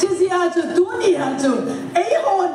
chứ gì à chú tu ni à chú ấy hồn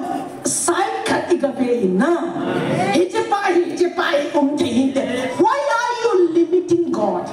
sai khát đi gặp về na hi chế pai chỉ hình thế why are you limiting God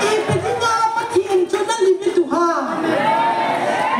ipiting nga patin chú na limit tu ha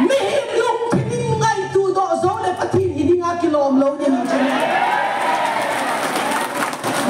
mi lung pinin ngay tu do zo le patin hindi nga kilom lo niya chú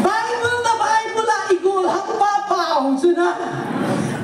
Bible la igol hang ba pao chú na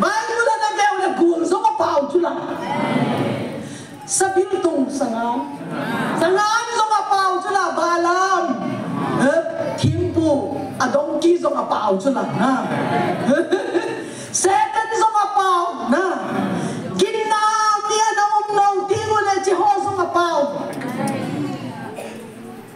Bible na daw na gul zo ka pao chú la sabi tong sangan zo ka pao chú la balam timpu adong ki zo ka pao chú la na second zo ka pao na kinam niya na umnong tingole chi ho zo ka pao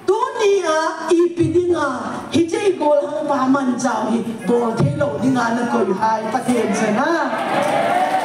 tunia ipidinga hijay gol hang paman jaw hi bol thelo dinga na koi hai pathen sana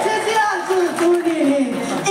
sisiya su tuni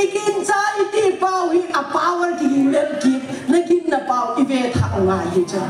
ikin cha iti pau hi a power ki lel ki nakin na pau ive thang nga hi cha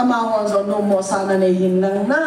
ama hon zo no mo sana ne hin nang na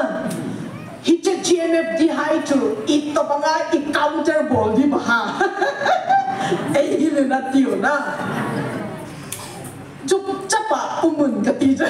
hijay GMF di hai tu ito banga I counter ball di ba ay hilo na tiyo na chụp chấp à umun cái tí chứ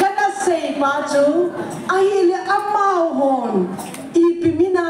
cái đó say mà chú ai là amau hồn ipimina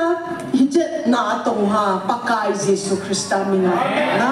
hijet na tong ha pakai Jesus Christa mina na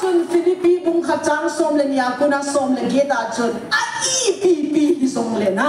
Paul Philippi bung khachang som le nia kuna som le geta chun a ipipi hi som le na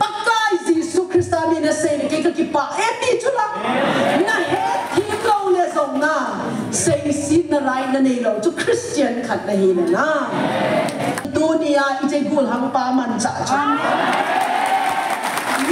pakai Jesus Christa mina say le ke ki pa epi chula na he hi lo le som na say sin na rai na nei lo chu Christian khat na hi na dunia ite gul hang pa man cha cha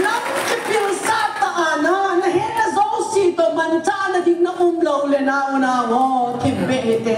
lam ke pil sa ta na na he na zo si to man cha na ding na lo le na una wo ki be te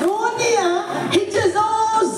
dunia ite zo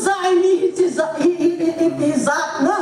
zai ni ite za ite za na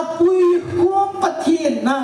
apui ko pathin na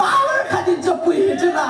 power khadin cha pui cha na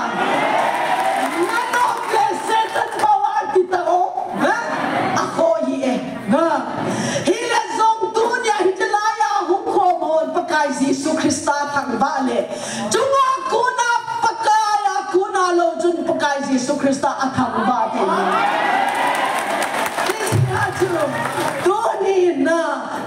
Jesus Christa thang bale chunga kuna pakaya kuna lo jun pakai Jesus Christa athang ba te tu ni na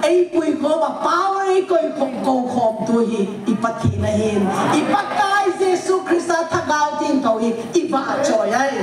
ai pui ko ma power ai koi ko khom tu hi ipati na hin ipakai Jesus Christa thagau ting to hi iba choi ai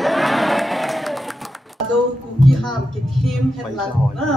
do ku ki ham ki thim het la na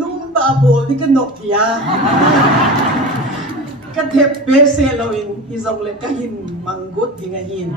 num ba bol ni ka nok ya cái thép bé xe lôi hi dòng lên cái hình mang gút thì ngay hin,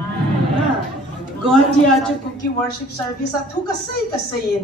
gọi dia cho cookie worship service thu cái say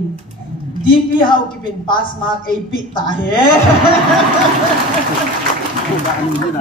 DP how ki bin pass mark AP ta he,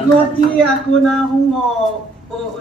gọi dia aku na hungo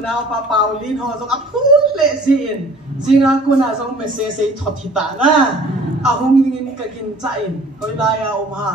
na pa Paulin ho dòng apul le zin aku na dòng message say thot hita na, ahung ngin ka kin chain, koi laya ha.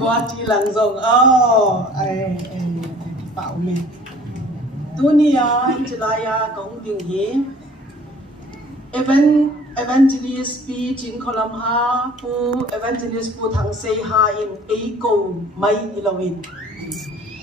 Có chi lần rồng ai bảo mình tu nia chỉ là ya công việc gì evangelist pi chính kolam ha pu evangelist pu thằng say ha in ấy câu mấy ilawin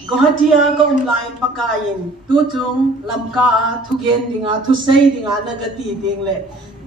có dia có online pakain tu chung lam ka thu gen dinga thu say dinga nagati ding le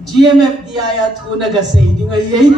GMF dia ya thu nagasay dinga yai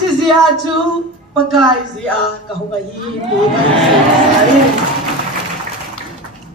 ti zia chu pakai zia kahunga hi pakai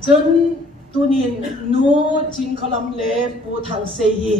chun tunin no chin khalam le pu thang se hi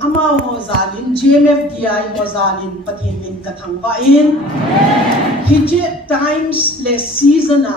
ama ho zalin GMF di ho zalin pathin min ka thang va in hije times le season a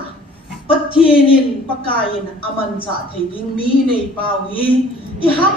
pathinin pakain aman cha thei ding mi nei pawi I ham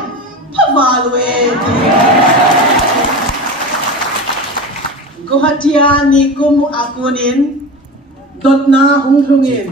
phavalwe Gohatia ni kum akunin dot na hungrungin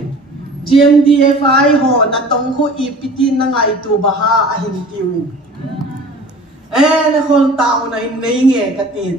GMDFI ho na tong ko ipitin na ngai tu baha ahin tiwin na hol tao na in nge katin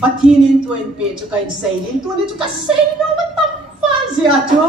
patinin tu in pe chu kain say in tu ni chu ka say no matam fan sia chu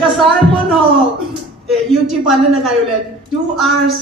kasal mo no YouTube ano na kayo 2 hours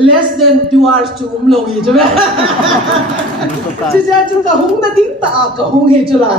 less than 2 hours chung lo hi chu me chi ja chu ka hung na ding ta ka hung hi chu la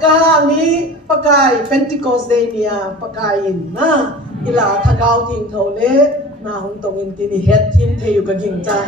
ka ni pakai Pentecost day nia pakai in na ila thagau ting tho le na hung tong in tin het tin the yu ka ging cha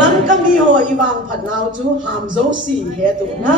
lang ka mi ho iwang phat nau chu ham zo si he tu na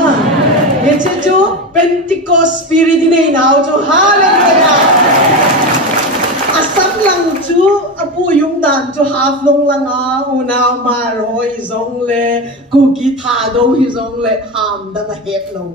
ye che chu Pentecost spirit ni nau chu hallelujah asam lang chu apu yung dan chu half long lang a una ma roi zong le ku ki tha do hi zong le ham da na het lo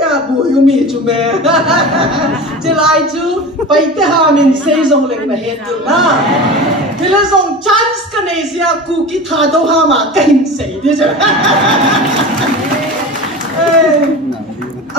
ya bu yu mi chu me che lai chu pai te ha min se zong le na het tu na pila zong chance ka nei sia ku ki tha do ha ma ka hin se de cha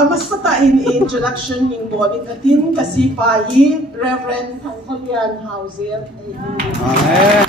Amasata in introduction ng boarding katin kasi payi Reverend Hanghalian Hauser. Amen.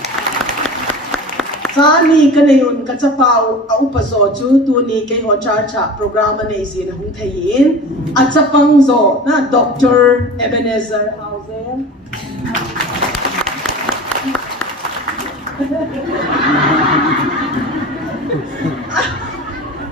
Sani kanayon katsapaw aupaso chu tuni kay ho charcha programa na isin hung thayin at sa pangzo na Dr. Ebenezer Hauser.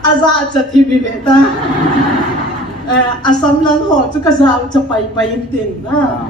Aza sa TV beta. Asam lang ho, tu kazaw sa pay-payin tin na.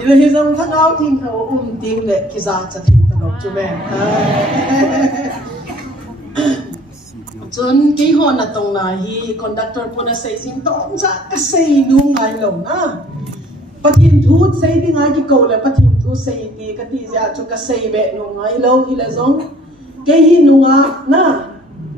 Ilahizang thagaw ting ho ting le kiza sa ting tanok chume. Chun kay ho na tong na hi conductor po na say sin tong sa kasay nung ngay lo na. Patin thu say di nga ki ko le patin thu say di kati ya chu kasay be nung ngay lo ilazong kay hinunga na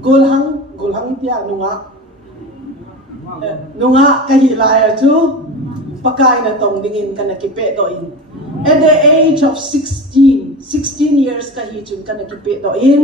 gulhang tiya nunga kahilaya chu pakai na tong dingin ka nakipe do in at the age of 16 years kahichun ka nakipe do in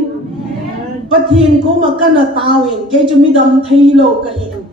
pathin ko makana tawin kay jumidam thailo kahin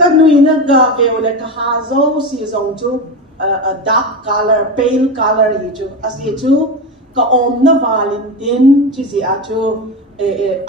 kanui na ga veole ka hazo si zong chu a dark color pale color hi chu as hi chu ka om na Valentine chi si a chu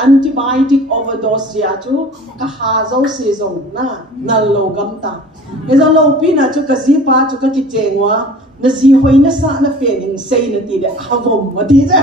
antibiotic overdose ya chu ka hazo season na logam ta eza lo pina chu ka zipa chu ka kitengwa na zi hoi na sa na pening sei na ti de avom ma ti ja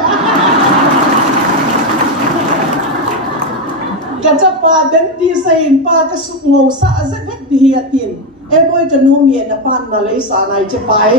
ka cha pa den ti sei pa ka su ngo sa za vet di atin e boy ka no mi na pan na le sa nai che pai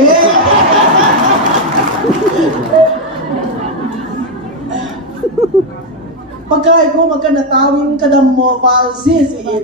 pagkai ko magkanatawin kadam mo val zizin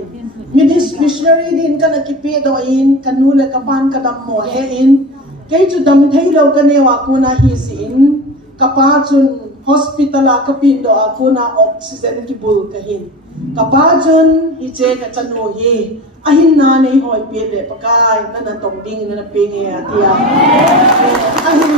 midis missionary din ka nakipi do in kanula kapan kadam mo he in kay ju dam thailo kanewa ko na hisin kapachun hospital kapin do ako na oxygen ki bul kahin kapachun hiche ka chano hi ahin na nei hoi pele pagkai na tong ding na pinge atia ahin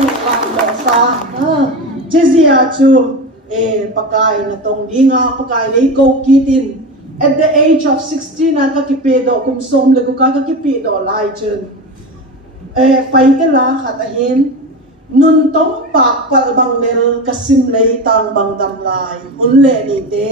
la sa jezia chu pakai na tong dinga pakai nei ko kitin at the age of 16 na kakipedo kum som lagu ka kakipedo lai chun pai ka la khatahin nun tom pak pal bang nel kasim lei tang bang dam lai un le ni te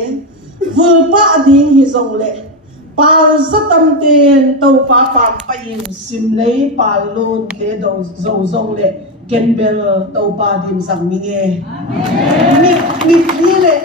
vul pa ding hi zong le pal zatam ten to pa pa pain sim lei pal lun le do zo zong le Kenbel tau pa din sang minge. Mit le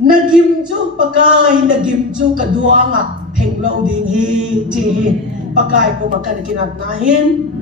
nagim chu pakai nagim chu kadua nga phenglo ding hi chi pakai ko makan kinat nahin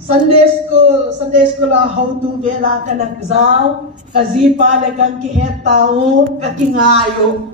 Sunday school how to vela kanak zaw kazipa le kan ki hetao kakingayo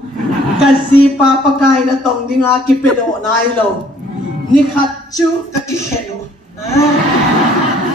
kazipa pakai na tong dinga kipedo nailo nikhat chu kakiheno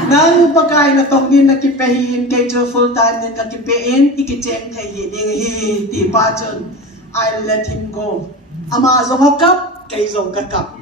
nang pakai na tong din nakipehin kay jo full time din kakipein ikicheng kay hiding hi ti pa chun I let him go ama zong hakap kay zong kakap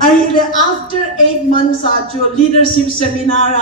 ay after 8 months acho leadership seminar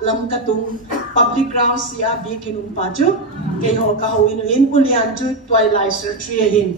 lam katung public grounds siya bi kinum pa chu kay ho kahawin ulian chu twilight surgery hin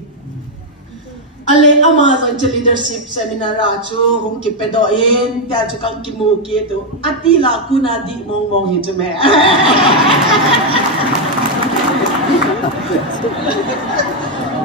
ale Amazon cha leadership seminar chu hum ki pedoin ta chu kang kimu ki to atila kuna di mong mong hi chume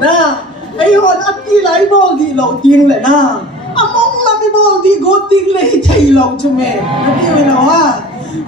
na ayun atila mo gi lo ting le na among la mi Bible di go ting le thai long chu me ti we no ha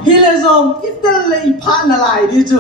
hi le zong itel le pha na lai di chu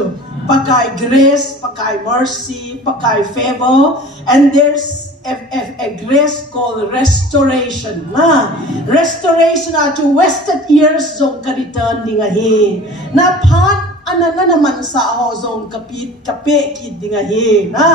pakai grace pakai mercy pakai favor and there's a grace called restoration na restoration to wasted years zong ka return dinga hi na phat anana naman sa ho zong kapit kape kid dinga hi na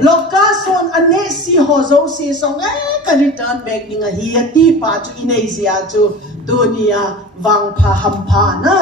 lokason ane si ho zo si song ka return back dinga hi ti pa chu inezia chu dunia wang pha ham pha na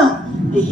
ti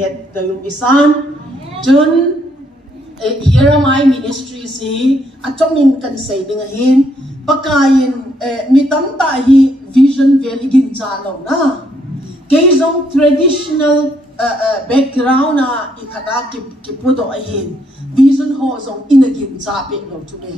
het da yung isan chun here my ministry si atomin kan say dinga hin pakayin mitam ta hi vision valley gin chalo na kaizong traditional background na ikata ki pudo ahin vision ho zong inagin cha pe lo chume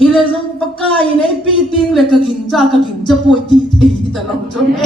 hile zong pakayin ai piting le kagin cha poi ti thei ta lo chume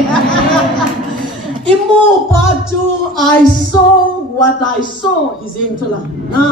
imu pa chu I saw what I saw is intula na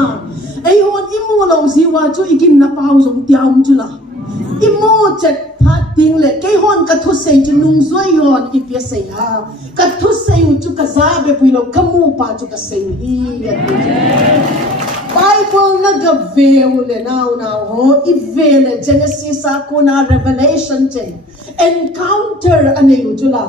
ai hon imu lo si wa chu igin na pau zong tiam chula imu chat phating le kai hon ka thu sei chu nung zoi yon ipia sei ha ka thu sei chu ka za be pui lo kamu pa chu ka sei hi Bible naga vele now ho ivele Genesis akuna Revelation chen encounter ane chula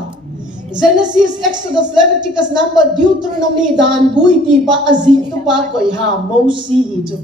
Genesis, Exodus, Leviticus, Number, Deuteronomy, Dan, Buiti, Ba, Azi, Tupa, Koiha, Mosi, Iju.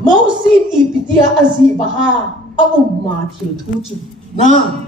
Mosi, Ipitia, Azi, Baha, Auma, Tuchu. Na,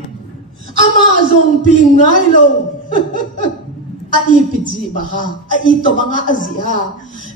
Amazon, Ping, Nailo, Aipiti, Baha, Aito, Banga, Aziha.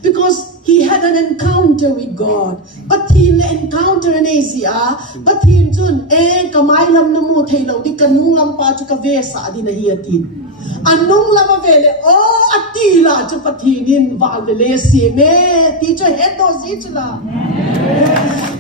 Because he had an encounter with God. But he encounter in Asia. But he dun kamailam na mo tayo di kanung lam pa chuka vesa di na hiyatin. Anong lam avele atila chu patinin valele si me teacher head do si chula.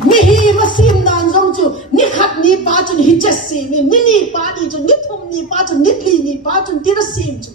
Mihi masim dan zong chu ni khat ni pa chu ni jesse ni pa di chu ni thum ni pa chu ni li ni pa chu ti na sim chu.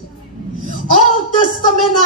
Old Testament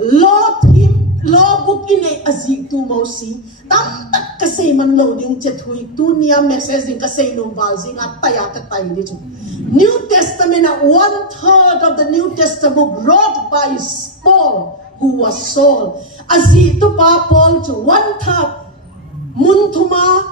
Lord him Law book in a azik to mosi. Tam kasi man loading chethui tu niya message in kasi nung valzing at tayaka tayo dito. New Testament 1/3 of the New Testament wrote by Paul, who was Saul. Azito pa Paul to 1/3 muntuma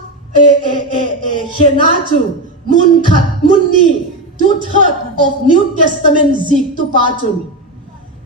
henatu munkat munni 2/3 of New Testament zik to pa chun.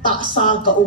Taksa ka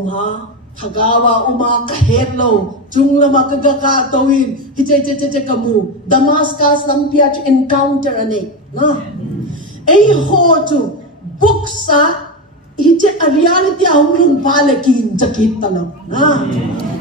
Hagawa uma kahelo jungla makagaka tawin hiche kamu Damascus lampia to encounter ane na ai ho to buksa hiche a reality aung palakin jakit talo na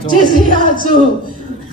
chesiya to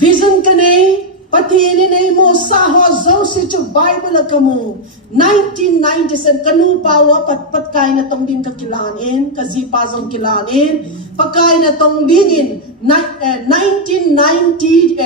vision kane patini nei mo sa ho zo si to Bible kamu 1997 kanu pawa pat kai na tong din kakilanin kazipa zong kilanin pakai na tong dingin 1990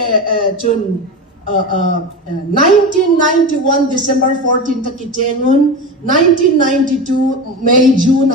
June 1991 December 14 kakitengun 1992 May June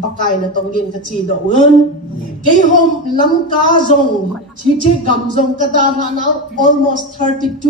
pakai na tong din kachido un kay hom lamka zong chiche gam zong kada na almost 33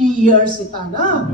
years itana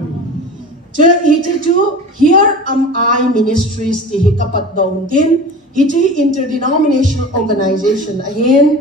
here am I ministries ti hikapat dawn din iti interdenominational organization ahin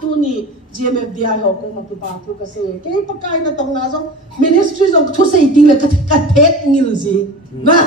tu ni GMFDI ho kung magpapatu kasi kaya pagkain na tong nasong ministries of to say ting la katet ngil si na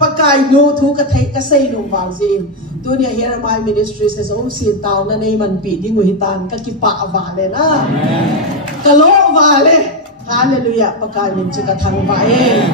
pagkain no tu katay kasi nung valzin tu niya here am I ministries as si tao na naiman pi di nguhitan kakipa avale na kalo vale hallelujah pagkain si katang bae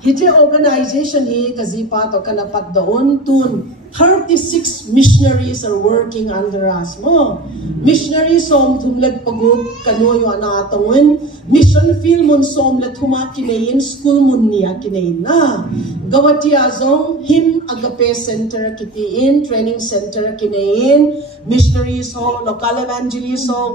Hiti organization hi kazipa to kanapat doon tun 36 missionaries are working under us mo missionaries som tumlet pagud kanoyo anatongwen mission film mun som let huma kinein school mun niya kinein na gawati azong him agape center kitiin training center kinein missionaries ho local evangelists ho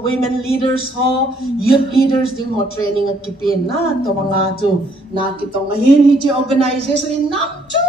women leaders ho youth leaders din ho training at kipin na to mga to nakitong ahin hiti organization nam chum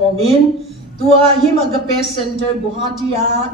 homin tua him agape center Guwahati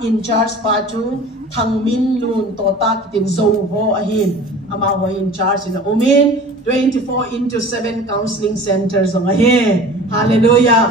in charge patu thangmin lun tota kitin zo ho ahin ama ho in charge in umin 24/7 counseling centers ong ahe. Hallelujah.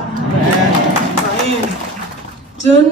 Amen. Chun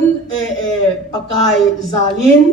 pakai zalin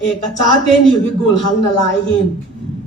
kachate ni higul hang na laihin.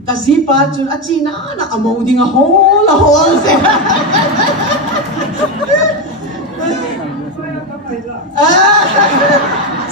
Kasi pa chun achina na amo ding a hole se.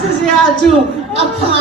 Siya chu apa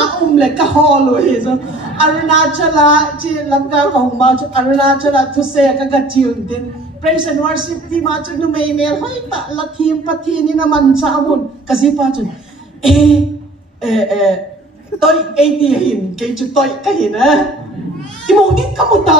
le ka holo hizo Arunachala chi lamga kong ma chu Arunachala tu se ka ka tune din praise and worship ti ma chu nu may mel hoy ta lakim pati ni naman sa amun kasi pa chu toy 80 hin kay chu toy ka hin imongin ka mo ta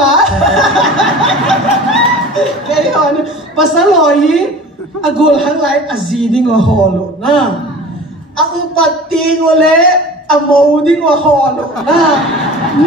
kay on pasaloy agol hang like aziding o holo na ang pating ule amoding o holo na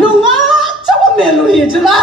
nunga chama meluhi jala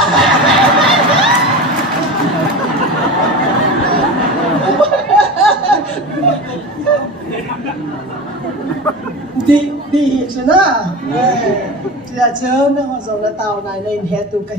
di chana chia chớm na ho zo la tao nai lên he tu ka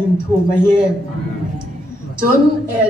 him thu ma he chun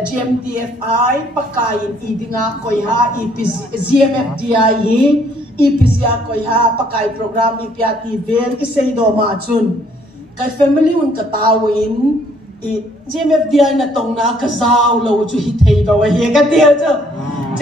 GMTFI pakain idinga koiha GMFDI ipisia koiha pakai program ipiati vel isei do ma chun kai family un katawin GMFDI na tong na kazaw lo chu hitei do he ka tia chu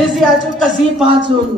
jesia chu kasi pa chun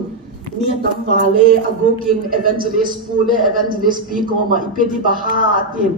ni tam vale agukin evangelist pule evangelist pi ko ma ipeti baha atin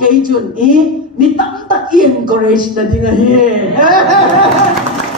kay chun ni tam ta encourage na dinga he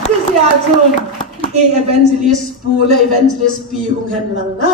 jesia chun evangelist pule evangelist pi hung hen lang na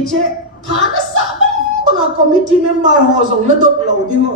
iche phana sa mga committee member ho zong na dot lo dingo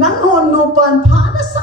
nang hon no pan phana sa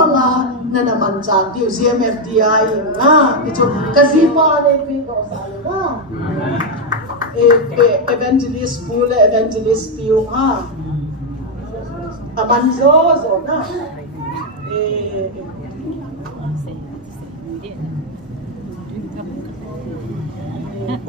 mga na naman sa diyo GMFDI nga ito kasi pa na ipingo sa nga evangelist pula evangelist piyo nga amanzo na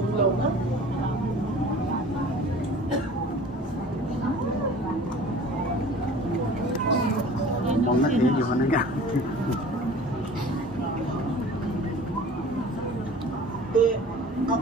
unglaw na mong nát tiếng gì hơn nữa cả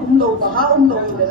umlaw ba umlaw ile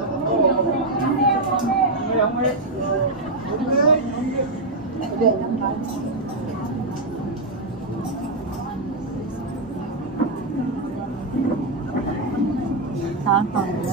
ta còn nữa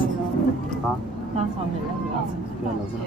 hả ta còn nữa chưa là sao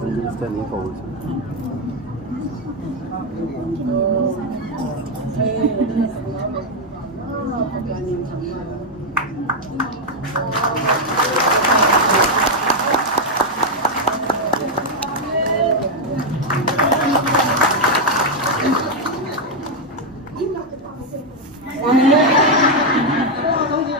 Sen işte niye kovuyorsun?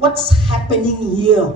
What's happening here?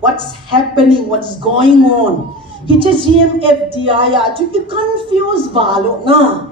What's happening? What's going on? It's a GMFDI. You confused valo na.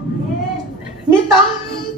Mitam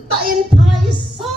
ta intai sa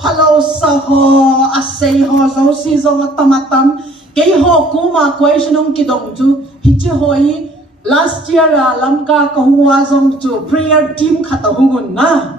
palo sa ho asay ho so si so tamatam kay ho kuma questionong kidong chu hichi hoi last year lamka kahuwa zong chu prayer team katahungun na.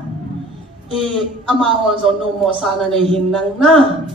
Amahon so no mo sana na hinang na.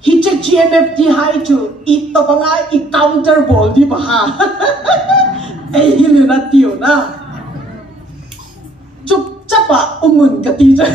Hiche GMFDI to ito pa nga i-counter ball di ba ha? Eh hilo na tiyo na. Chup chapa umun ka tiyo.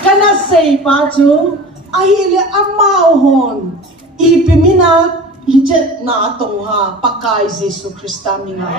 Kana say pa chu ahili amahon ipimina hiche na atong ha pakay Jesu Krista minga.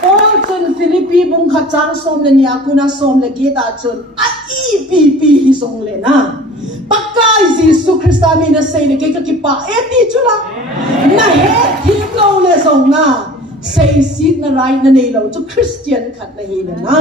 All chun Philippi bung kacang som le niya kuna som le kita chun IPP hisong le na pakay Jesu Krista mina say le kay kakipa eti chula na het him lo le song na say sit na right na nilo to Christian kat na hina na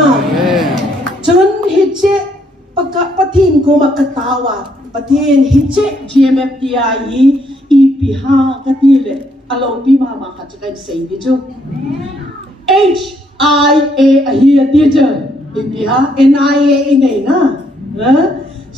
chun hitche patin ko makatawa patin hitche GMFDI ipiha katile alo pi mama kat kan say ni jo HIA ahia teacher ipiha NIA inay na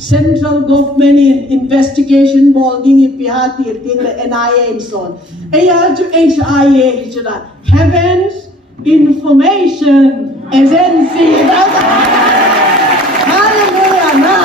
Central Government Investigation Boarding ipiha tirting le NIA inson aya to HIA ijala Heavens Information Agency hallelujah na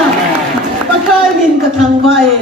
pakainin katangbaye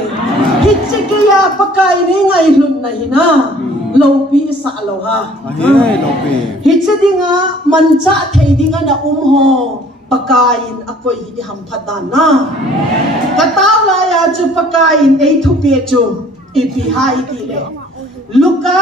hitse kaya pakainin ngay lun na hina lopi sa aloha hitse di nga mancha thay di nga na umho pagkain ako'y ihampadan na. Katawla ya ju pagkain ay tupecho ipihay tile. Luka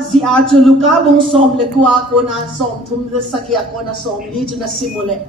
si ajo luka bong som le kuha ko na som tumle saki ako na som dito na simule.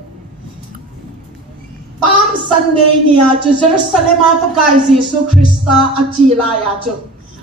Palm Sunday niya ju Jerusalem pagkain si Yesu Krista at chila ya ju.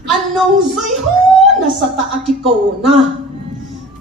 Anong zuiho na sa taakiko na.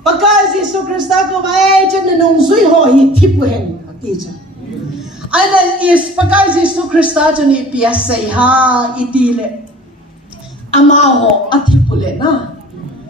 Pagkain si Yesu Krista ko ba dyan na nung zuiho hitipuhin. Teacher. Alam is pagka Yesu Krista dyan ipiyasay ha itile amaho at hipule na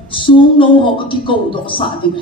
sung no ho kakikaw do sa ating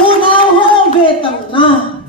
unaw ho betang na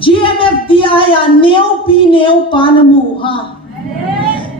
GMFDI neo pineo panamuha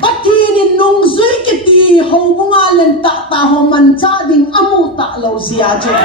patinin nung zui kiti ho bungalan ta ho manchading amuta law siya dyan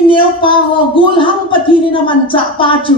neo pa ho gulhang patini naman cha pa chu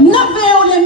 na veole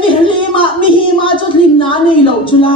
mihima chu limna nei lo chula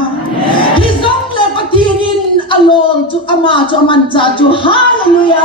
hizong le patinin alol chu ama chu man cha chu hallelujah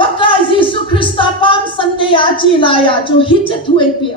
pagka Yesu Krista Palm Sunday ya chila ya chu hitche thuai pi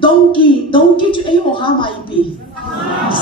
donkey chu ai ho ha mai pi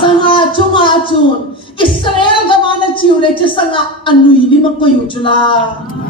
sanga chunga chun Israel gamana chiule che sanga anui lima ko yujula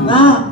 na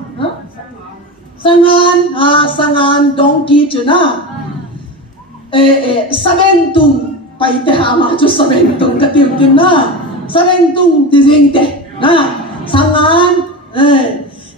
sangan donkey chuna sabentung paite hama chu sabentung katim na sabentung dizingte na sangan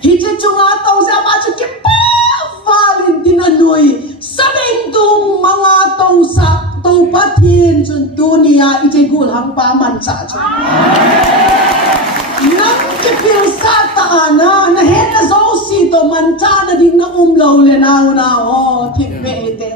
hije chunga tong sa ma chu kipa Valentina nui sabentung mga tong sa tong patin chun dunia ije gul hang pa man cha chu nang kipil sa taana na hena zo si to man cha na ding na umlaw le na ho tipe ite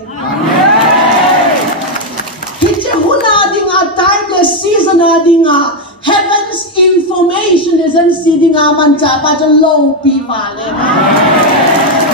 hije huna ding a timeless season a ding a Heaven's Information Agency ding a man cha pa cho low pi vale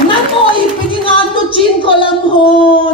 na mo ipiding a no chin ko lam ho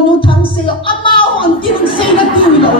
no thang se ama ho tin se na ti lo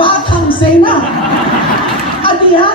ba thang se na adi ha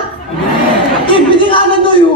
ipiding a no yu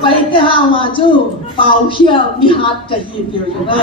pai te ha ma chu pau hia mi hat ka hi dio yo na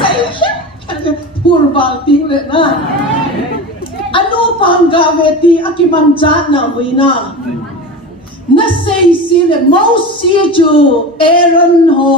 sai hia pur bal ting le na ano pang gaveti akimancha na huina na say sile mau si ju Aaron ho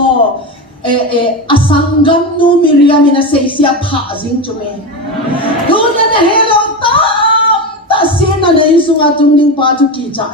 asangam no Miriam na say siya pa jing chu me do na hello ta sina na isunga tung pa chu ki cha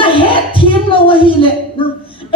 na he thim lo wa hi le na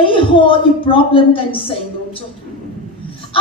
ai ho i problem kan say no chu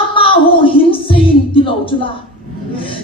ama ho hin sein ti lo chu la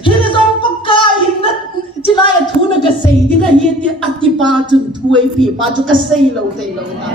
Hina zong pagkain na chilaya thuna ka say di na hiti ati pa chun thuay pi pa chu ka say lo tay lo ta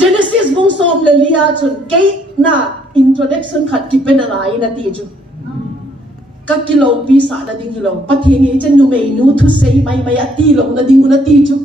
Genesis bung som le liya chun kay na introduction khat ki penalai na ti chu ka kilo pi sa na ding kilo pathingi chen nu mei nu thu say mai ati lo na ding na ti chu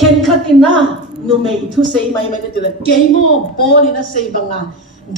khen khat ina nu mei thu say mai na ti le kay mo bol ina say banga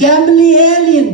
Gamaliel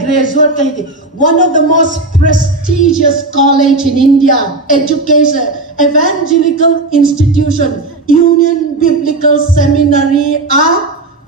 graduate kahiti one of the most prestigious college in India education evangelical institution Union Biblical Seminary a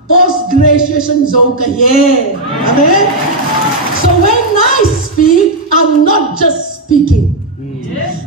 post graduation zone kaye amen so when I speak I'm not just speaking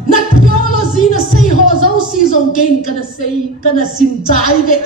na theology na say ho zo si zong gain kana say kana sin chai ve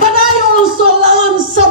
but I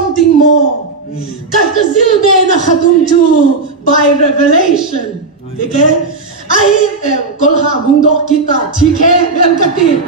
something more. Kakazil be na khatum to by revelation. Okay? Ai kolha bungdo kita thike gan kati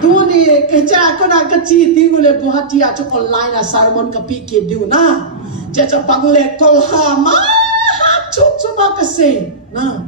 tu ni kecha kona kachi tingule buhatia cho online na sermon kapi ke diu na cha pangle kolha ma chuma kase na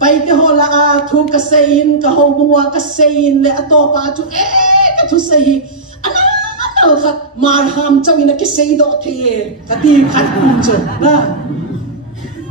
pai ke hola a thu kasein ka ho bua kasein le atopa chu ka thu sei ana khat marham chawina ke sei do the kati khat kum chu na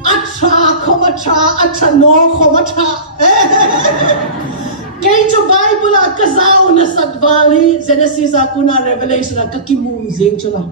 Atra, komatra, atra no, komatra. Kaya yung Bible kazaw na sadvali, Genesis akuna Revelation kakimumzing chula.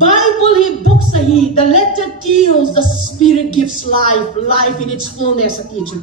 Bible book sahi, the letter kills, the spirit gives life, life in its fullness at teacher.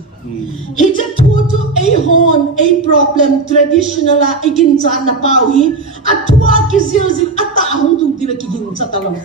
He just told to a horn, a problem, traditional iginsa na pawi, at tuwa kizilzil at taahong tundira kiginsa talong.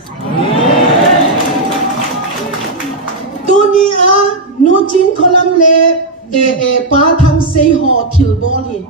Dunia nujin kolam le pa thang say ho til boli.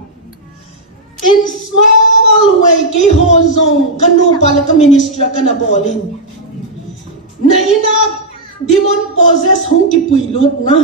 In small way ke ho zong kanu pala ka ministry ka na bolin. Na ina demon possess hong ki puilot na.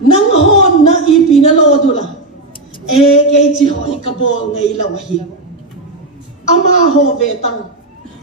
Nang hon na ipinalodula. Ke chi ho ikabol ngay lawahi. Ama ho vetang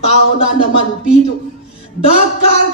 tao na naman pido. Dakar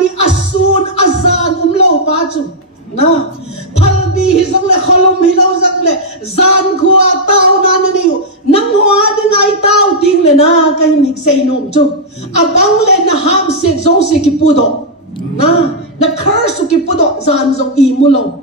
ni asun azan umlaw pachu na palbi hizang le kholom hilaw zang le zan khuwa tao na niyo nang huwa din ay tao ting le na kay nik say nom chu abang le na ham se zong se kipudo na curse kipudo zan zong imulo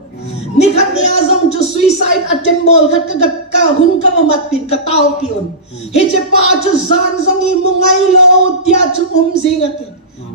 nikhat niya zong chu suicide attempt mol kat ka hun ka matin ka tao pion heche pa chu zan zong imungay lo tia chu umzingat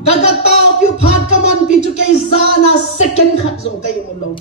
kagatao piu phat kaman pi chu kay zana second khat zong kay mulo.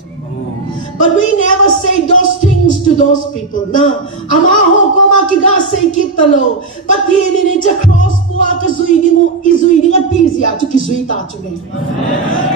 But we never say those things to those people na amaho ko makiga say kitalo but yini ni cha cross puwa ka zuidi mo izuidi nga tizia chu kizuita chu ne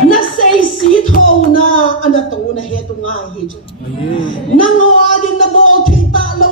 na say sit ho na anato na heto nga hejo nangawa din na bo thita lo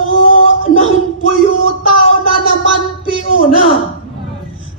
na humpuyo tao na naman piu na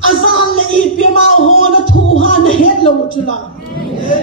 azan le ipi ma ho na thuha na het lo chula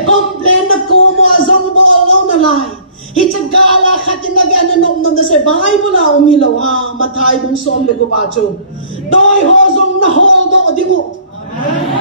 complain na ko mo azang bo lo na lai hitagala khatin na gana nom na se Bible la umilaw ha matay bong som le go pacho doi ho zong na hol do digo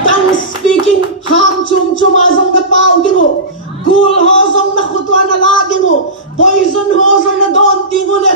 tang speaking ham chum chum azang na pau digo gul ho zong na khutwa na la digo poison ho zong na don digo le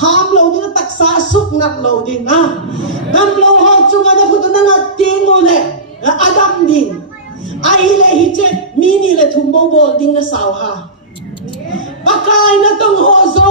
ham lo din taksa suk nat lo din ha gam lo ho chunga na khutwa na tingo le adam din ai le hiche mini le thumbo bol ding na saw ha bakay na tong ho zo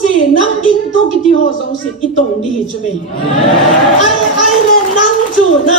si nang king to kiti ho zo si itong di chume ai le nang chu na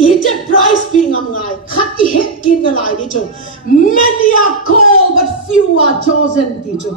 hiche price pi ngam ngai khat i het kin na lai di chu many are called but few are chosen di chu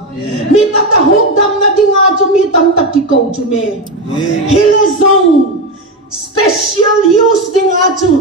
mi ta ta hok dam na dinga chu mi tam ta ki ko chu me hele zong special use dinga chu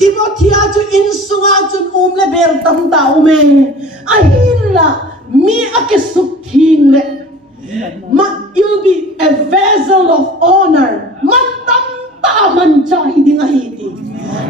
Timothea to insunga to level tam tao me ahila mi akesukhin le you'll be a vessel of honor man tam ta man cha hiding ahiti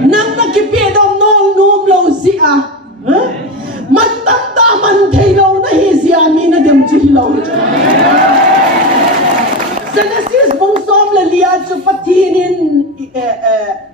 nang nakipedom nong num lo si a man tam ta man thelo na hi sia mi na dem chu hilo Genesis bong som le lia chu patinin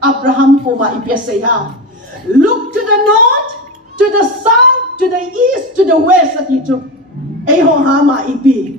Abraham puma ipiyasaya. Look to the north, to the south, to the east, to the west at ito. Eho hama ipi.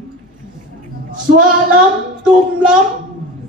Swalam, tumlam,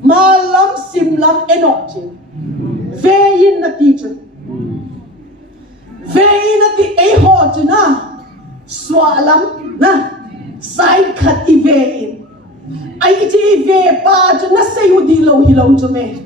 malam, simlam, enokchi. Veyin na teacher. Veyin na ti eho na. Swalam na. Side cut iveyin. Ay iti ive pa na sayo dilaw hilaw chume.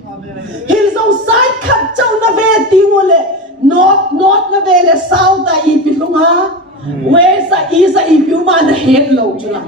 Hilsong side cut chow na ve tingole not na ve le south a ipilong ha west a east a ipiuma na hello chula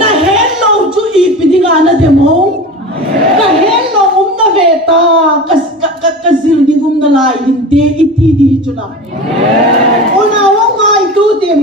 na hello chu ipidinga na demo na hello na ve ta kazil di na lai hindi iti di chula una wong ai tu tim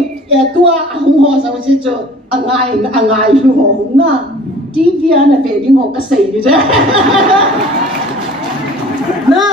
tua hung ho sa si chu angai lu ho na TV na pwedeng mo kasi nito. Na,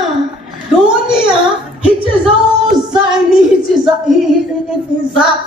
doon niya, hitsizak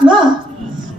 na,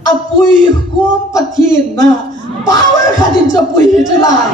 apoy ko patin na, power ka din sa apoy ito lang.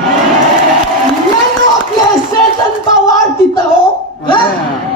Ngano, kaya Satan power dito,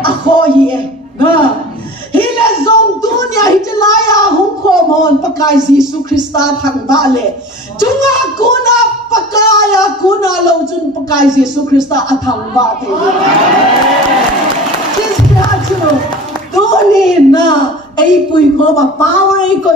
ako na. Hilazong dunia hijalaya hong komon pakai Yesu Krista thang bale. Tunga kuna pakaya kuna laujun pakai Yesu Krista athang bate. Kisyachu duni na ay pui ko ba power ay ko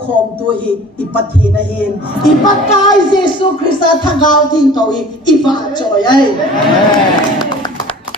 kom to ipati na hin. Ipakai Yesu Krista thagaw tin to ifa joy ay.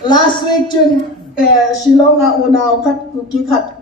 Last week chun Shilonga unaw kat kukikat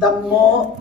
dammo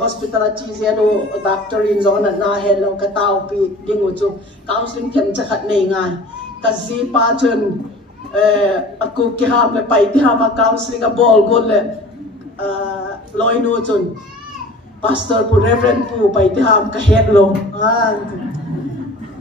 hospital chizeno doctor in zona na hello katao pi dingu chu counseling them chakat nei ngai kazi pa chun aku ki ham le pai ti ham counseling a ball gol le loinu chun pastor pu reverend pu pai ti ham ka head lo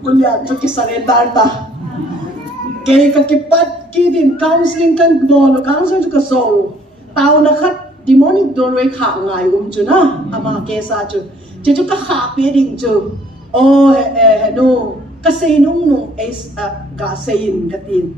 kulia chu ki surrender ta kay kakipat kidin counseling kan bolo counseling ka so tao na khat demonic doorway kha ngai chuna ama kesa chu chu ka kha pe ding chu o no ka sei nung nung is ga sein katin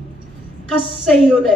ka sei le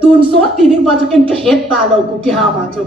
tun so ti ding ba chu ken ka het ta lo ku ki ha ma chu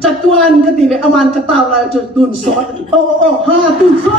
chatuan ka ti le aman ka taw la chu tun so ha tun so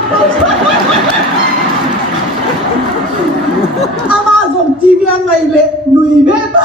ama zong TV ngay le nui beta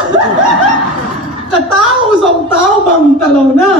ka tao zong tao bang talo na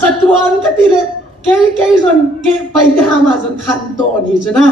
chatuan ka tire kay zon ke pai te hama zon khanto ni chuna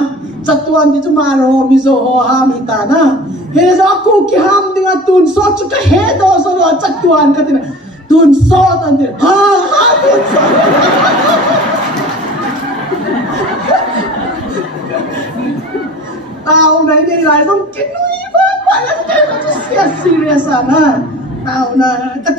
chatuan ti chuma ro mi zo ho ha mi ta na he za ku ki ham dinga tun so chu ka he do so ro chatuan ka tire tun so tan tire ha tun so tao này đi lại không cái núi vốn phải là cái nó sẽ serious à na tao na cái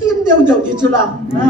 team đều thì chưa làm na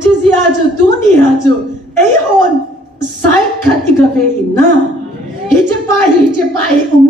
chứ gì à chứ tu ni à chứ ấy hồn sai khát ít cái về na hi chứ pai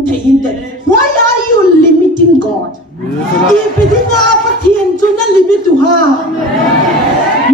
thấy in đấy why are you limiting God if it is not a team to not limit to ha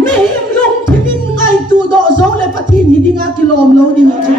me him long thì mình ngay tu đó dấu lại phát thiên hi đi ngã kilom lâu đi chứ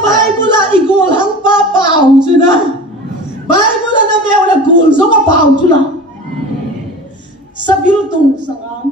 Bible là igol hang pa pao chứ na Bible là na mèo là gul giống a pao chứ na sabil tung sangan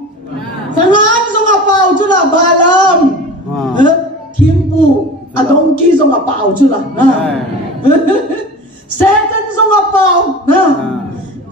giống a pao chứ na balam Thimpu adongki giống a pao chứ na Satan giống a pao na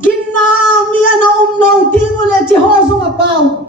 Kinna mia na nong tingule chi ho giống a pao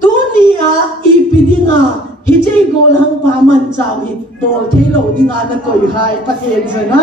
Dunia ipidinga hijay gol hang paman chao hi bol thelo dinga na koi hai paken sana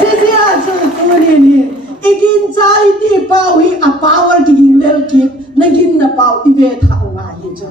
sisi a chu tunin hi ikin chai ti pau hi a power ki lel ki nagin na pau ibe tha nga hi cha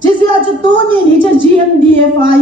sisi a chu tunin hi cha GMDFI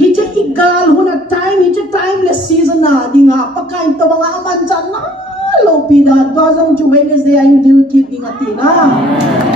hi cha igal huna time le season na dinga pakai to mga aman chan na lopi da dozong chu Wednesday ay dil ki dinga tina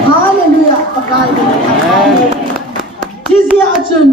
hallelujah pakai Jizi achun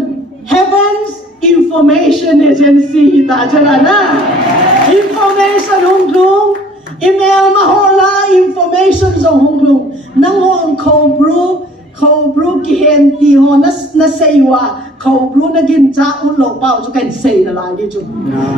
heaven's information agency ita chala na information hunglung email mahola information zo hunglung nang hong khobru ki hen ti ho na seiwa khobru na gin cha un lo pao chu kan sei na lai di chu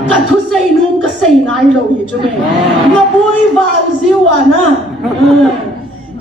ka thu sei num ka sei nai lo hi chu me na bui val ziwa na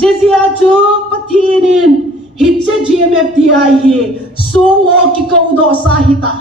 Jizi achu patinin hitche GMFTI hi songo ki kaudo sahita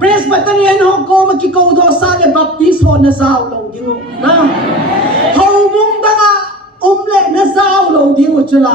Presbyterian ho ko ma ki kaudo sa le baptist ho na zaw lo dingo na hobung danga umle na zaw lo dingo chula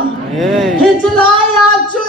he chula ya chu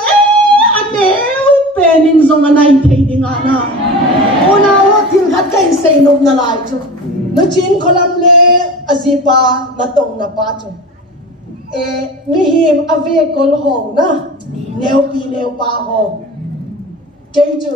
aneu pening zong anai thei dinga na ona ho tin khat kai sei no na lai chu no chin kolam le azipa na tong na pa chu Mihim ave kol hong na neo pi neo pa hong. Keju,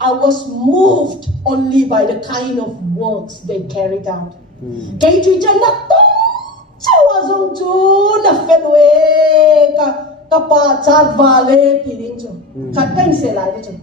I was moved only by the kind of works they carried out. Keju jan na tong chawa zong chu na fenwe ka kapa chat vale ti ding chu khat kain se lai chu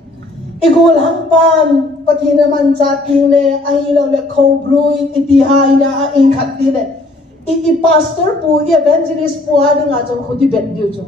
igul hang pan pathina man chat king le ai lo le kho brui ti hai na a in khat ti le i pastor pu i evangelist pu ha ding a chu khudi ben diu chu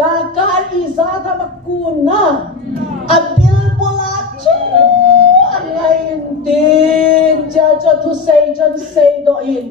da ka iza da makuna abil bola chu angai tin ja tu sei do in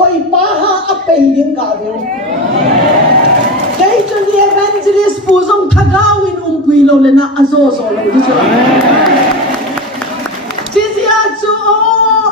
koi pa ha ape ding ka de kay chu ni evangelist pu zong thagawin pui lo le na azo zo lo di chu chi sia chu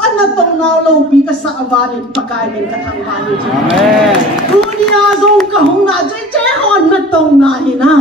ana tong naw lo bi ka sa awani pakai men ka thang ba ni chu amen dunia zong ka hong na che hon na tong na hi na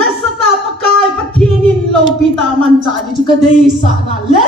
na sata pakai pathinin lo bi ta man cha di chu ka dei sa na le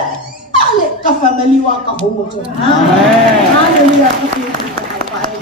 ale ka family wa ka hong chu amen hallelujah ka ti ka thang ba ai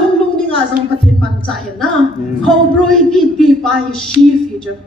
hong lung ding a zong pathin man cha hi na ho broi ti pa hi shi future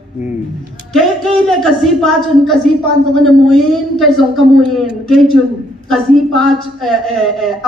ke le ka zipa chun ka zipan to na muin ke zong ka muin ke chun ka zipa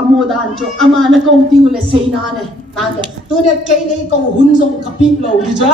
amodan cho ama na ko ti le sei na ne na de tu ne ke nei ko hun zong ka pi lo di ja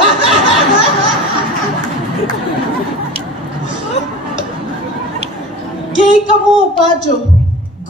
ke ka mo pa cho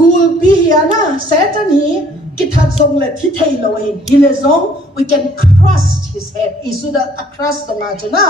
gul pi ya na setani kithat zong le thi thei lo in hile zong we can crush his head isuda across the na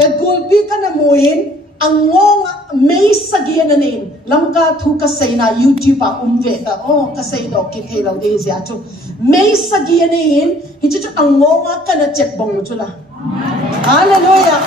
the gulpi kana moin angong may sagian nin lamka thu ka seina youtube umve ta ka sei do ki thei lo de sia chu may sagian nin hi chu angong kana chek bong chu la hallelujah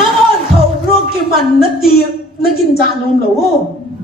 na on thau ro ki man na ti na kin ja nom lo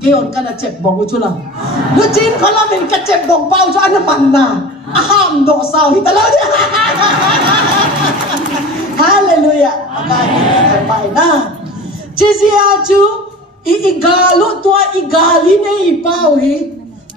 Geon kana cek bong chu la lu chin khala min ka cek bong pau chu an man na aham do sao hi ta lo hallelujah ka bai na chizia chu igalu to igali nei pau hi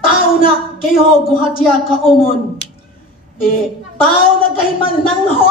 tau na ke ho guhatia ka omon tau na kai man nang ho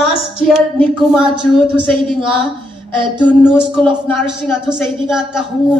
last year nikuma chu thu sei dinga to New School of Nursing to say dinga ka hu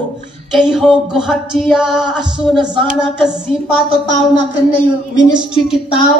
kay ho Guhatia asuna zana ka zipa to tao na kan ministry kitaw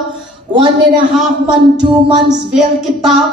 1.5 months 2 months vel kitaw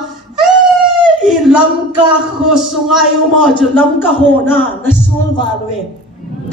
lam ka ho sungay mo jo lam ka ho na nasul value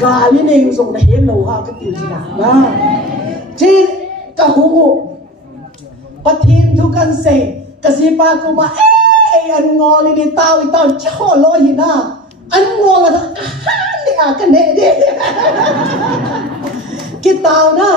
gali ne yung na hello ha ka tilina na ji ka hu pathin tu kan say ka zipa ko ba an ngol ni tao cho lo hi na an ngol la ni a ka ne de ki tao na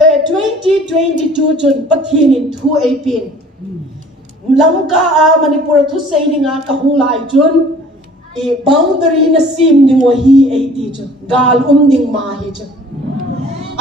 2022 chun pathin in 218 lamka a manipur thu sei ni nga ka hung lai chun boundary na sim ni mo hi 80 chun gal ding ma hi chun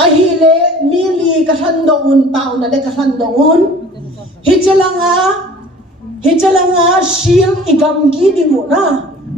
a hi le mi li ka han do un tao na le ka han do un hi Hichalanga shield igam gidi mo na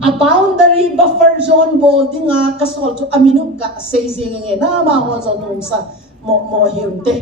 a boundary buffer zone bolding kasol to aminuk ka seizing na ma ho zon sa mo hirte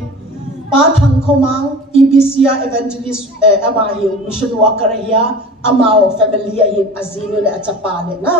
pa thang khomang EBCA evangelist ama hi mission worker hiya ama family hi azino le achapa le na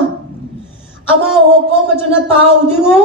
ama ho ko ma na taw dingo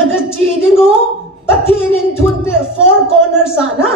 nagachi dingo patinin thun pe four corners ana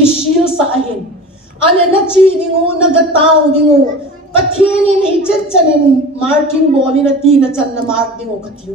ki shield sa ahin ane na chi dingo nagatao dingo pathianin hichet chanin marking boli na ti na chan na mark dingo kathiu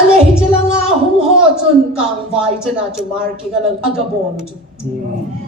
ane hichelanga hung ho chun kang vai chana chu marking alang agabol chu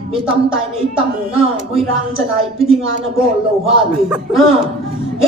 mi tam tai nei tamu na moirang chanai pidinga na bol lo ha ti na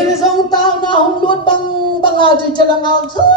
ele zong tao na hung lot banga chu chelanga chu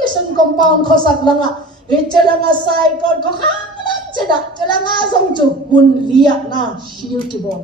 mission compound khosak langa hichelanga sai kon ko khang cheda chelanga zong chu mun lia na shield ki bon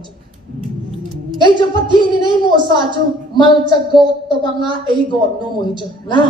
ei chu pathi ni nei mo sa chu mal cha got to banga ei got no mo chu na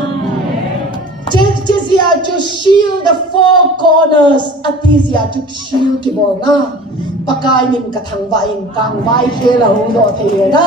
chezia chu shield the four corners atizia chu shield ki bon na pakai min ka thang ba in kang vai he la hu do the na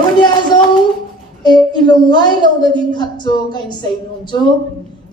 dunia zong ilungai lo na ding khat chu kain sei nun chu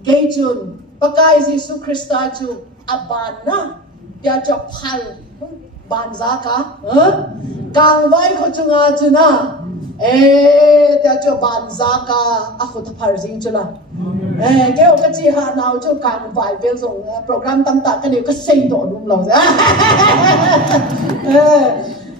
ke chun pakai Jesu Christa chu aban na ya cho phal ban za ka kang vai ko chunga chuna ta cho ban zaka aku ta parzing chula ke o ka chi ha naw cho kang vai vel zong program tam ta ka de ka sei do dum lo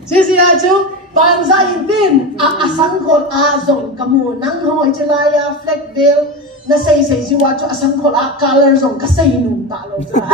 si a chu ban za in tin a sang khol a zong kamu nang hoi chila ya fleck vel na sei jiwa cho a sang khol a color zong ka sei num ta lo chula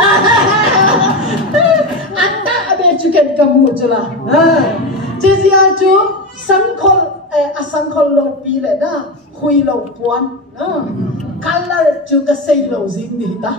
anta abe chu ken kamu chula si a chu sang khol a sang khol lo pi le na hui lo puan color chu ka sei lo zing ni ta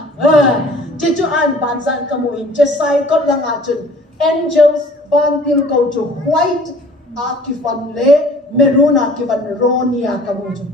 chu an ban zan kamu in che sai kot lang a chun angels ban til ko chu white a ki fan le maroon a ki van ronia kamu chu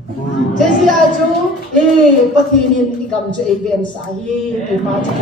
si a chu pathinin ikam chu event sa hi ti ma chu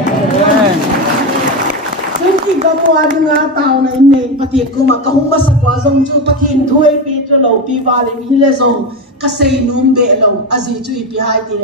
ซึ่งที่กมัวดึงอาเต่าในเนปฏิกุมาก็หงมาสักว่าจงจูปฏินถ้วยปีจูเหล่าปีวาเลมิเลจงก็เซนุ่มเบลเหล่าอาจีจูอีปีหายที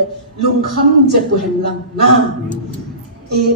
ลุงคำเจ็บปวดเห็นลังนะ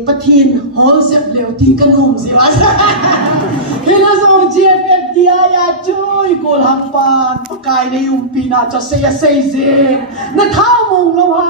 ปฏินฮอลเจ็บเหลวตีกันนุ่มสิวะฮิเลจงเจ็บเอ็ดดีอายาจูอีกูหลังปานปกายในยุมปีน่าจะเสียเสียน่าเท้ามงแล้วฮะ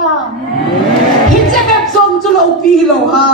ฮิเจ็บแบบจงจูเหล่าปีแล้วฮะ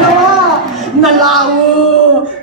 แล้วฮะนาลาว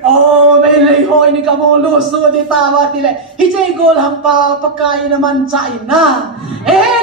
โอ้ไม่เลยหอยนี่ก็มองลูสูดิตาวาติเลยฮิเจโกลหัมปาปกายน้ำมันใจนะ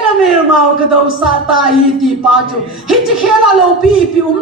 น้ำเมรมาวกระดูสาตาฮีตีปาจูฮิเจเขียนเราปี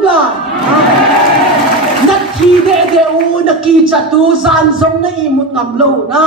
ละนักขี่เดนักขี่จัตุสันทรงในมุดงำโลนะ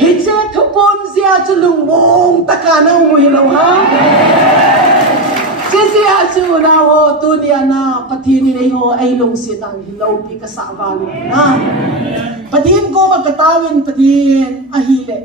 ฮิเจทุกคนเสียจะลุงมงตะการเอาไว้แล้วฮะsi a chu na ho tu dia na pathini nei ho ai long si tang hi lo pi ka sa wa lu na pathin ko ma katawin pathin a hi le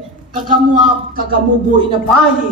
kagamu boi na pa hi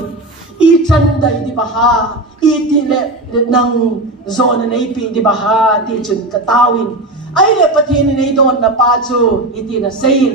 i chan dai di ba ha i ti le nang zone nei pi di ba ha ti chun katawin ai le pathini nei don na pa chu i ti na sein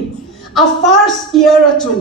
a first year a chun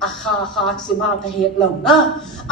akha sima ka het lo na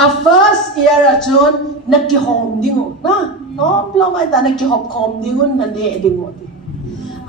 a first year a chun nakki hom dingo na no lo mai ta nakki hop khom dingun na ne dingo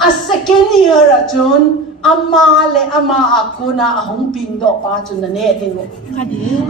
a second year a chun ama akuna ahong ping do pa chun na ne dingo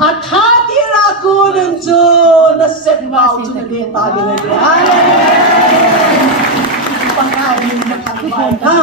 a third year a kun chun na set bao chun na ne ta dingo pangani na khang na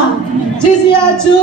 jizia chu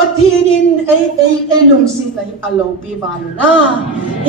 pathinin ay lungsi na alo pi valo na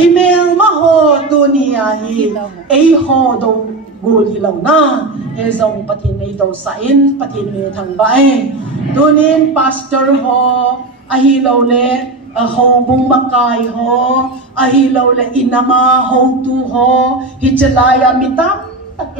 email ma ho dunia hi ay ho dong gul hilaw na e zong pathin ay daw sain pathin ni thang bai dunin pastor ho ahilaw le ho bung makai ho ahilaw le inama ho tu ho hichalaya mitam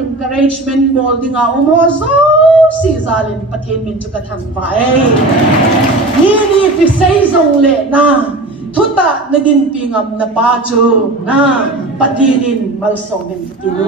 encouragement bol dinga umo so si zalin pathin min chu ka thang bai ni pi sei zong le na thuta na din pingam na pa chu na patinin malsong hin tinu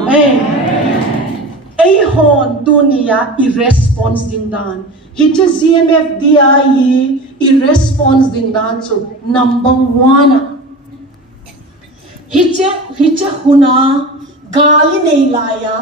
ai hon dunia i response din dan hi che ZMF DI i response din dan chu number 1 hi che huna gali nei laya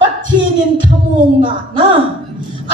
patinin thamung na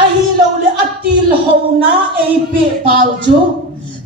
ahi lo le atil ho na ap pal chu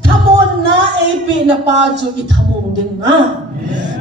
thamon na ap na pa chu I thamung din na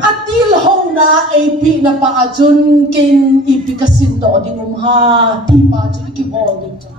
atil ho na ap na pa chun kin ipikasin do dingum ha ti pa chu ki hol din chu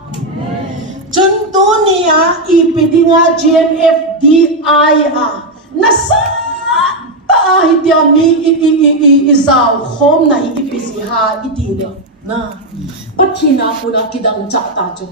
chun to niya ipidinga GMF DI na sa ta hidia mi isaw hom na ipisi ha itile na pathina puna kidang cha ta chu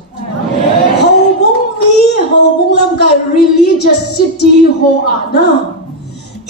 hobung lam kai religious city ho na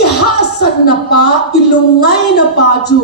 ihasan na pa ilungay na pa chu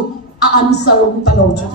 aansarong talo chu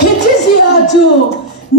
kitisi chu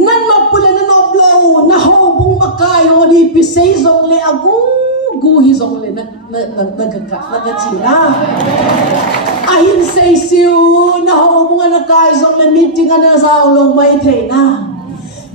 nan mapula na noblo na hobung makayo ni pisay zong le agu hi zong le nagachina ahin say siu na hobung na kai zong le meeting na sa ulong mai the na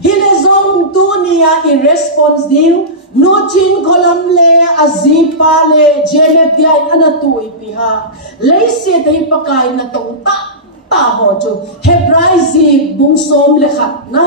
hile zong tu niya I response din no chin kolam le azipa le GMF DI anatu ipiha leise dai pakai na tong ta ho chu hebraizi bung som le khat na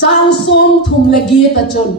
chang som thum le gi ta chun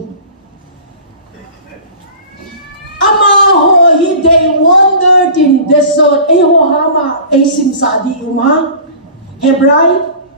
a Ama ho he they wandered in desert. Ho hama sim sadi uma.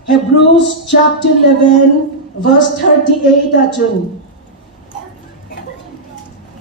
Hebrews chapter 11 verse 38 achun.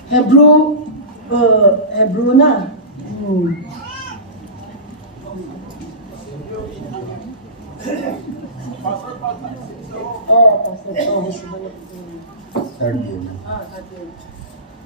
Hebrew na.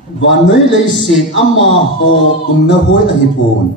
Và nơi lấy xịt ama ho na hoi a hipon.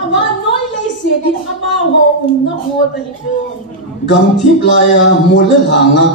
Ama nơi lấy xịt in ama ho na hoi a hipon. Gam thip laya mole hanga.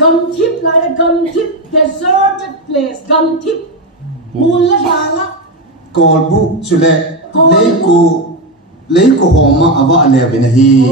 Gam thip deserted place. Gam thip mole hanga. Call bu chule lấy cô homa ava alevin hi.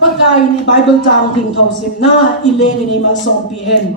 Pagkai ni Bible tang ting thong sim na ileni ni malsom pihen.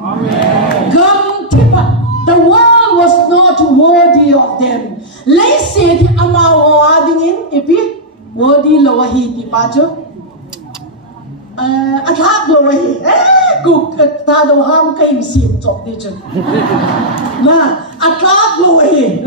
Gam tipa, the world was not worthy of them. Lay said ama wading in ipi worthy lowahi tipacho. Athak lowahi. Kuk ta do ham kaim sim chok di chun. Na athak lowahi.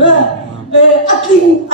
Ating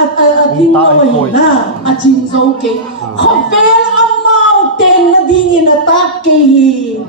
lowahi na ating zoke. Khopel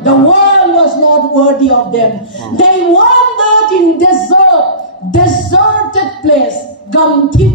the world was not worthy of them. They wandered in deserted place. Gamtip.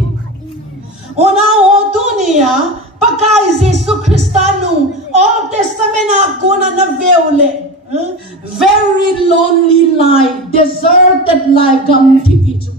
Ona o dunia, pagka Jesus Christano, Old Testament ako na veule. Very lonely life, deserted life. Gamtip ito.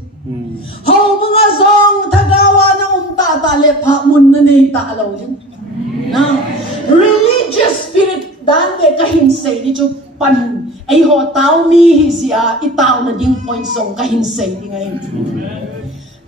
How mga zong tagawa na umtatale pa mun na naitalaw yun. Now, religious spirit dan de kahinsay di chu pan ay ho tao mi hisia itaw na ding point song kahinsay di ngayon.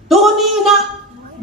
Tuni na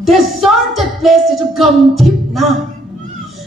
deserted place di chu gamtip na.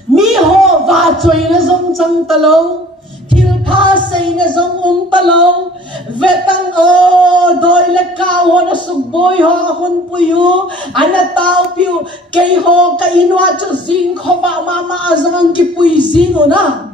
Mi ho va choy na zong chang talo, tilpa say na zong talo, vetang o doy le ka ho na sugboy ho akon puyo, anataw piyo kay ho kainwa chu zing ho ba mama azang kipuy zing o na.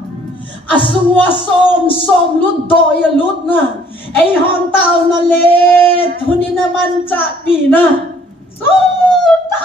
Asungwa som lut doya lut na. Ay hon tao na let huni naman cha pina. Suta.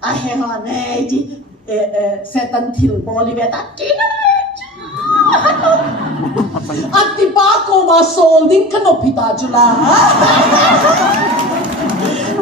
Ay hon ay di setan til boli beta kina. At di pa ko ba solding kanopita jula.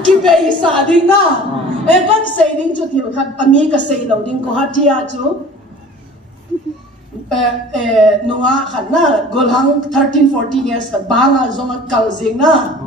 Kibay sa ding na. Evan say ding chu til khat pami ka say law ding ko hatia chu. Nunga khat na golhang 13-14 years kat banga zong kalzing na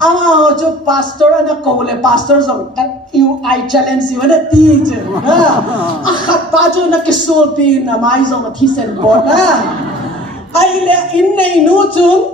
ama jo pastor na kole pastor zong you I challenge you na teacher na akhat pa jo na kisul pin na mai zong thisen bod na ai le in nei nu chung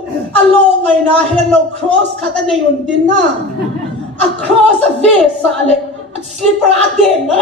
along ai na hello cross khat na yun din na across a face sa le slipper again na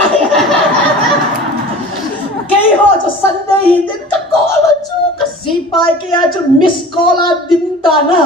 kay ho sa Sunday hindi ka call chu kasi pa kaya chu miss call din ta na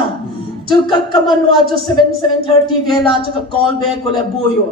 chu ka kamanwa chu 7:30 vela chu ka call back ko le buyo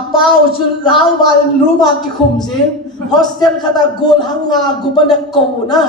apaw chu law ba luma ki khumse hostel khata gol hanga gubana ko na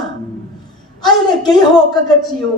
ai le kay ho ka ka chiu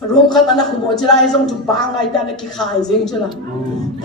room khata na khumo chira isong chu bangai ta na ki khai jing chu na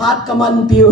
phat kaman piu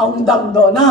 ang dam do na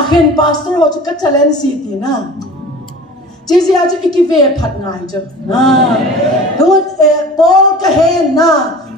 akin pastor ho chu ka challenge city na chizi a chu ikive phat ngai chu na don Paul ka hen na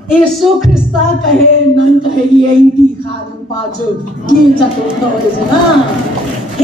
Yesu Krista ka hen nan ka he yeng ti kha ding pa chu ki cha to do is na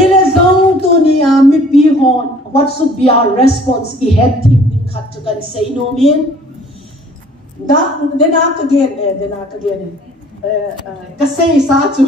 ile zong tu ni a mi pi hon what should be our response I had thing din khat chu kan say no min da then again kasay sa chu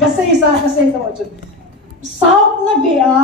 kasay to chu south na via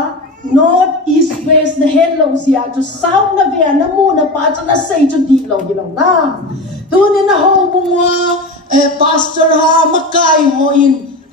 north east west na hello siya chu south na via na muna pa chu na say chu di lo na tu ni na ho bunga pastor ha makai ho in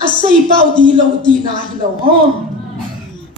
asay pa di lo di na hilo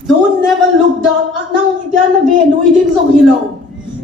don't never look down nang ida na ve no idin zong hilo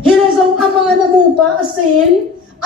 hila zong ama na mo pa asin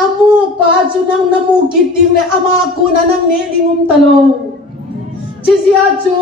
amu pa junang namu kiting le ama ko na nang ne dingum talo chizia chu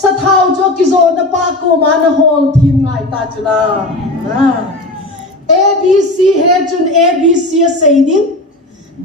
sa thau jo kizo na pa ko ma na hol thim ngai ta chula abc he chun abc say din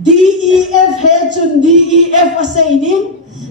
DEF he chun DEF asay ding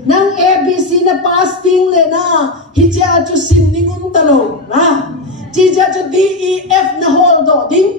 nang ABC na fasting le na hicha chu sin ningum talo na chicha chu DEF na hold do ding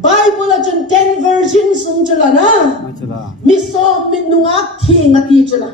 Bible a chun 10 versions sung chula na miso min nungak thing ati chula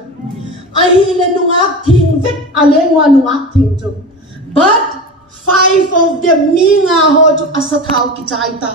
ai le nungak thing vek alengwa nungak thing chu but 5 of them minga ho chu asathau ki chaita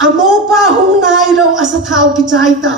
amo pa hung nai lo asathau ki chaita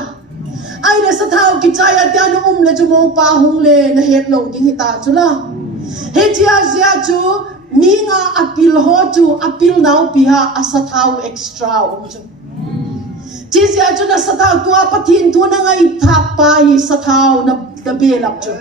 ai na sathau ki chaya tian le chu mo pa hung le na het lo ding ta chula he chia sia chu minga apil ho chu apil nau piha asathau extra chu chi sia chu na sathau tua pathin tu na ngai thak pa hi sathau na be lap chu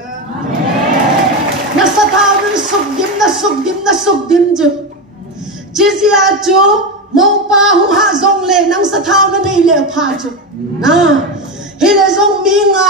na sathau na suk dim chu chi sia chu mo pa hung ha zong le nang sathau na nei le pha chu na hele zong minga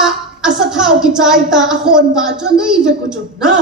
asathau ki chaita akhon ba chu nei je ku chu na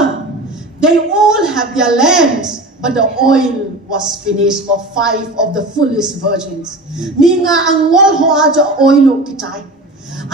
they all have their lamps but the oil was finished for 5 of the foolish virgins minga angol ho aja oil ki chai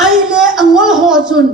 ai le angol ho chun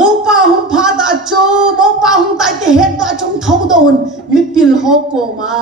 mo pa hum pha da chu mo pa hum tai te het da chung thau don mi pil ho ko ma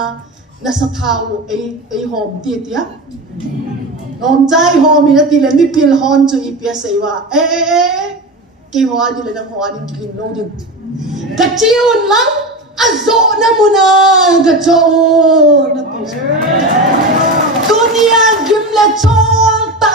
na sathau ei hom ti tia Om chai hom ni ti le mi pil hon chu I pia sei wa ki ho ni le nang ho ni kin lo din ka chiun lang azo na muna ga cho na ti dunia gim la chol ta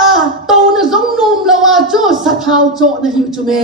to na zong num la wa chu sathau cho na hiu chu me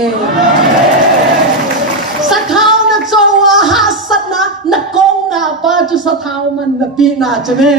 sathau na cho wa ha sat na kong na pa chu sathau man na pi na chu me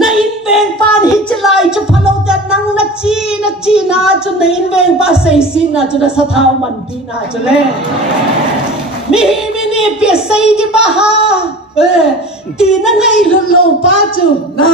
na in veng pan hit lai chu phalo da nang na chi na chu na in veng pa sei si na chu na sathau man pi na chu le mi ni pe sei di ba ha ti na ngai lo pa chu na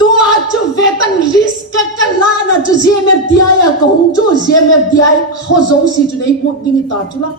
tu a chu vetan risk ka la na chu gmf dia ya kong chu gmf dia ho zo si chu nei ku ding ta chu la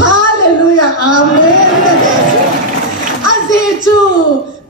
hallelujah amen aze chu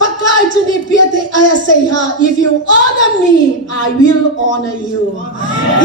pakai chu ni piete I say ha if you honor me I will honor you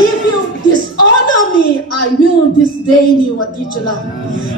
if you dishonor me I will disdain you what you la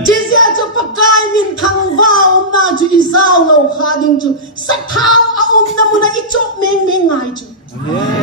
jizya chu pakai min thang va na chu isao lo kha ding chu sathau a na mu na I chok meng ngai chu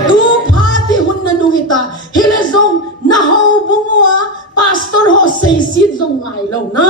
tu pha ti hun na nu hita hele zong na ho bungwa pastor ho sei sit zong ngai lo na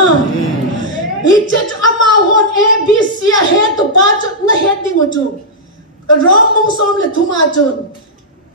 iche chu ama hon ABC he to pa chu na he ding chu rom mong som le thuma chun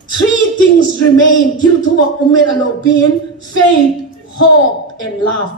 3 things remain till thuma umen alo pin faith hope and love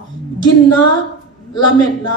ginna lamet na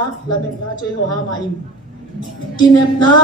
choi ho ha ma im kinep na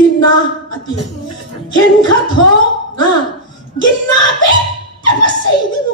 inna ati hen kha tho na ginna pe pa sei ding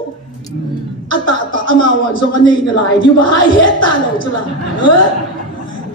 ata ama wan zong anei na lai di ba hai het ta lo chula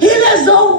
he le zong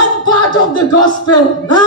one part of the gospel na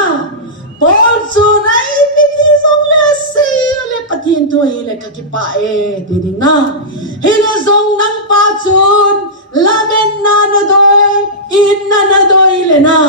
Paul so nai piti zong le se le patin to le ka ki pa ti ding na he le zong nang pa chun lamen na doi in na doi le na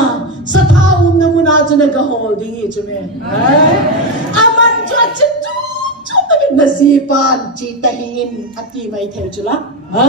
sa thau na mu na chu na ka holding I chu me aman chu chu nasipan citahin ati may thay chula ha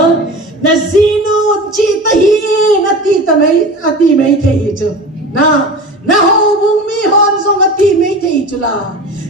nasinun citahin ati may thay chu na ho bung mi hon song ati may thay chula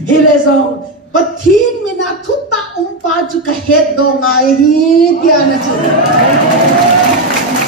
hele song pathin mina thutta pa chu ka het do ngai hi tia na chu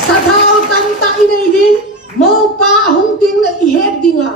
sathau tam ta inai din mo pa hung ting la I het dinga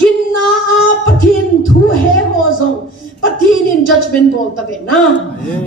ginna a pathin thu he ho song pathin in judgment bol tabe na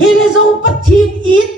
hele zong pathin it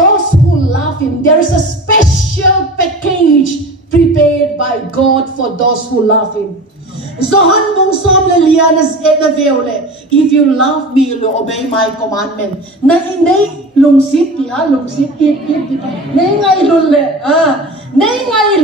those who love him there is a special package prepared by God for those who love him zohan bong som le lianas eta veole if you love me you will obey my commandment na inay lungsit it nei ngai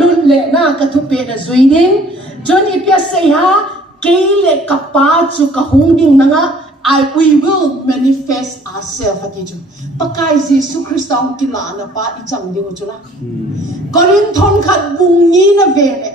lun le na kathupe na zuiding John ipia say ha Kele kapa chu kahungding nanga we will manifest ourselves atiju pakai Jesus Christ ang kilala pa ichang ding chula Korinthon khat bungi na vele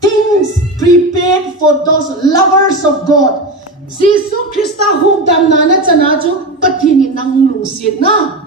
ti things prepared for those lovers of God. Jesus Christa hugdam nana chanaju patinin nang lungsin na.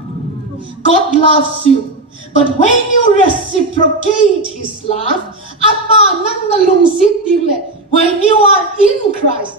God loves you, but when you reciprocate His love, ama nang nalungsin dile. When you are in Christ,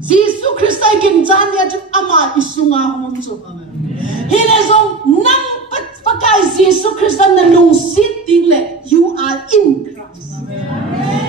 Jesus Christa ginjan ya ju ama isunga humju. Hilezong nang pagkai Jesus Christa nalungsin dile, you are in Christ.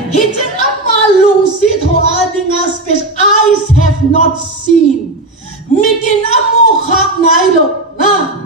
Hijin ama lungsit ho adinga space eyes have not seen. Mitin amu khak nailo na.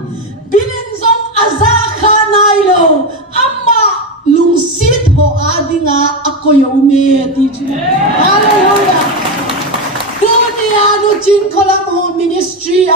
Binin zong azaka nailo ama lungsit ho adinga ako yume diju. Hallelujah. Dunia nu jin kolam ho ministry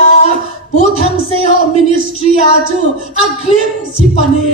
puthang se ho ministry ju aglim sipane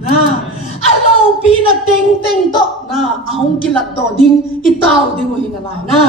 na. Alo pina ting ting to na ahong kilat to ding itaw ding mo hinalay na.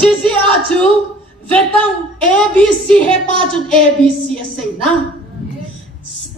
Jisi aju vetang ABC hepa jun ABC say na.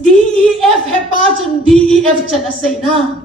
DEF hepa jun DEF chan say na.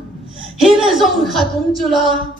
Hilezong khatum jula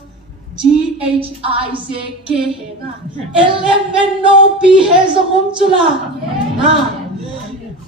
GHIZK he na. LMNOP hezong jula na.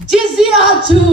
Jisi aju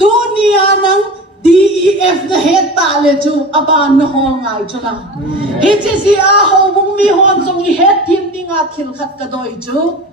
dunia nang DEF na heta le ju aban na ho ngai chu la. Hiti si a ho bung mi hon song I het tim ni nga thil khat ka doi chu.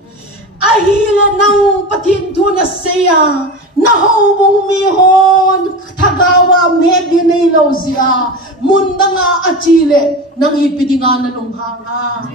A hi le nang patin tu na seya na ho bung mi hon thagawa me di nei lo zia mun na nga achile nang ipidi nga na lung hanga.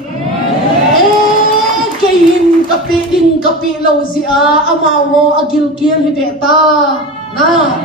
Kayin kapi din kapi lo zia amawo agil kil hibeta. Na,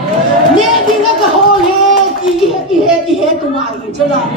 hindi nga kahole, ihe tumahin sila.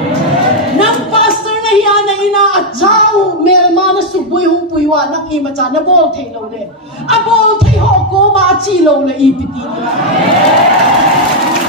Nang pastor na hiya na ina at sao, melma na suboy hong puywa ng imatsa na bol tay lo le. A bol tay hoko maachilaw na ipiti nila.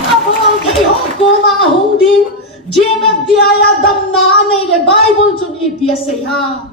A bol tay hoko maahong din, GMFDI damnaan na ile Bible chun ipiyasay ha.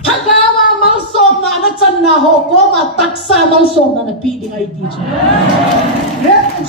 Tagawa malsom na natsan na hoko mataksa malsom na napidi nga iti dyan.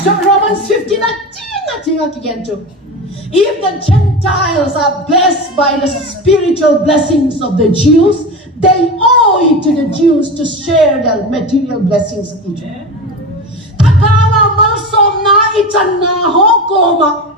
So Romans 15 if the Gentiles are blessed by the spiritual blessings of the Jews, they owe it to the Jews to share the material blessings of each other. Tagawa malsom na itan na hokoma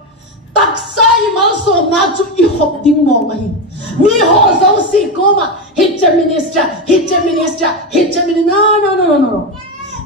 taksay malsom na chu ihop ding mo ngayon. Mi ho si koma hitcha ministra no.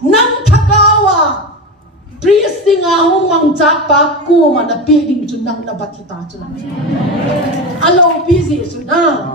Nang tagawa priest nga hong mangchak pa ko manapiding chunang nabatita chunang. Alo busy chuna.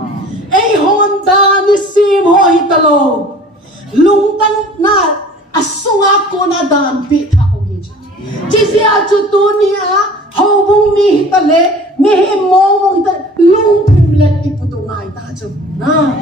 Ay honda ni sim ho hitalo. Lungtang na asunga ko na dan pita ugi. Jisi achutunia hobong mi hitale mi mo hita lungtim let iputungay ta chuna.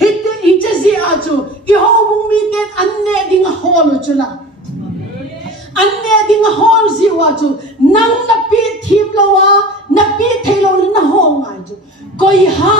Hiti jisi achu ihobong mi den anne ding holo chula. Anne ding hol siwa chu nang napit himlawa napit hello na hol ngai chu koi ha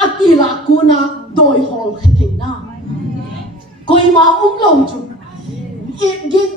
atila kuna doi hol khena koi ma umlong chu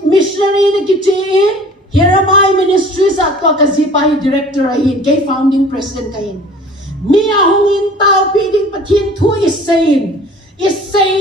missionary ne kitin here am I ministries at ka zipai director ahin kay founding president kahin mi ahungin tao piding pathin thu isain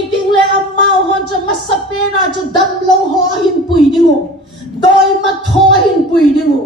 ding le amma hon cha masapena chu damlo ho hin pui dingo doi mathoin puidingu.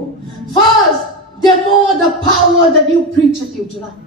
First, the more the power that you preach at you tonight.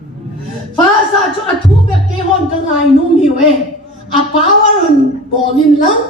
First, atu be ke hon ka ngai num hiwe. A power on bolin lang.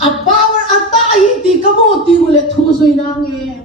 A power atai ti kamo ti ule thu soi nang e.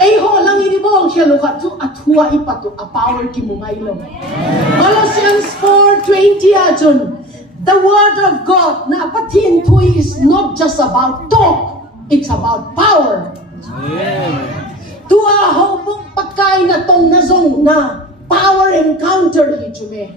Ei ho lang ini bol khelo khat chu athua ipatu a power ki mungai lo. Colossians 4:20 ajun. The word of God na patin tu is not just about talk, it's about power. Tua hobong pakai na tong na zong na power encounter hi chume.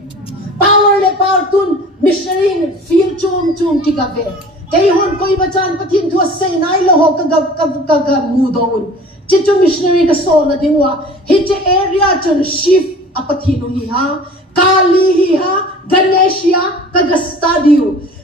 Power le power tun missionary feel chum kikave. Kay hon koi bachan patin tu say nai lo ho kaga mudon. Chichu missionary ka so na dingwa hiche area chun shift apatino hi ha. Kali hi ha Ganesha kaga study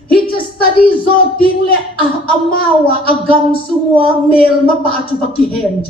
he just study zo tingle amawa agam sumwa mel mapachu pakihen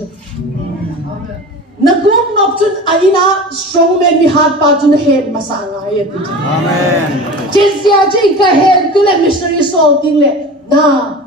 nagum ngap chun aina strong man mi hat pa chun head masanga ye ti Amen. Jizia ji ka head tu le missionary soul ting le na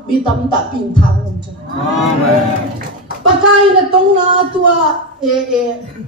mi tam ta pin thang chun Amen. pakai na tong na tua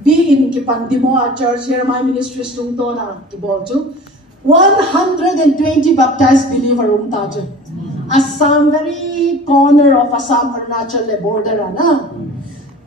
be in ki pandimo a church here my ministry sung to na ki bol chu 120 baptized believer ta chu Assam very corner of Assam Arunachal border na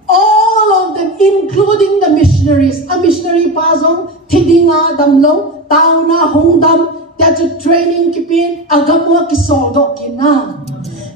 all of them including the missionaries a missionary pasong tidinga damlo tauna hongdam that training kipin agamwa kisoldo kina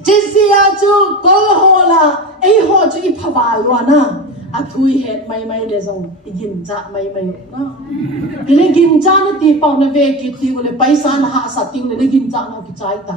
Jizia chu kolhola ei ho chu iphawa na athui het mai le zong igin cha mai na ile gin cha na ti pau na ve ki ti le paisa na ha sa ti le gin cha na ki chai ta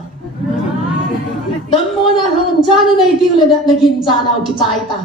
dam mo na ron cha na nei ti le na gin cha na ki chai ta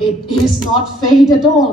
it is not faith at all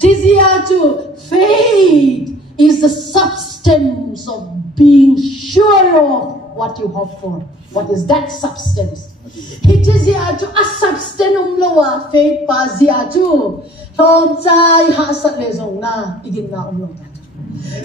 Jizia chu faith is the substance of being sure of what you hope for. What is that substance? It is to a substance loa faith pa ziatu. Tom chai ha sat le zong na igin na lo ta.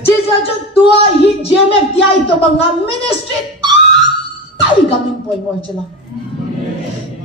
Jizia to tua hi GMF dia ito mga ministry ay gamin po mo chila.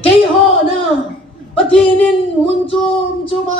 Kay ho na patinin munchum chuma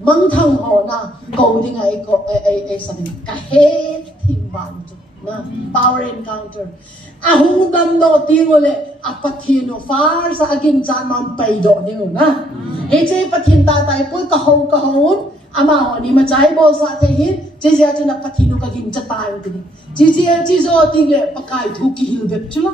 mang thang ho na go ding ai ko ai sabi ka he timban na power encounter ahung dam do tingole apathino far sa agin chan man paido ni na he che pathin ta tai pui ka ho ama ho ni ma chai bol sa the hin che ja chuna pathino ka gin cha tai ti ji zo tingle pakai thu ki hil bep chula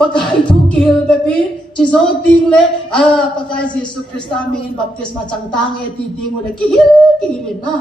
pakai thu ki hil bepi ji zo tingle pakai Jesus Christa min baptisma changtang e ti tingole ki hil na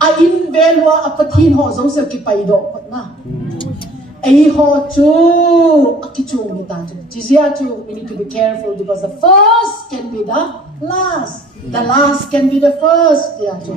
a in velwa apathin ho zo se ki paido na ai ho chu akichu ni ta jizia chu we need to be careful because the first can be the last can be the first ya chu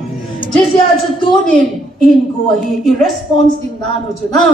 jizia chu tunin in go hi irresponse din na no chu na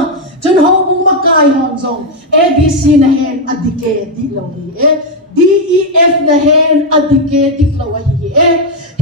chun ho bung makai hon zong abc na hen adike di lo hi def na hen adike di lo hi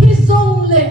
hi zong le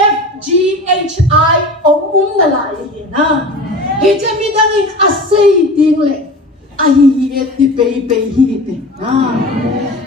FGHI na la ye na he je mi dang in asay ting le ahi et ti pe hi te na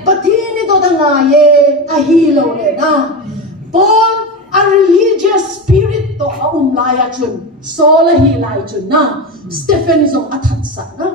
patini to dang ye ahi lo le na Paul a religious spirit to la ya chun sola hi lai chun na Stephen zo athatsa na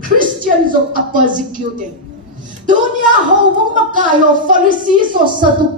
Christians zo persecuted dunia ho bung makayo Pharisees o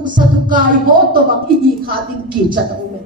sadukai ho to bang idi khating kicha na ume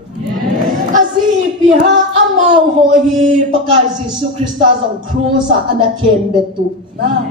asi piha amau ho hi pakai Jesus Christa zong cross anaken betu na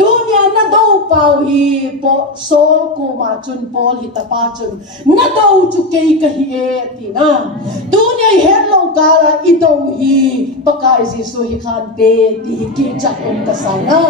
dunia na do pau hi po sol ko ma chun Paul hi tapa chun na do chu kei ka hi ti na dunia hello kala ido hi pakai Jesus hi khan pe ti hi kicha on ta sana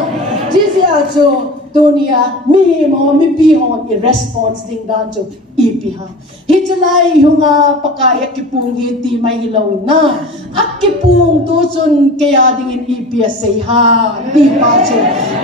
jizia chu dunia mi mo mi pi ho i response ding dan chu ipiha hitlai hunga pakai akipung hi ti mai lo na akipung to chun kaya ding in ipia sei ha ti pa chu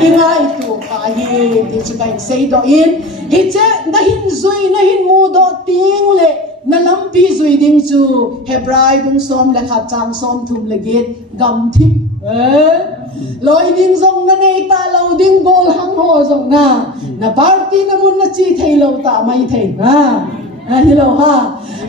ingai tu ka hi ti chu kai sei do in hiche na hin zui na hin mu do ting le na lampi zui ding chu Hebrai bung som le kha chang som thum le git gam thip loi ding zong na nei ta lo ding gol hang ho zong na party na mun na chi thei lo ta mai thei na hello ha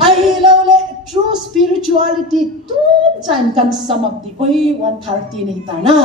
ai lo le true spirituality tu chan kan samap di oi 130 nei ta na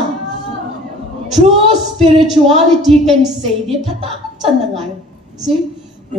true spirituality can say di thata chan na ngai see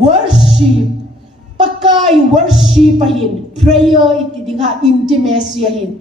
worship pakai worship hin prayer iti dinga intimacy hin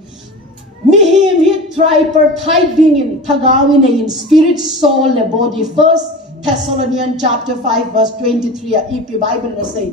Mihim hit tripartite being in Tagawin in spirit, soul, and body. 1 Thessalonians chapter 5 verse 23. EP Bible say,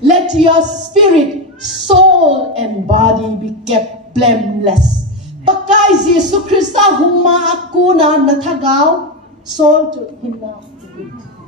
let your spirit, soul, and body be kept blameless. Pakai Jesus Christa huma akuna na Tagaw, soul to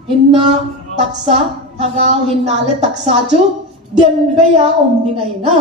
hinna taksa Tagaw hinna le taksa chu dembeya omningayna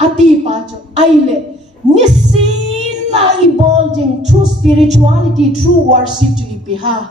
ati pa chu aile. Nisina evolving true spirituality, true worship to ipiha.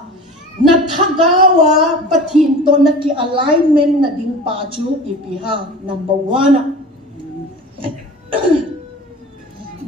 na thagawa pathin to na ki alignment na ding pachu ipiha. Number 1,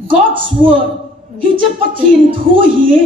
God's word hije pathin thu hi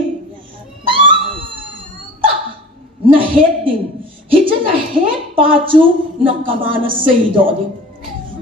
na heading hije na head pachu na kamana sei do ding.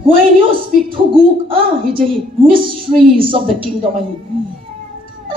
When you speak to Guk, hije mysteries of the kingdom ahi.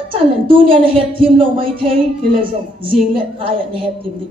Talan dunia na het tim lo mai thei hilezom jing le aya na het tim di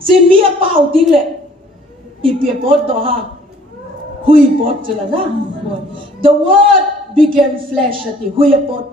si mi a pau ting le ipi pot do ha hui pot chula na the word became flesh ati hui pot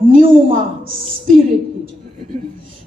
pneuma spirit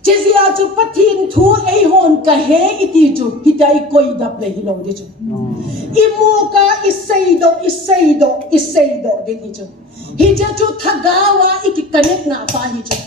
chezi a chu pathin thu ei hon ka he iti chu hitai koi dap le hilong di chu imu ka isei do de hi chu hija chu thagawa ikikanet na pa hija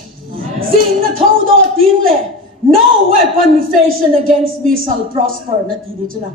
sing na thodo tin le no weapon fashioned against me shall prosper na ti chuna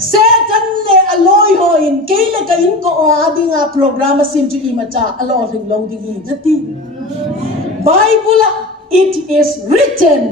Satan le aloy ho in kele ka in ko adinga programa sim chu imacha alo ring long ding hi nati Bible it is written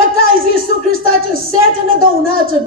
pakai Jesus Christa chu Satan na do na chu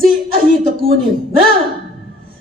zi ahi to kunin na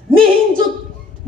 mi hinju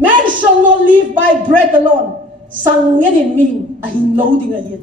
man shall not live by bread alone. Sangedin ming ahin loading a yet.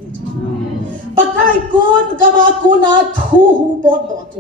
Pakai kun kama kuna thu hum pot dot.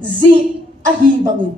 Zi ahi bangin.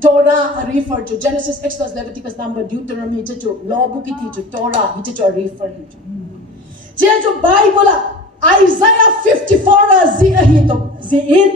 Torah refer to Genesis, Exodus, Leviticus, Number, Deuteronomy, to law book to Torah, it to refer to. Je Bible Isaiah 54 zi ahi to zi in.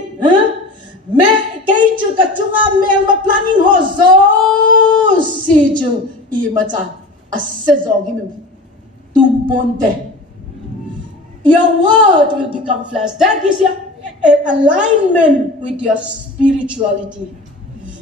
Me kay chu kachunga me ma planning ho zo si chu I macha assezo gi me tumponte. Your word will become flesh. That is your alignment with your spirituality.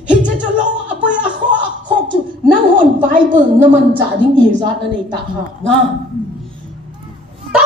Hita chu lo apoy ako chu nang hon Bible naman cha ding izat na nei ta ha na. Ta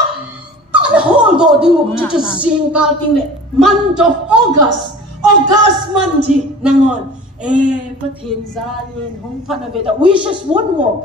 hold on ding chu sing ka ting le month of August month nangon pathin zalin hong phana beta wishes won't work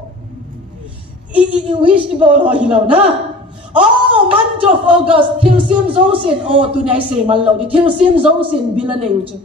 I wish ni bol ho hilaw na month of August til sim zosin tunay say malaw di til sim zosin bilanay uchu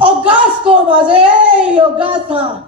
August ko maze August ha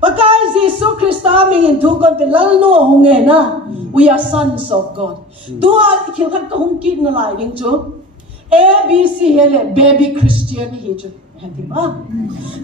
pakai Jesus Christa ming in tugon pilal no honge na we are sons of God dua khilkhat ka hong kid na lai ding chu ABC hele baby Christian hiju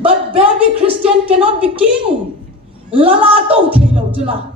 but baby Christian cannot be king lala to thilo chula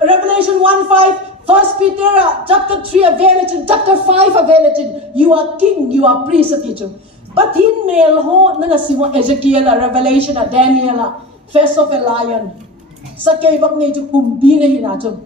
Revelation 1:5 1 Peter chapter 3 available chapter 5 available you are king you are priest hiju but in male ho na simo Ezekiel Revelation Daniel face of a lion sakay bak ni chu kumbi na hinacho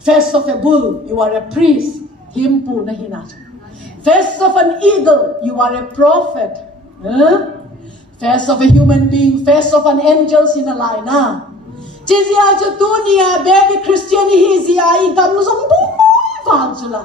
face of a bull you are a priest himpu na hinacho face of an eagle, you are a prophet. Face of a human being, face of an angel in a line. Jizia Jatunia, baby Christian, he's I gamzong Fansula.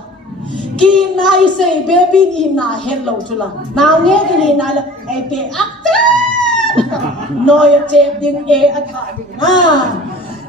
Kin I say, baby in a hello chula. Now, Negin a pay actor. No, you're taking a attarding.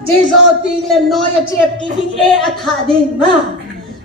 Jizo thing and no, you're taking a attarding.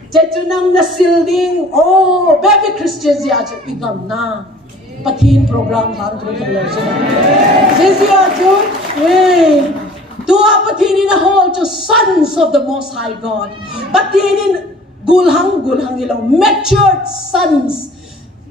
Jetunang nasilding baby Christians ya ju igam na pathin program han ko khelo ya ju dua pathin in a whole to sons of the most high God pathin in gulhang ilaw matured sons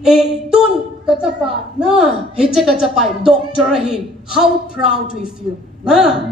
tun kachapa na heche kachapa doctor hi how proud we feel na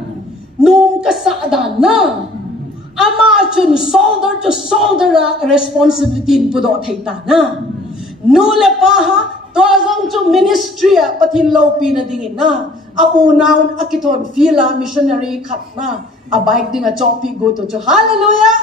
nung kasadan na ama chun shoulder to shoulder responsibility in pudo thaita na nule pa ha to azong chu ministry pathin lo pi na dingin na aunaun akiton fila missionary khat na a bike ding a chopi go to chu hallelujah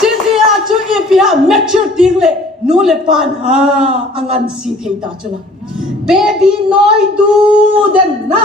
chizia chu ipia mature ding le nule pan angan si thaita chula baby noi du den na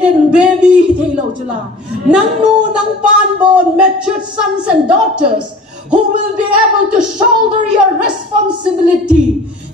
then baby thilo chula nang nu nang pan bon matured sons and daughters who will be able to shoulder your responsibility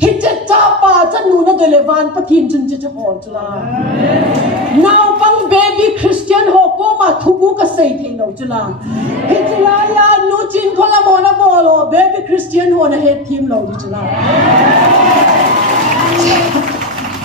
hiteta pa chanu na delevan pathin chun che hol chula now pang baby Christian ho ko ma thubu ka sei thilo chula hitla ya nu chin khola mona bolo Christian ho na head team lo di chula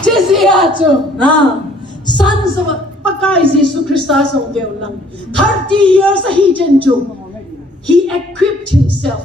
Jezia chu na sons of pakai Jesus Christus ong veo lang 30 years he jen chu he equipped himself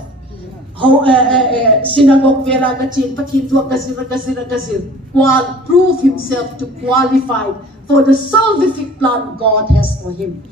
synagogue vera kachin pathin tua kasir while prove himself to qualify for the salvific plan God has for him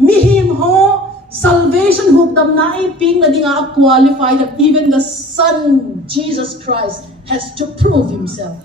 mihim ho salvation hukdam na ping na dinga qualified that even the Son Jesus Christ has to prove himself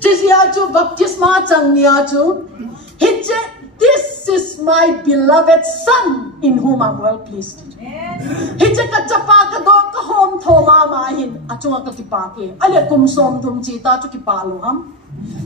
Jesiya chu baptisma chang niya chu this is my beloved Son in whom I'm well pleased Hije ka chapa ka do ka hom thoma mahin achunga ka kipake ale kum som thum chita chu kipalo ham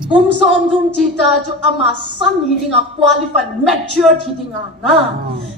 kum som thum chita chu ama Son hidinga qualified matured hidinga na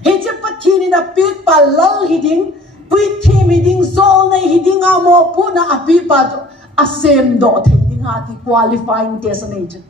hije pathini na pit palal hiding pit thim hiding zol nei hidinga mo puna apipa chu asem do hidinga ti qualifying destination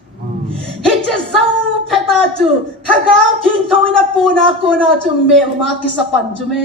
Hije zau peta chu thagao thin thoina puna kona chu me ma kisapan chu me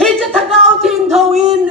Hije thagao thin thoin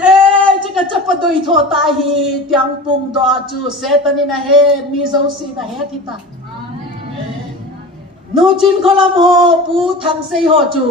chika chapadoi tho ta hi tiang pung do chu setani na he mi zo si na he thita no chin kolam ho pu thang sei ho chu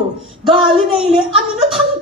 gali nei le amino thang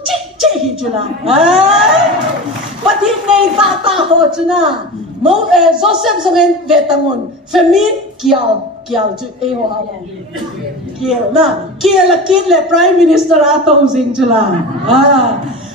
che hi chu na patin nei ta ho chu na Mo Joseph zongen vetangon femin kial chu ho ha kial na kial la kid le prime minister atong sing chula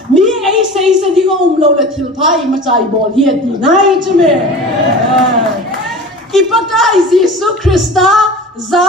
ni ai sei se di go lo la thil phai ma chai bol hi ti nai chume ipakai Jesus Christa za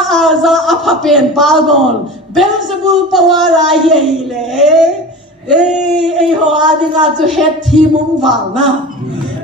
aphapen palgon Beelzebul pawara hi le ho adinga chu het thimum wang na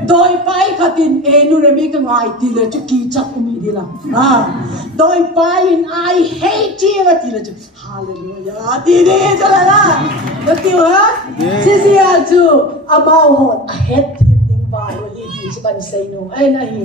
Doi pai khatin enu remi ka ngai ti le chu ki chak umi dila doi pai in I hate you ti le chu hallelujah ti de chala la ti ha sia chu amao hot ahead thing bai lo hi ban say no ai na hi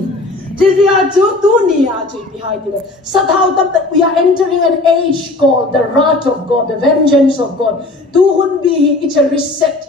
sia chu tu ni a chu behind it somehow that we are entering an age called the wrath of God the vengeance of God tu hun bi it's a reset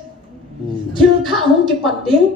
til tha hung ki panding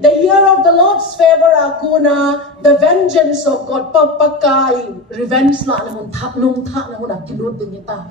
The year of the Lord's favor akuna, the vengeance of God papakai, revenge la na lung tha na huna kilud din ita.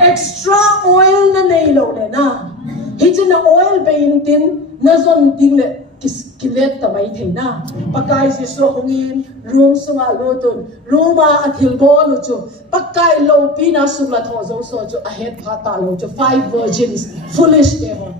Extra oil na nailo le na. Hijin na oil bayin tin na zon ting le kilet ta mai the na. Pakai si so hungin room sunga lotun, ruma athil bo lu chu. Pakai lo pina sula thozo so chu ahead phata lo chu 5 virgins foolish they ho.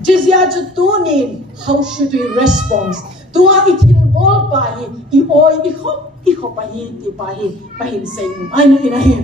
Jizya chu tunin, how should we respond? Tua itin bol pahi, I oi iho pahi ti pahin say I know in a him.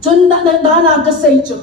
Chunda na ka say chu.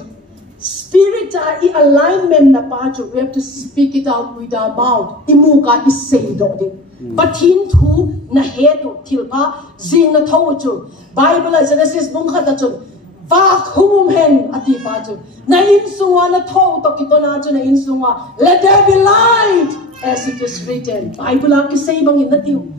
Spirit I alignment na pa chu. We have to speak it out with our mouth. Imuka is say do din. Patin tu na hedo tilpa zing na tho chu. Bible Genesis bungkha ta chu. Vak humum hen ati pa chu. Na insunga na tho to kito na chu na insunga. Let there be light as it is written. Bible ang kisay bang inatiu.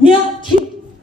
Nya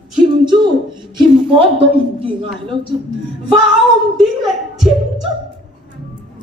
tim chu tim bod do indi ngai lo chu. Vaum ding le tim chu.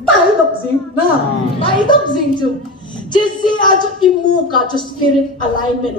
Tai dok zing na. Tai dok zing chu. Jisi a chu imuka chu spirit alignment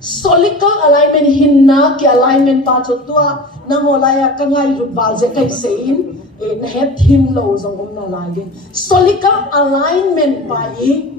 solical alignment hinna ki alignment pa chu tua nangolaya kangai rubal je kai sein na het him lo zong om na lagin solical alignment pa I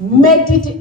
meditate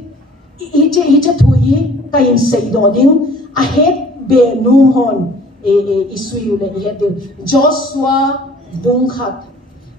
ije thui kain sei do ding a het be nu hon isui le het Joshua bungkhat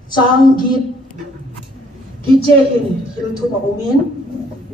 changgit kije in hilthuma umin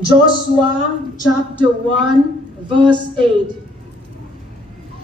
Joshua chapter 1 verse 8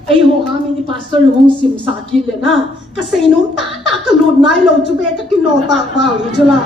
ay ho kami ni pastor hong sim sakit le na kasi nung ta kalud nai lo chu be ka kinota pa ni chula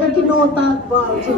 ka kinota pa chu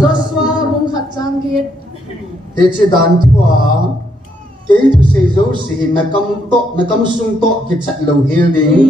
Joshua bung khat changgit Echi dan thua ke thu se zo si na kam sung to ki chat lo hil ding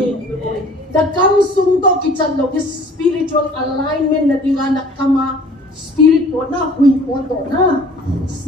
the kam sung to ki chat lo is spiritual alignment na dinga na kama spirit po na hui po to na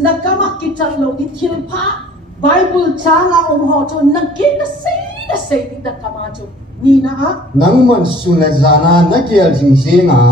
nakama ki chat lo di thil pha Bible changa ho chu nakin na say di da kama chu ni na nang man sun le zana na kial jing zinga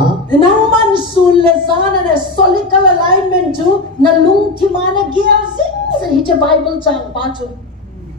nang man sun le zana na solical alignment chu na lung thi mana gial zing se hi Bible chang pa chu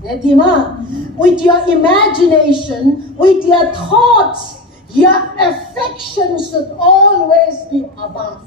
Etima, with your imagination, with your thoughts, your affections should always be above.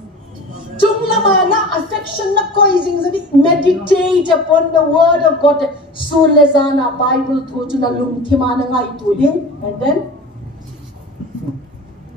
Tumlamana affection na koising sabi meditate upon the word of God. Sun lezana Bible tu na lumtimana ngai tuding, and then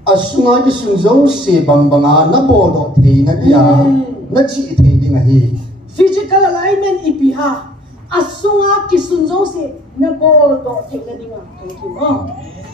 asunga ki sunzo se bangbanga na bolo the na ya na chi the ding hi physical alignment ipiha. Asunga kisunzo se na bol do tingna dinga tungki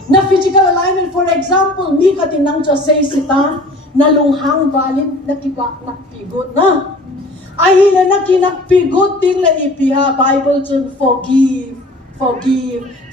na physical alignment, for example mi katinang cho say sita na lunghang valid na kiba na pigot na ahila na kinakpigot ting la ipiha Bible chun forgive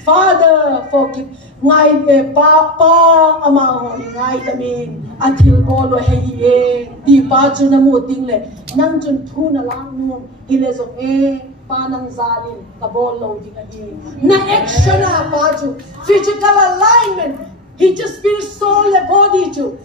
Father forgive ngai be pa ama ho ngai damin until bolo hei di pa chun na mo ting le nang chun thu na lang nu hile zo panang zalin kabolo dingahi na action na paju physical alignment he just feels soul and body ju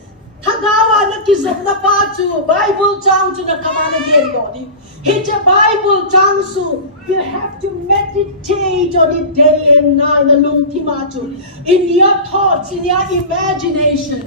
thagawa na kizok na paju Bible chang ju na kamana gen body he je Bible chang su you have to meditate on it day and night na lung timaju in your thoughts, in your imagination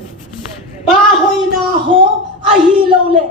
ba hoi na ho ahilo le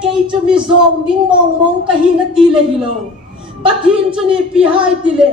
kay ju mi zong ding mong kahina tile hilo Batin chu ni pihai tile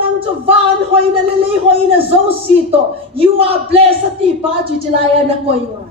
nang chu van hoi na lele hoi na zo sito you are blessed ti pa chi chilaya na koi nga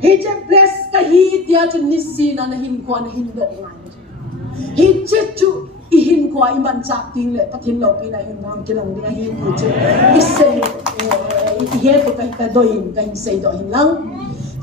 he je bless ka hi tia chu ni si na hin ko na hin do nga he je chu i hin ko i man chak ting le pathin lo pi na hin ngam kilang dia hin ku chu i se i he ka do hin ka hin se do hin lang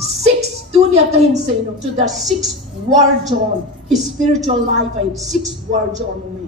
6 dunia ka hin se no to the 6 war zone spiritual life ay 6 war zone me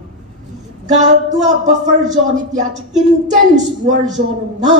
gal tua buffer zone itiya intense war zone na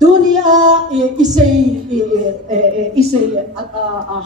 dunia isay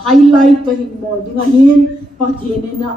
highlight pa hin mo di ngahin pathin na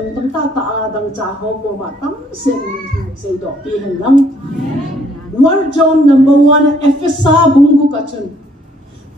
lung tang ta dang cha ho ko ma tam sen say do pi hin lang war zone number 1 efesa bungu kachun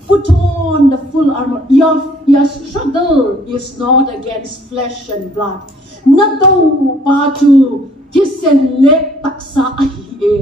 put on the full armor. Your struggle is not against flesh and blood. Not though patu kisen le taksa ahi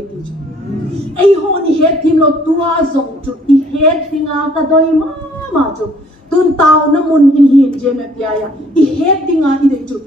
ay hon ihet him lo tua zong tu ihet hinga ka doi mama tu tun tao na mun in hin je me piaya ihet dinga ide tu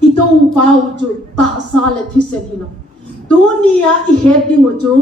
ito pau tu ta sa le kisen hino dunia ihet dingo tu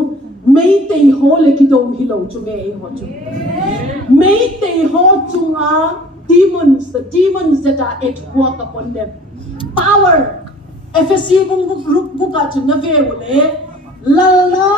May they hold a kidom hilo to me ho chu. May they hold to demons, the demons that are at work upon them. Power. FSC group buka chu na ve ule. Lala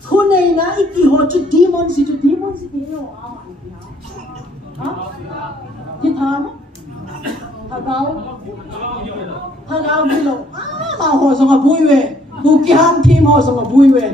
thunay na iti ho chu demons iti ho ama iti ha. Kita mo? Hagaw hilo. Ma ho so nga buiwe. Bukihan team ho so nga buiwe.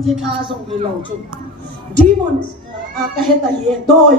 Thita song below chu demons kaheta ye doi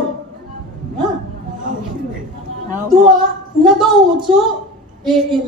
tua na do chu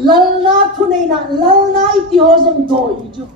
lalna thunei na lalna iti ho song doi chu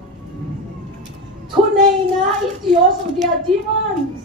thunei na iti ho song they are demons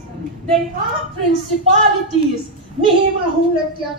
they are principalities mihima hung le kya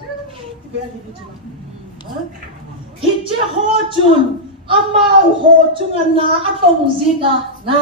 hije ho chun amau ho chunga na atong zika na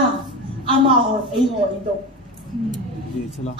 amao ay ho ito.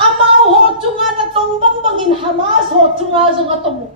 Amao ho tunga na tong bangin Hamas ho tunga zong atong.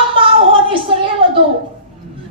Amao ho Israel do.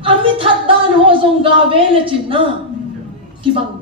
Amit haddan ho zong gavele chinna. Kibang.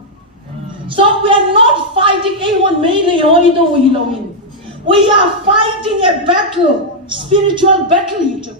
So we are not fighting anyone mainly ho ito hilawin. We are fighting a battle, spiritual battle ito.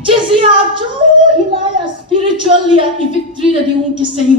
Jizya jo hilaya spiritually a victory na yung kisay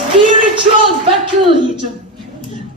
spiritual battle ito.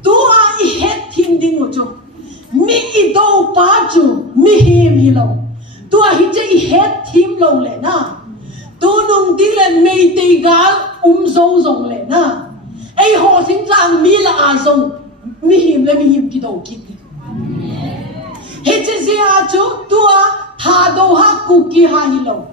Tua ihet hindi mo jo. Mi ido pa jo mi him hilaw. Tua hije ihet him law le na. Tunong dilen may tigal zong le na. Ay ho sing lang mi la azong mi him kidaw kiti. Hejizia chu tua thado ha kuki ha hilo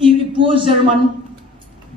ipu German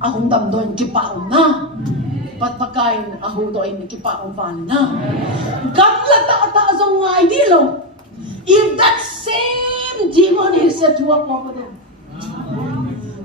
ahong damdoin kipaon na. Patpakain ahong doin kipaon van na. Gamla ta zong ngai dilo. If that same demon is at work over them.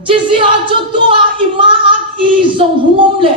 Chizia chutua imaak izong humomle.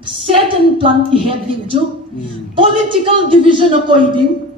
Satan plan iheding ju. Political division ako idin.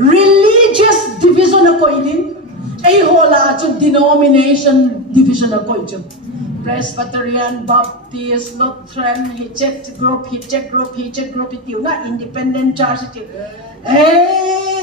Religious division ako idin. Ay hola ju denomination division ako idin. Presbyterian, Baptist, Lutheran, Hitchet group, itiw na independent church itiw.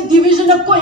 Division ako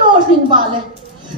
Lord rin bale.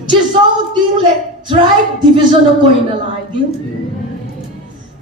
Chizo ting le tribe division ako inalay din.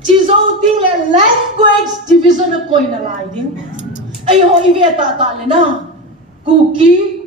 Chizo ting le language division ako inalay din. Ay ho ibeta ta le na. Kuki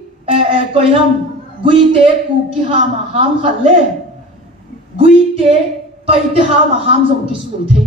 koyam guite kuki hama ham khalle. Guite paite hama ham zong kisul the.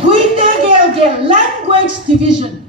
Guite gel language division.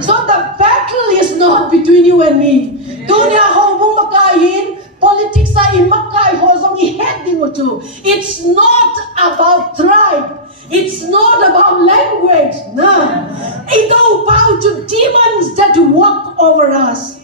So the battle is not between you and me. Dunia hobung makain, politics ay makai hozong iheding utu. It's not about tribe. It's not about language. Nah. It's about the demons that walk over us.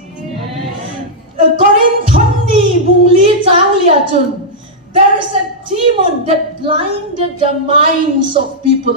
Korinthoni bungli changlia chun. There is a demon that blinded the minds of people.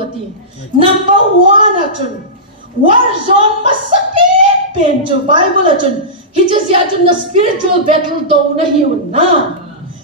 Number one achun. War zone masakit pen to Bible achun. He just yachun na spiritual battle do na hiun na.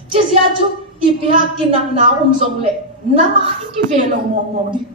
Just yachun ipiha kinang na zong le. Nama ikivelo mong di.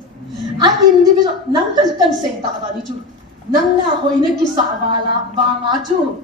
Individual nang kan senta ka di chu. Nang na hoy na kisa bala ba nga chu.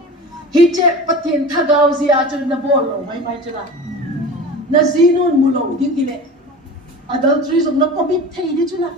Hiche patin thagaw siya chu na bolo may chula. Na zinon mulo di kile. Adultery zong na commit thay di chula.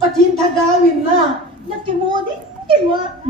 Patin tagawin na nakimodi kiwa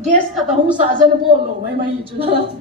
guess katahong sa asan bolo may chula.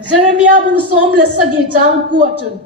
Jeremiah bung som le sagi chang kuachun.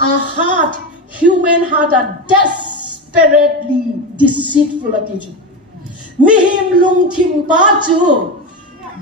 A heart, human heart are desperately deceitful at each. Mihim lung tim pa chu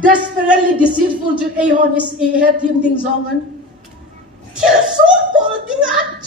desperately deceitful to ahon is head him ding zongan. Til so bol ding at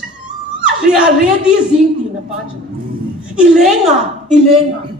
ria ready zing tin na pa chu. Ilenga. Ilenga.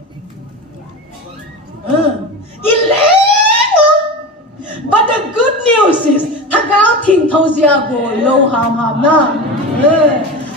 But the good news is, tagaw ting thong siya bo lo ham na.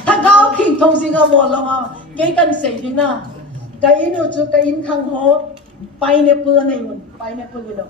Tagaw ting thong siya bo lo ham. Kaya kan say din na. Kaya ino chu kain kang ho pineapple na yun. Pineapple yun.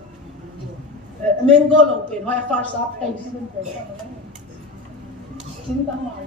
Mango lo pin. Hoy first up kay sin ko. Sin tang mai.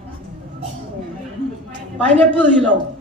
Pineapple yun.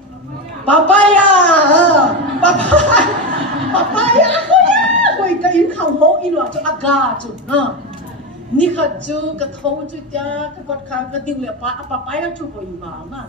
Papaya. Papaya ko ya. Hoy kain kang ho ino chu aga chu na. Ni kha chu ka thong chu tia ka kot kha ka ding le pa papaya chu ho ba ma.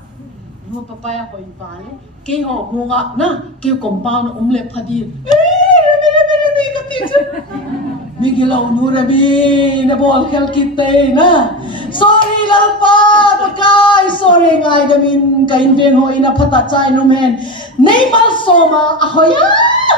No papaya ho ba le. Ke ho ho ga na ke compound le phadi. Rebi ka ti chu. Migilaw nu rebi na bol khel kite na. Sorry lalpa pakai sorry ngai damin kain ven ho ina phata chai no men. Nei mal soma ahoya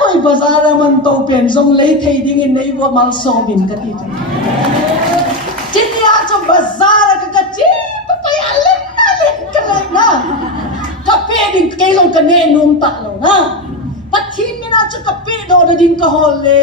hoi bazar man to pen zong lei thei ding in nei bo mal so bin ka ti. Chinya cho bazar ka chi papaya len na ka pe ding ke long ka ne num ta lo na. Pathin mina cho ka pe do da ding ka hol le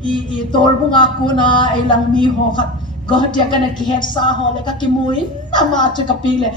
I tor bunga ko na ay lang mi ho khat God ya kana kihet sa ho le ka kimuin na ma cho ka pile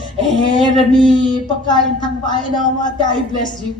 rami pakain thang bai na ma ta I bless you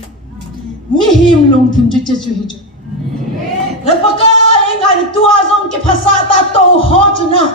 mi him lung thim chu chu hi chu la pakain ngai tu azong ke phasa ta to ho chu na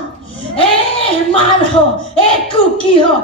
man ho cookie ho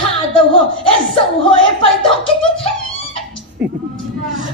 tha do ho zong ho pai do ki tu.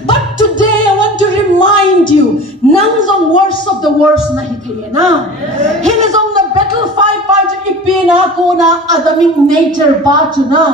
But today I want to remind you, nang zong worst of the worst na hitiye na. Hini zong na battle fight ipina ko na adaming nature ba chu na.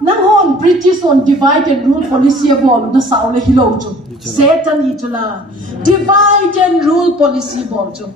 Nang hon British on divide and rule policy bol na saule hilo chu. Satan itula. Divide and rule policy bol chu.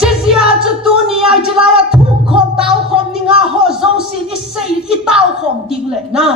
Chizia chu tu ni ai chila thu khom tao khom ni nga ho zong si ni sei I tao khom ding le na.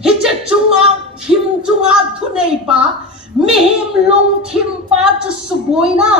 Hiche chunga thim chunga thunei pa mihim lung thim pa chu suboi na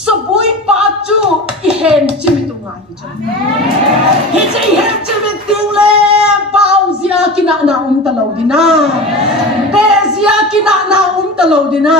sabui pa chu I hen chimi tu ngai hi che hen chimi ting le pau zia kina na talo dina be zia kina na talo dina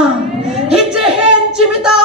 hi che hen chimi ta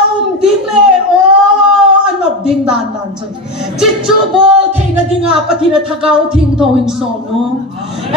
ding le o anop ding dan dan chen chichu bol theina dinga pathina thakau thing tho in so no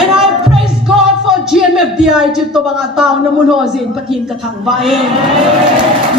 and I praise God for GMFDI chip to banga taw na mun ho zin pathin ka thang ba e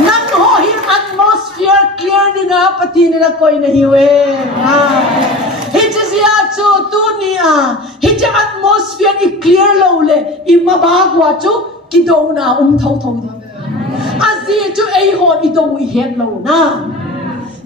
nan ho hi atmosphere clear dinga pathin na koi na hiwe hi che sia chu tu nia hi che atmosphere I clear lo le I maba kwa chu ki do na thau thau da azi chu ei ho I do wi het lo na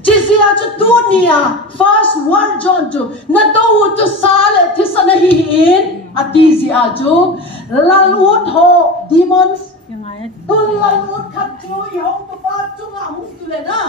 Jisia chu dunia first one John chu na do chu sale thisana hi in atisi aju lalut ho demons tun lalut khat chu I ho to pa chu nga hu tu le na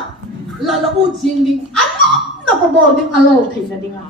lalut sing ding anop na pa bol ding alal theina dinga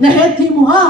na he thi mu ha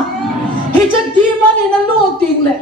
hi cha demon in alu ting le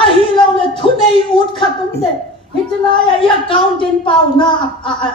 a hi lo le thunei ut khatum de Hitlaya ya counting pau na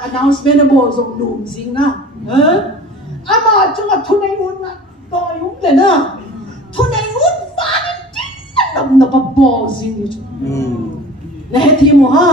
announcement bo zong lum sing na ama chunga thunai un na toy um le na thunai un fan tin na pa bo sing ni chu na he thi mo ha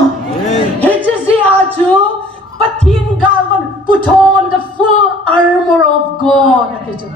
he che si a chu pathin galvan put on the full armor of God ate chu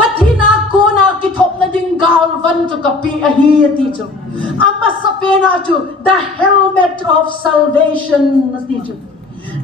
pathina ko na ki thop na ding galvan chu kapi a hi ati chu ama sapena chu the helmet of salvation ati chu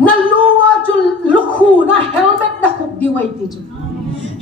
na luwa chu lukhu na helmet na khuk di wai ti chu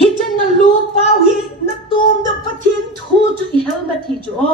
hi chen na lu pau hi na tum de pathin thu chu I helmet hi chu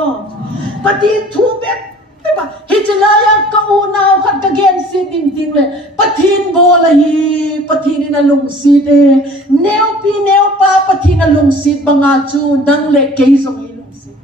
pathin thu be ba hi chelaya ka una khat ka gen si ding ding le pathin bola hi pathin na lung si de neo pi neo pa pathin na lung si banga chu dang le ke song hi lung si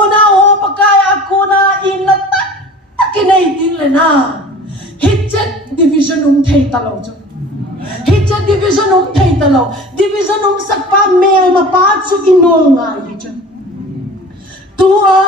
una ho pakaya kuna in na tak kinai ding le na hi chet division thei talo chu hi chet division thei talo division sakpa mel ma pa chu inol nga hi chu tua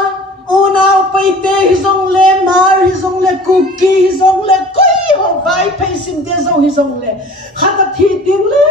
Una paite hizong le mar hizong le cookie hizong le koi ho vai paisin de zo hizong le khata thi ding le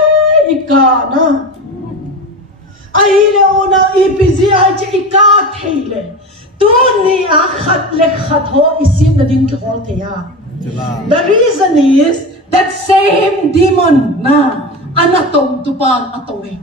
ika na ai le una ipzi ai che ika theile tu ni a khat le khat ho isin na ding hol the ya the reason is that same demon na anatom tupan atowe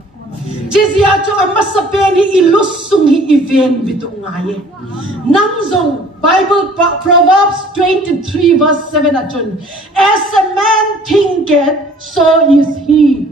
Jizia cho amasapeni ilusung hi event bitu ngaye nangzong Bible Proverbs 23 verse 7 achun as a man thinketh so is he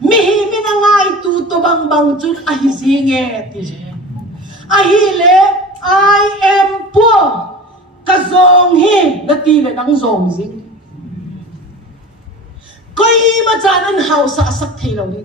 mihi minangai tu to bang bang chun ahisinge tije ahile I am poor kazong hi natile nangzong zing koi ma chanan hausa sak thilo ni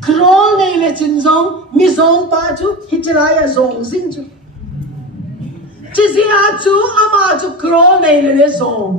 Krol nei le chin zong mi zong pa chu hitraya zong zing chu chizia chu ama chu krol nei le zong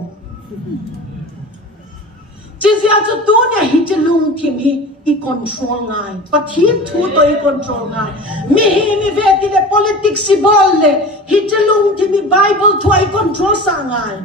chizia chu tu ne hitlung thim hi I control ngai pathim thu to I control ngai mi hi mi veti le politics si bol le hitlung thim mi Bible thu I control sa ngai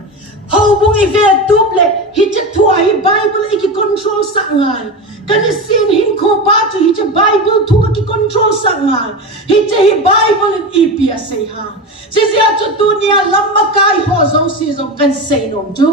how bung I ve tuple hit thu I Bible I control sa ngai Kani sin hin ko pa chu hi che Bible thu ka ki control sa ngai hi che hi Bible in ipia sei ha si sia chu dunia lamma kai ho zong si zong kan sei nong chu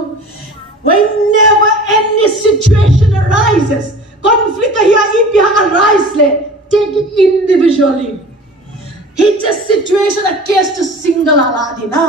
whenever any situation arises conflict hi ipia arise le take it individually hi che situation a case to single ala di na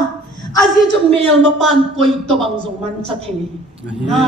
azi chu mel mapan koi to bang zong man cha thei na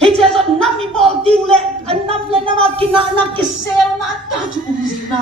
He says, "Nami bolting le, anam le nama kina na kisel na ta chu umzina.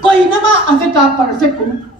Koi nama aveka perfect kum.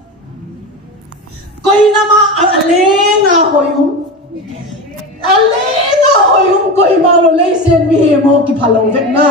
Koi nama alenga hoyum. Alenga hoyum koi malo le sen mi mo ki phalo vek na.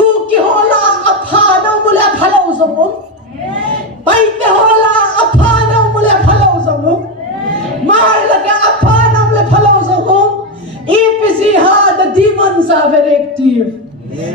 Ku ki hola apha na mule phalo zomum. Bai te hola apha na mule phalo zomum. Mar laga apha na mule phalo zomum. EPC ha the demons are very active.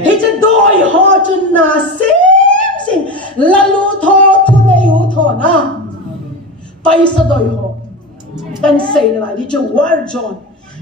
He just doi ho chun na sing lalu tho thu nei hu tho na pai sa doi ho kan say na di chu war John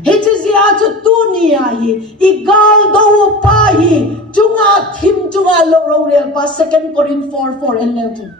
Hechizia chu tunia hi igal do pa hi chunga thim chunga lo ro rel pa 2 Corinthians 4:11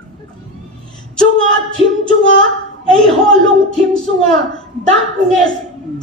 chunga thim chunga ei ho lung thim sunga darkness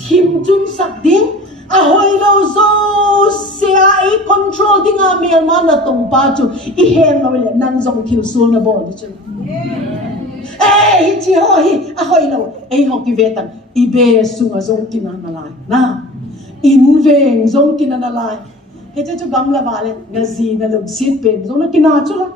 thim chung sak ding a hoi lo zo sia ei control dinga mel mana tong pa chu I hen lo le nan zong thil sul na bo chu hi chi ho hi a hoi lo ei ho ki vetan ibe sunga zong kinanalai na inveng zong kinanalai he chu gam la vale ngazi na lum sit pen zong na kina chu la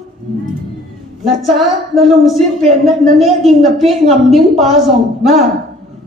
na cha na lum sit pen na ne ding na pe ngam ding pa zong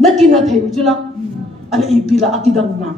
na kina thei chu la ala ipila akidang na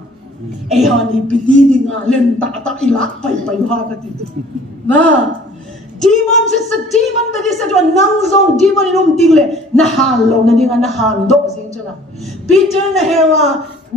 ei han ipiti dinga len ta ila pai ha ka ti na demons, it's a demon that is at a nangzong demon in tingle na halo na dinga na hando sing chuna Peter na hewa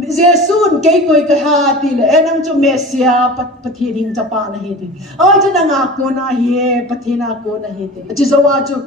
Jesus kay koy kahati le enang chu Mesia pathiring chapa na hiti ay chu na ngako na hi pathina ko na hiti chu zawa chu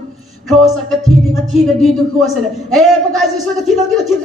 cross ka thiring athina di du ko sa pagka Jesus ka thilo ki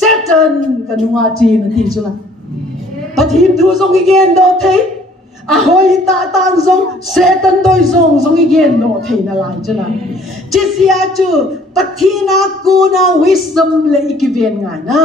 Satan kanunga chi na ti chuna pathim du zong igen do thei ahoy ta tang zong Satan doi zong igen no thei na lai chuna chisia chu pathina ko na wisdom le ikiven nga na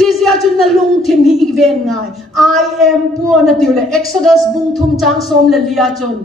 chisia chu na lung thim hi ikiven nga I am poor na ti le Exodus bung thum chang som le lia chun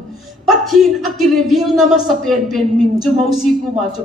pathin aki reveal na ma sa pen min chu mo si ku ma chu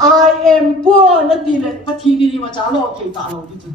I am poor na ti le pathin ni ma cha lo thei ta lo ti chu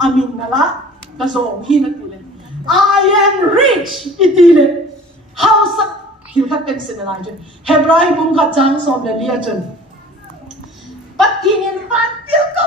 amin na la ka zong hi na ti le I am rich itile house hilkhat pen sinalai Hebrai bung khat chang som le lia chun patinin van til ko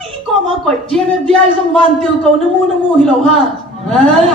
ti ko ma koi jeme diai zong van til ko namu hilo ha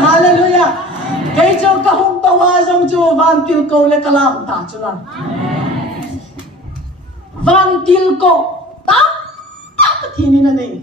hallelujah kay cho ka hum tawa zong chu van til ko le kalam ta chula van til ko ta patinin na nei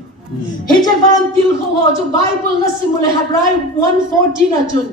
Heje van til ko ho chu Bible na simule Hebrai 1:14 na chun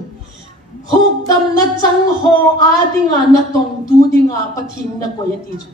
huk dam na chang ho a dinga na tong tu dinga pathin na ko yati chu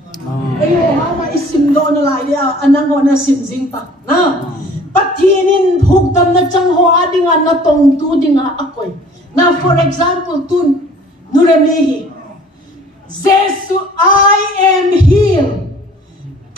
ayo ha ma isim do na lai ya anang ho na sim jing ta na pathinin huk dam na chang ho a dinga na tong tu dinga akoi na for example tun nurami Jesu I am healed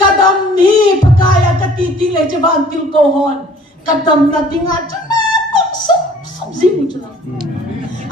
kadam hi pakaya katiti le javan til ko hon kadam na dinga chuna kong sum zing chuna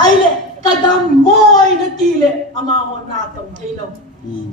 ai le kadam moi na tile ama hon na tong thelo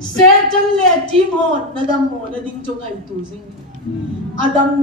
Satan le tim hon na dam mo na ding chung ai tu zing adam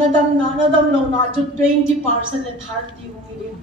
lo na chu 20% le 30 ngi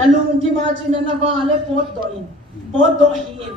na lung ti ma chu na va le pot do hin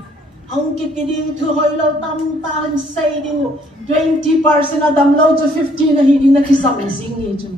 hong ki ding thu hoi lo tam tan sei ding 20% adam lo chu 50 na hi ding na ki sam sing ni chu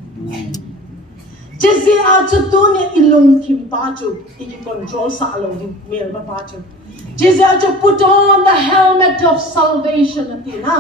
chisi a chu tu ni ilung thim pa chu I control sa lo ding mel ba pa chu chisi a chu put on the helmet of salvation atina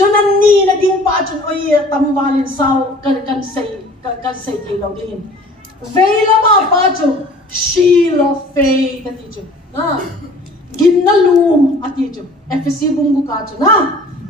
chu na ni na ding pa chu oi tam walin sau kan sei thi lo ding veila ma pa chu shield of faith ati chu na Ginalum ati chu FSC bungu ka chu na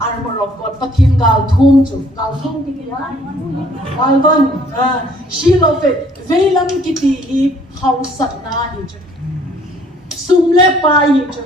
armor of God pathin gal thum ki ya galvan shield of faith velam kiti hi hausat na hi chu sumle pa hi chu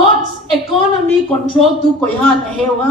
God's economy control tu koi han hewa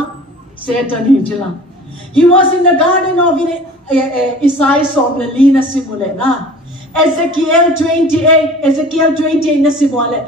Satan hi chila he was in the garden of Isaiah Soblelina simule na Ezekiel 28 na simule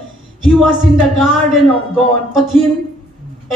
he was in the garden of God pathin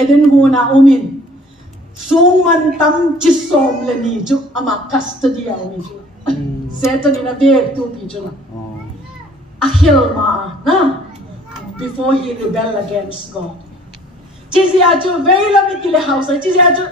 eden huna umin suman tam chisom le ni ju ama custody awi ju Satan in a big tu pi ju ahil ma na before he rebelled against God chizia ju veila mitile house chizia ju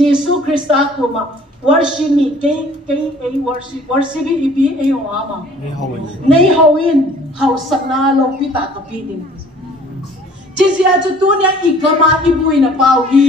Jesus Christa kuma worship me kay worship ipi ayo ama nei hawin house na lo pita kapitin chizia chu tunia ikama ibui na pau hi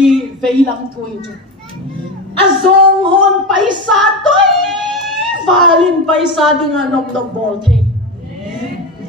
veilang thui chu azong hon paisa toi valin paisa dinga nok bol the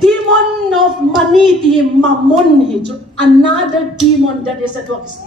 demon of money ti mammon hi chu another demon that is at work is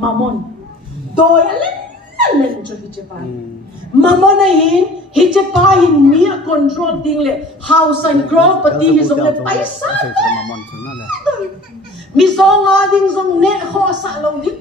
mammon doy lên cho hít pai mama này hít pai hin mi control ding le house and property hi zong le paisa mi zong a ding zong ne kho sa lo dit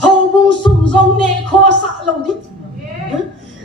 hong bung sum zong ne kho sa lo dit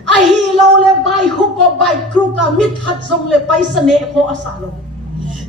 a hi lo le bai khu ko bai kru ka mit hat zong le paisa ne kho sa lo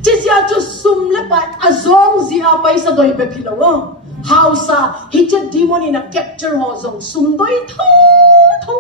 chi sia chu sum le bai a zong zia paisa doi be philo house hi che demon in a capture ho zong sum doi tho tho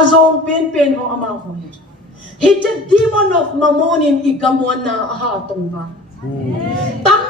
azong pen ho ama ho hi che demon of mammon in igamon na ha tong ba tam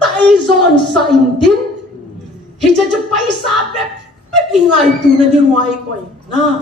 tai zon sa intin hi che chu paisa pe ingai tu na ding wai koi na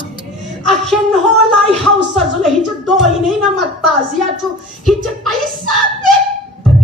a khen ho lai house zo le hi che doi nei na matta zia chu hi che paisa pe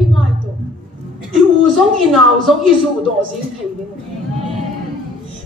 ingai tu i zong inau zong izu do zin thei ding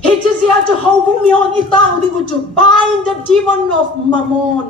he che zia chu ho bu mi on i tang ding chu bind the demon of mammon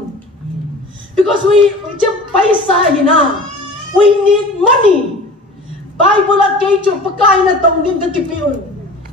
because we just paisa hina we need money bible a ke chu pakai na tong ding ka kipiun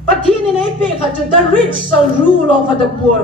pathi ni nei pe kha chu the rich shall rule over the poor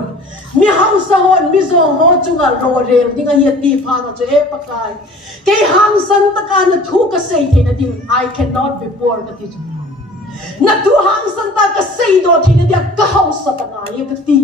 mi house hon mi zo ho chu nga ro re ding a hi ti pha na chu e pakai ke hang san ta ka na thu ka sei the na ding I cannot be poor ka ti na thu hang san ta ka sei do thi na dia ka house ta na ye ka ti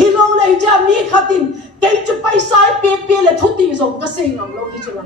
hi lo le ja mi khatin ke chu paisa pe le thu ti zo ka sei ngam lo ni chu la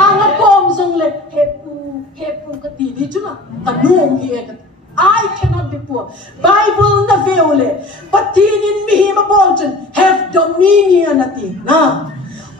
a nga kom zong le he pu ka ti ni chu la ta nuông hi ka I cannot be poor. Bible na veole. Patin in mi hima bolton have dominion ati na.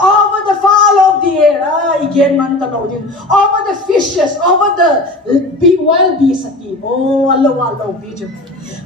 Over the fowl of the air. Again man tanawin. Over the fishes. Over the wild beasts ati. Oh, allow video.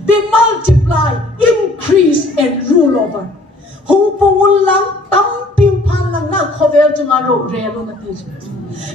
Be multiply, increase and rule over. Hung pungul lang tamping pan lang na cover to nga ro relo na ti.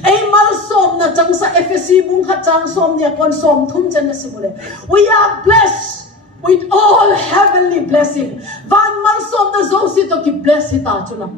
Ay malsom na chang sa FSC bung khat chang som nia kon som thum chen na simule. We are blessed with all heavenly blessing. Van malsom na zo si to ki bless ita chuna.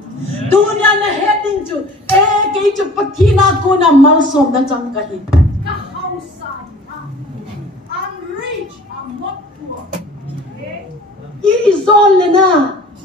Dunya na heading to ke chu pathina ko na malsom na chang ka hi. Ka house I'm rich, I'm not poor. I-izol na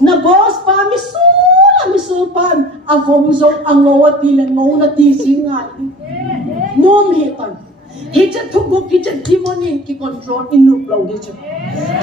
na boss pa misul pan avom zong angawa tilan mo na tisingai nom hitan hicha thuguk hicha demonin ki control inu plau de chu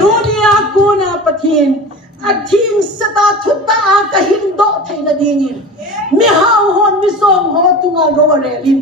dunia ko na pathin athing sata thutta ka hindo thaina dingin mi hau hon mi song ho tunga ro relin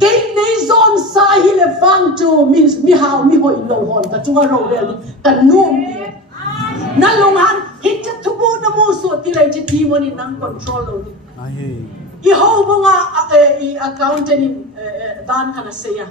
ke nei zon sa hi le fang tu mi hau mi hoi lo hon ta tunga ro relin ta nom na longan hicha thubu na mo so tilai chi demon in nang control lo ni I ho bunga I accountant in dan kana seya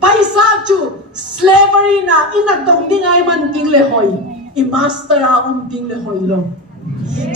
paisa chu slavery na ina dong ding ai man ding le hoi I master a ding le hoi lo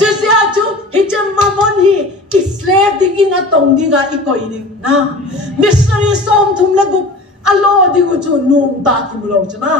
jesia chu hicha mamon hi ki slave ding ina dong ding a I koi ding na missionary som thum la gu alo ding chu nung ta ki lo chana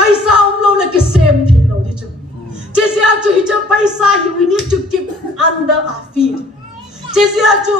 paisa lo la ki sem thi lo di chu jesia chu hicha paisa hi we need to keep under our feet jesia chu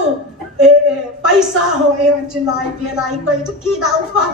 paisa ho chinai ke lai kai chu ki da ufa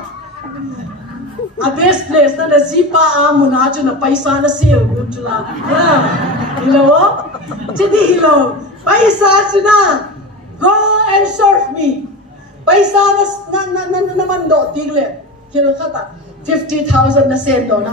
a best place na zipa amuna chu na paisa na sil chu la hello chidi hello paisa chu na go and serve me paisa na man do tigle kilo khata 50,000 na send do na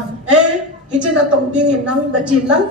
hicha na tong ding in nang da chin lang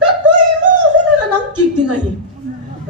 ta poi mo na nang kik ding ai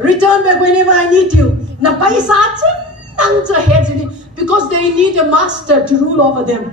return back whenever I need you na paisa chin nang cha head because they need a master to rule over them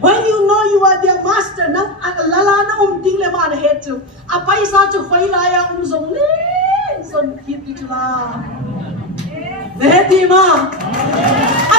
when you know you are their master nang lala na ding le man head to a paisa chu khoi la ya zong le son kit chu la Vedima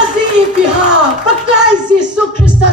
Azipiha Pakai Jesu Christa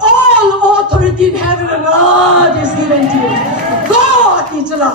all authority in heaven and earth is given to you. God itla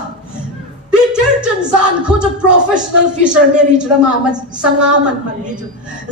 Peter Zan kuja professional fisherman itla mama sangaman man ito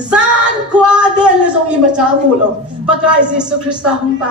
Zan kwa del zong imacha mulo Pakai Jesu Christa humpa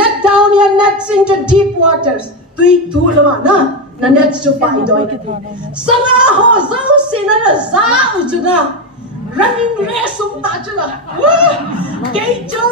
let down your nets into deep waters tui tulama na na net chu pai doi sanga ho zo sina na za uchuna running race ta chula ke chu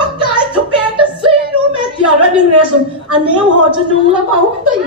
pakai to be the sinu me dia running reason aneu ho chunung la mau tai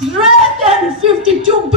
152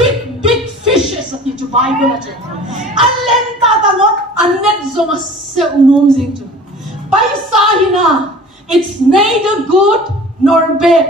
big fishes at the Bible at Allen tatangot anet zong se unum zing tu paisa hina it's neither good nor bad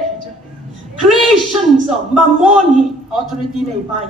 creations of mamoni authority nei pai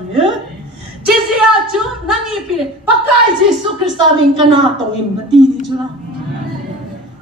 Jizia chu nangi pile pakai Jesu Krista min kana tongin mati di chu la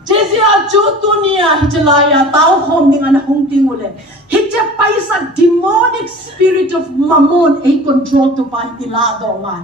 Jizia chu dunia hijlaya tao hom ning ana hung tingule hije paisa demonic spirit of mammon a control to pai ilado ma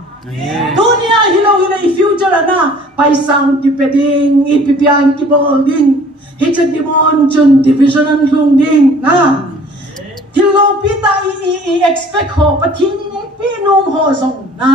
dunia hilo future ana paisang tipeding ipipiang kibolding hije demon chun division an hlung ding na Tilo pita expect ho patini ni pinum ho zong na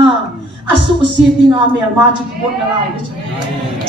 asu sitting amel magic bon na lai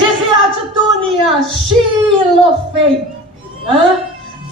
Jesse achatunia shield of faith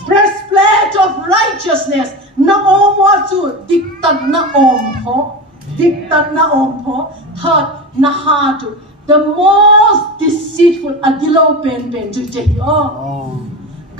breastplate of righteousness na om wachu diktat na om ho third na hatu the most deceitful adilo pen ju jehi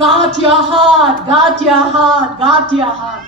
guard your heart, guard your heart, guard your heart.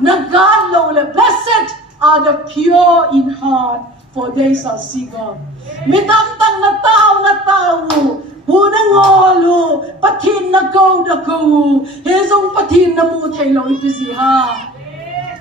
Na God lole, blessed are the pure in heart, for they shall see God. Mitantang na tao, unang olo, patin na go, hezong patin na mutay lo ipisi ha.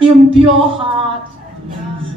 Impure heart.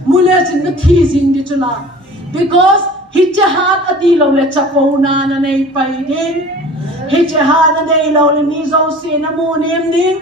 Mula sin na teasing di chula. Because hijahat adilo le chapona na naipay din. Hijahana na ilaw na nizo sinamunim din.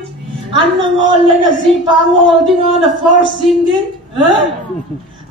Anangol na zipangol din na forcing din.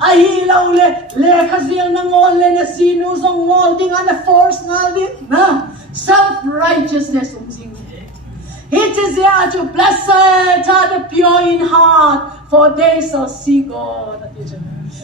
Ahilaw le kazil nangol na sinusong ngol din na force nga din. Self-righteousness umsing. It is here to blessed are the pure in heart, for they shall see God.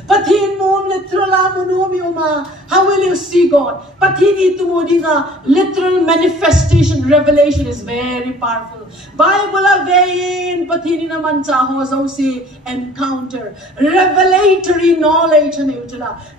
Patin mo literal amunumi uma. How will you see God? Patin ito mo dinga literal manifestation, revelation is very powerful. Bible avein patin naman sa hozaw si encounter, revelatory knowledge na yun.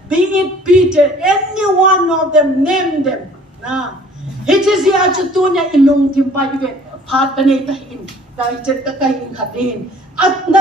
Be it Peter, any one of them, name them. Na. It is here to tunya ilong timpay event. Pat panitahin, dahil kakahin katin. At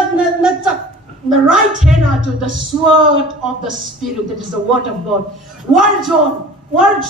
the right hand to the sword of the Spirit, that is the word of God. War John. Na?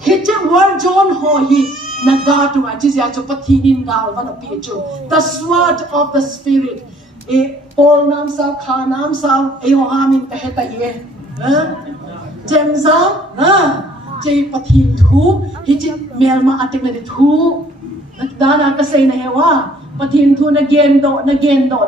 Hite War John ho hi nagato ma jisi acho patinin gal vana picho. The sword of the Spirit. Paul nam sao, Kha nam sao, ho amin peheta ye. Jem sao, jay patin thu, hite melma atik na dit thu. Dana kasay na hewa. Patin thu na gendo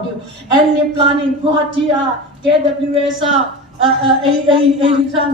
diyo. Any planning ko hatia KWS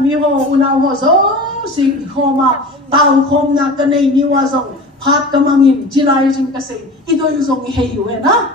miho unaw ho so si koma tao kom na kanay niwa zong pat kamangin jilay jing kasay ito yung zong iheyo na.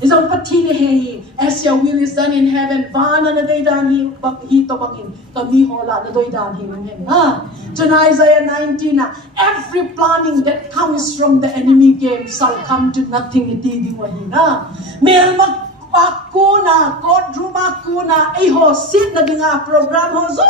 Isang patin iheyi as your will is done in heaven vana na day dani hito bangin kami hola na doy dani na. In Isaiah 19, every planning that comes from the enemy game shall come to nothing. Itidi wahina. Mer magpakuna, courtroom akuna, ho sit na dinga program ho so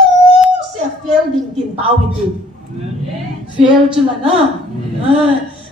siya fail din kintaw iti. Fail chila na.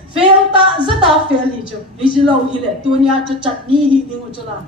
Fail ta zata fail hijo. Hijilaw hile. Tunya cho chutney hiding ho chila.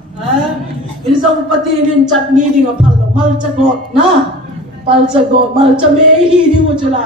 Ilisang pati rin chutney ding ho palo malchagot na. Palsago, malchamehi di mo chula.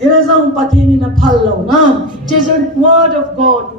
Ilasang patini na palo na. Jesus, word of God.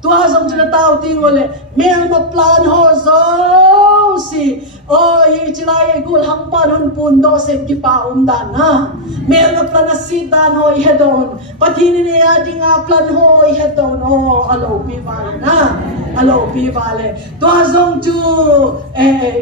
Tuasang chula tao tingole. Mer ma plan ho so si. Ichilay gul hampan hun pundo se kipa umdan na. Mer ma plan asitan ho ihedon. Patini niya di nga plan ho ihedon. Alo pivale na. Alo pivale. Tuasang chu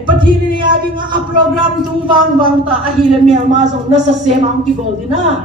patini niya di nga program tung bang ta ahile mer mazong nasa semang tigol din na.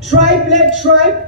Tribe led tribe.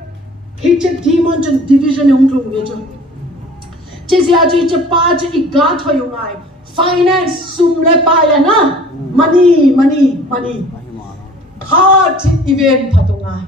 Hitchet demon and division yung tung video. Chisi aji pa aji igat ho yung ay. Finance sumle paya na. Money. Heart event patungay.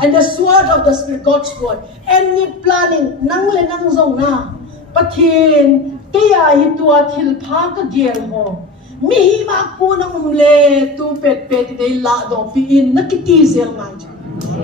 And the sword of the Spirit, God's word. Any planning, nangle nang zong na. Patin, kaya ito at hilpa ka gel ho. mi ma ku na le tu pet de la do pi in nakitizel ma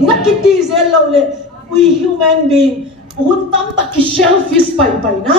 nakitizel lo le we human being hun tam ta ki shellfish pai na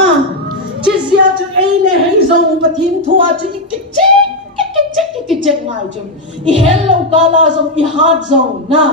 chizia chu ei le hei zong patin thua chu ki check ngai chu I hello kala zong I heart zong na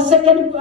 Second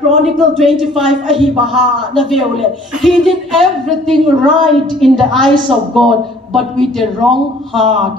Chronicle 25 ahibaha na veule. He did everything right in the eyes of God, but with the wrong heart.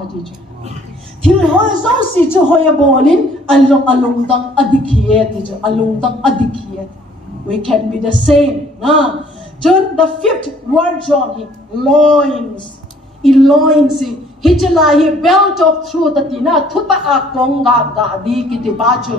Til hoy so si chu hoy bolin along dang adikhiet chu along dang adikhiet. We can be the same. Na John the 5th word John loins. Loins Hijalahi belt of truth that ina tuta akong ga di kiti bacho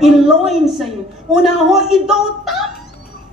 iloin say una ho ido tam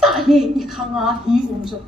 tahi ikanga hi umso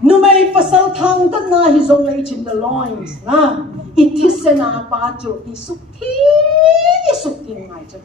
no may pasal thang ta na hi zong lei in the loins na itisena bacho isukti ngai cha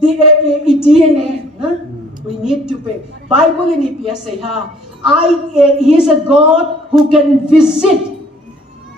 DNA na we need to pay Bible in EPS say he is a God who can visit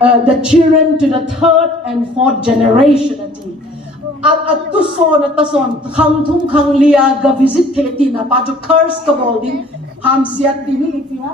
the children to the 3rd and 4th generation at tuson at tason khang thum khang lia ga visit theti na pa jo curse ka bolding ham siat tini itia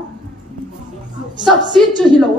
substitute to hilo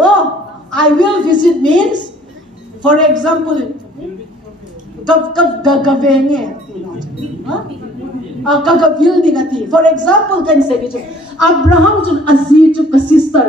I will visit means for example gavenge building ati for example kan say Abraham jun aziz ju ka sister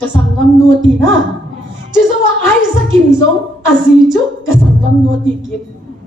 ka sangam nuti na Chizawa Isaac Kimzong Azizu kasangam noti kit.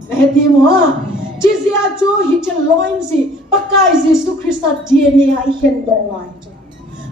Heti mo Chizia chu hichel loinsi pakai Jesu Christa DNA I hendongai.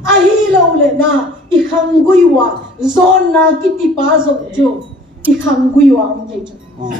Ahilo le na ihanguiwa zona kiti pazong ju ihanguiwa mjeju.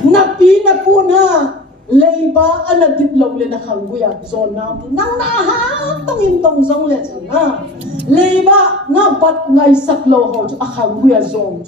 Napi na puna leiba ala ditlo le na hanguya zona nang naha tongin tong zong le na leiba na bat ngai saklo ho a hanguya zong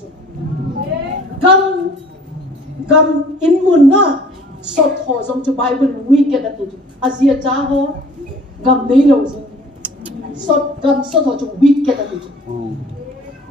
gam inmun na sot ho zong to Bible wicked at it azia cha ho gam nei lo zong sot ho to wicked at it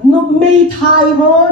no mei thai ho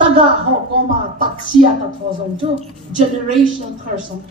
taga ho koma taksia ta ho zong to generation person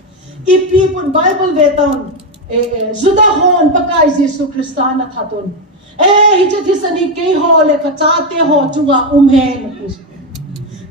if people Bible vetan Zudahon pakai Jesu Christa na thatun hijatisani ke ho le kachate ho chunga umhen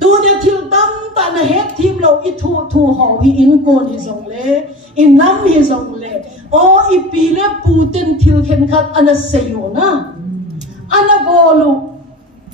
tu ne thil dam ta na het thim lo I thu ho I in kon hi zong le in nam hi zong le I pile puten thil khen khat ana seyo na ana bolu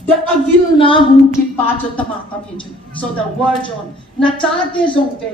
the avil na hum ki pa cho tama tam hi so the word on na chate zong ke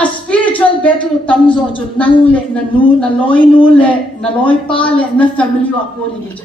a spiritual battle tamzo jo nang le na nu na loi nu le na loi pa le na family wa ko ni je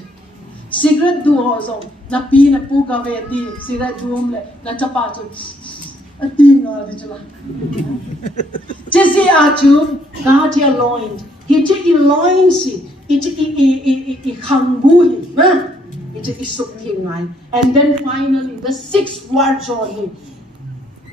secret du ho zo na pi na pu ka ve ti secret du le na chapa jo ati na di jula jesi a chu ga ti loin hi chi loin si I chi khangbu hi na I chi suk thi ngai and then finally the 6th word jo hi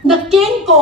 na ken ko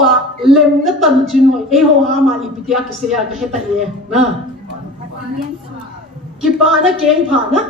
lem na tan chin hoi ho ha ma ipitia ki se ya ka heta ye na ki pa na ken pha na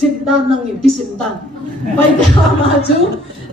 simtan nang ki simtan pai ta ma chu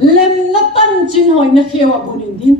lem na tan chin hoi na khewa bunin din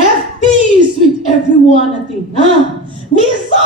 have peace with everyone atin na mi so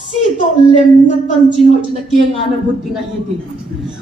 si to lem na tan chin hoi na ke nga na but pinga hiti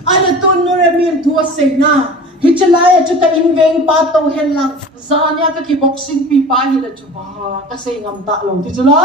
ana ton no remil thua se na Hichalaya chuta inveng patong hen lang zanya ka ki boxing pi pa hila chuba kasi ngam ta long tichula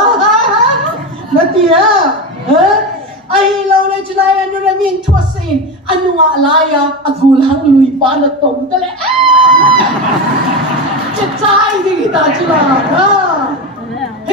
natia ai lo le chulaya no ramin twasin anu nga alaya agulang lui pa na tom tale chai di kita chula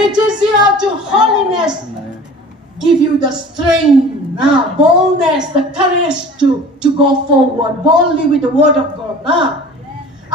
hichisia to holiness give you the strength boldness, the courage to go forward boldly with the word of God.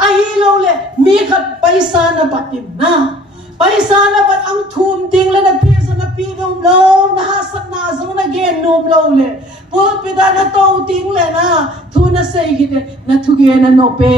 Ahilo le mikat paisa na batim na paisa na bat ang thum ting le na pisa na pinom lo na hasak na zo na gen nom lo le pol pita na to ting le na thu na say gide na thuge na no pe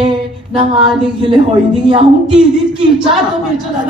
na ngaling hile hoy ding ya hum ti dit ki cha to mi chala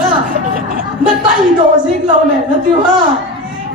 na tai do zig lo le na tu ha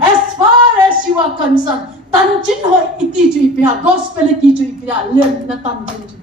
as far as you are concerned tan chin hoi iti chu ipia gospel iti chu ipia len na tan chin chu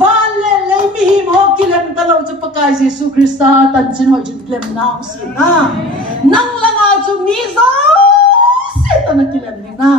vale le mi him ho kilem talo chu pakai Jesu Krista tan chin hoi chu kilem na si na nang langa chu mi zo se tan kilem ni na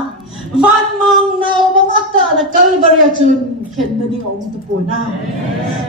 van mang nau mang aka na Calvary chun khen na ding ong tu po na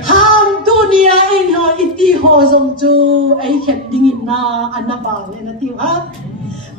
ham dunia in ho iti ho zong chu ai khen ding in na anaba le na ti ha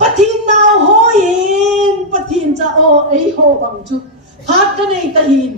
pathin nau ho in pathin cha o ai ho bang chu hat ka nei ta hin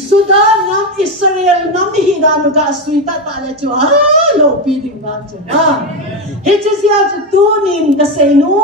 Sudan nam Israel nam hi na nu ga suita ta le chu ha lo pi ding na chu ha he che sia chu tu nin ka sei nu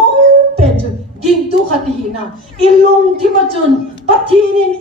pe chu ging tu khati hi na ilung thi ma chun pathin in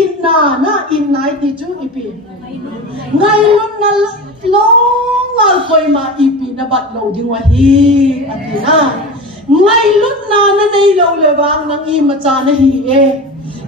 inna na innai ti chu ipi ngai lun na long al koi ma ipi na bat lo ding wa hi atina ngai lun na na nei lo le wang nang I ma cha na hi e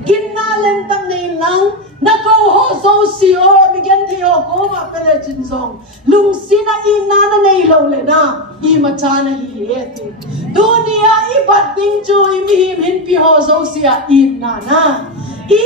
kin na len tam nei lang na ko ho so si o mi gen thi ho ko ma pe le chin song lung sina inna na nei lo le na I ma cha na hi e ti dunia I bat ding chu I mi him hin pi ho so si a inna na I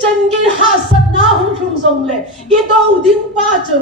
chân cái hasad na hung thung song le I do ding pa chu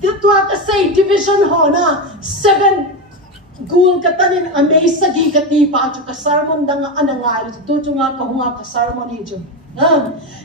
ti tua ka say division ho na 7 gul ka tanin amay sagi ka ti pa chu ka sermon dang anangal tu chu nga ka hunga ka sermon hi chu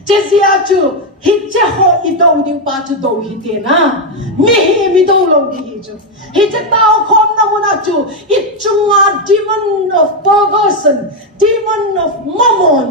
chesia chu hit che ho I do ding pa chu do hi te na mi do lo hi chu hi che tao khom na mo na chu I chunga demon of perversion demon of mammon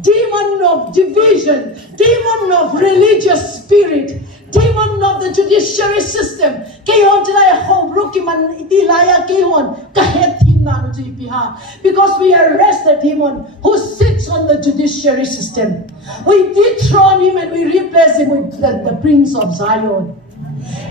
demon of division, demon of religious spirit, demon of the judiciary system. Kayon jilay ho bruki man itilaya kayon kahet hinna no jipiha because we arrest the demon who sits on the judiciary system. We dethrone him and we replace him with the Prince of Zion.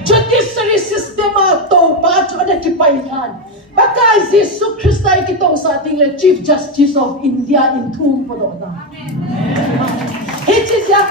Judiciary system to pa chu ada kipaihan. Bakay Jesu Krista kitong sa ating Chief Justice of India in thum po do na. It is ya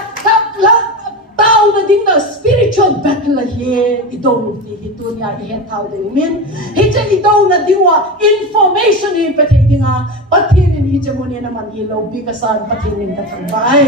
tao na ding na spiritual battle here itong ito niya ihen tao de min. Hije ito na dingwa information ni pati nga patinin hije mo niya naman ilaw bigasan patinin ka tambay.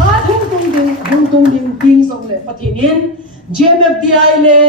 At hungtung ding things of le patinin GMFDI le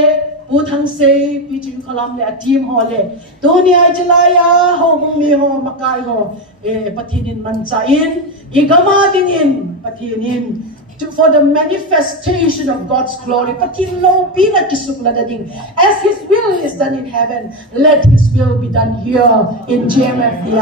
Utang say, pitching column le, a team hole. Dunia Jalaya, home me ho, Makai ho, patinin mansain, igamading in, patinin. For the manifestation of God's glory, patin lo pina kisukla dading. As His will is done in heaven, let His will be done here in GMFDI.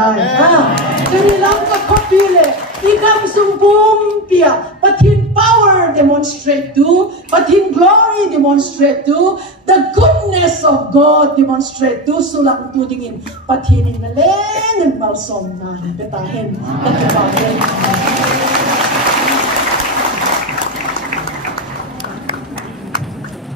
Kanilang kapapile, igam sumbum pia, patin power demonstrate to, patin glory demonstrate to, the goodness of God demonstrate to, sulang tudingin, patinin na len and balsom na betahin, patibahin.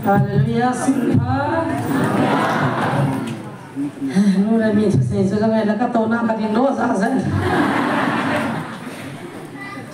Hallelujah, Simha. Nura mi say so kami nakatauna ka din do sa san.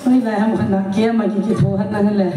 Oi lai ham khana kia ma ki thuhan na le.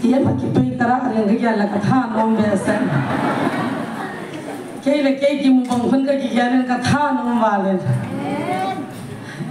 Tiya ma ki pai tara ren ga la ka tha nom be san. Ke le ke ki mu bang khun ka ki ya ren ka tha nom wa le.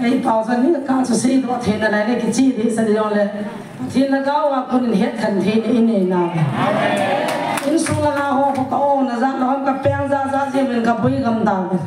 Ei pau san ni ka so sei do the na lai le ki chi di sa di le. Thiên là cao và con hết thần thiên in này nào, in số là họ có câu là ra nó gặp beng ra gì mình gặp bấy cầm tàu,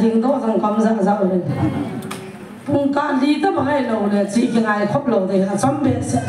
tiếng đó thằng cầm ra rồi, không cả đi tới bao ngày lâu rồi chỉ cái ngày khóc lâu thì là sắm bể sẽ,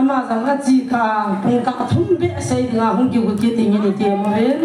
mà rằng là chỉ cả không cả thun bể sẽ thì là không chịu cái tiền như tiền mà hết,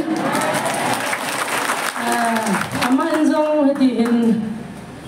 mà anh giống thì hiện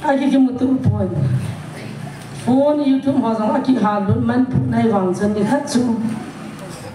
ai cái một tụ buồn. Phone YouTube họ rằng aki hà luôn man phụ này vàng chân đi khát chung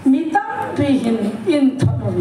mi tam tùy hình in thật rồi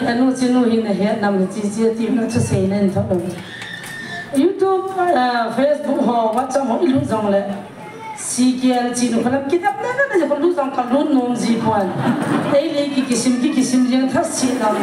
hiện nó chỉ nuôi hình này hiện nằm chỉ tìm nó cho xây nên thật rồi YouTube Facebook họ bắt cho họ lúc rằng là si kia chỉ nó phải kitab này nó phải lúc rằng cả luôn nôm gì quan đây lấy cái kisim riêng thắt xịn đâu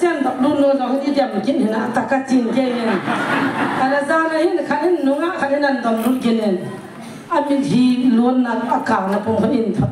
chân đọc luôn nó rồi đi điểm kiến hình à ta cắt chín cái này là ra này khá nên nó ngã khá nên ăn đầm luôn cái này mình thì luôn là cả nó cũng phải in thật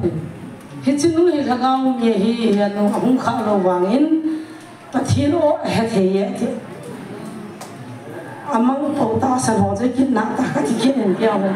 hết chứ nuôi là gạo mì hi nó không khá là vàng in và thì nó hết thì among po ta san ho je kit na ta ka ti kit en kya ho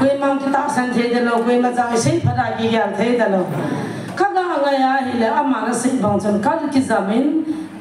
koi mang ki ta san the de lo koi ma jang sei phara ki ya the de lo ka ga nga ya hi le ama na sei bang chan ka ki zamin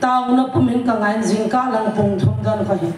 taw na pumin ka ngai jing ka lang pung thong dan ka hi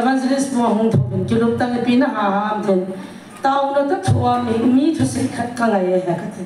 evangelist mo hong thong ki lup tang pi na ha am then taw na ta thua mi thu sei khat ka ngai ha ka the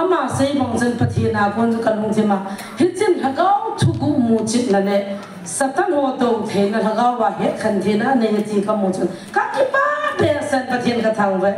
ama sei bang chan pathina kon ka lung je ma hi chen ha ga thu gu mu chit na le satan ho to the na ha ga wa he khan the na ne ti ka mu chun ka ki pa be san pathin ka thang ba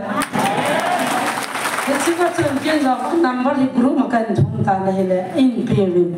It's a champion of number of group makan thumta na hele in pevin.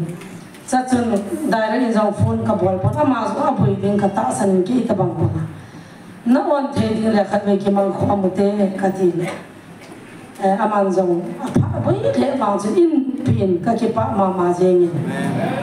Such a direct is our phone couple, but a mask of waiting katas and gate abang. No one taking like a make him amute katil. Amanzong, we left mountain in pin, kakipa mama zing.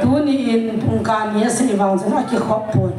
Tuni in Punkan, yes, in mountain, I keep hot point.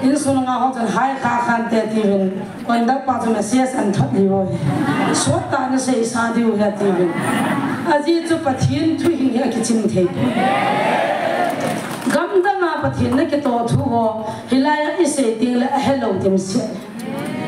In Sunanga hot and high kakan even when that part of the CS and Totally. Short time say Sadi will have even. As you to patin to him a kitchen table. Gamdama patin Nikato to Hilaya is a thing like hello himself.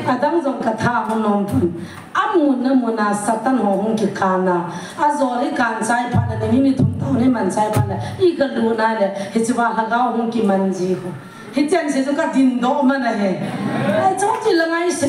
Adam's on Kata Honompun. Amunamuna Satan Hong Kikana. Azori can side pan and the minute to him and side pan. Eagle Luna, his Vahaga Honki Manjiho. He tells you to cut in Dorman ahead. I told you, I say,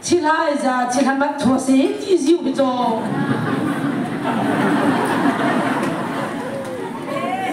Chiliza, Chilamat to say, it is you with all.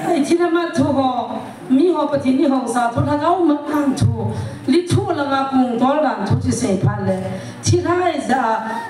I Chilamat to her, me hopatini hosa, to her own to little Lamacum Dolan to say Pale. Chiliza,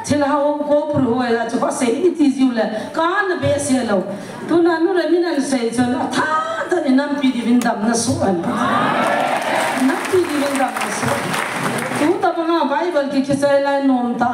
Chilao Gopro, to say, it is you, can't be a cello. Do not know the minute say, Tata in Nampidi Vindam Nasuan. Nampidi Vindam Nasuan. Utapanga Bible Kikisela Nomta,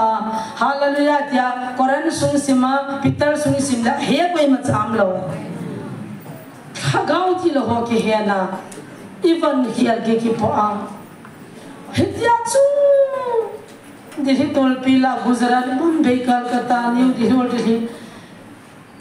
Hallelujah, Koran Sunsima, Peter Sunsimla, Hebe Matsamlo. Hagauti Lohoki Hena, even here Gikipoa. Hitiatsu. Did he told Pila, Gujarat, Bombay, Calcutta, New Delhi.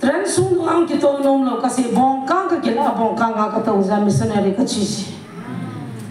Transum ang kito nom kasi bongkang ka kila bongkang ka tawza missionary ka chisi.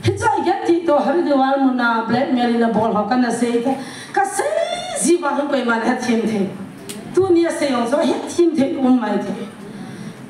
Hitsa yati to haridiwal mo na blackmail na bol ho kana say kasi ziba ko man hatim the. Tu niya say so hatim the mai the.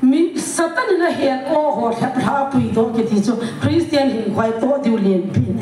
Mi satan na hian o ho ha pui to kiti so Christian hin khwai to diulien pin.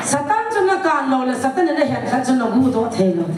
Satan chuna kan lo le satan na hian kha chuna gu to thelo.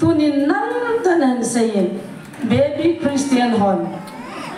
Tu ni nan tanan say Baby Christian hon.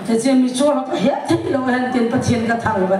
It's a mutual head low and in Patin Katanga.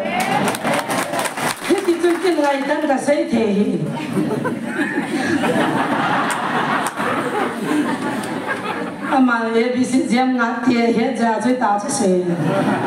He didn't like them to say he. Among ABC Jam not here, heads out without say.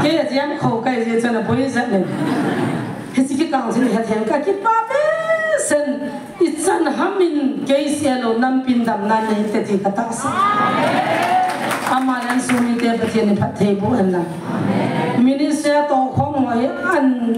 Here, Jam Coca is in a poison. His accounts in him, Kaki Papes, and it's an humming case yellow, numping them, none in the Katasa. Amalan sumi te patien pat table and minister to home and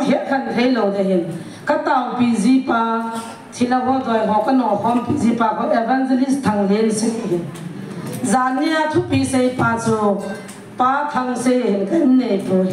here can hello the hill. Katao busy pa Tilawa do Hokano home busy pa evangelist Tanglen say. Zania to be say paso pa Tang say and neighbor.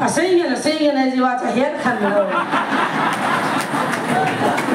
A saying as you are a hair can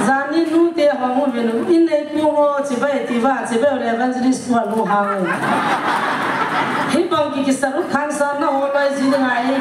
Zani nu te homo venu in the pure Tiba evangelist to a no hang. He bonky Kisaru cancer no always in the eye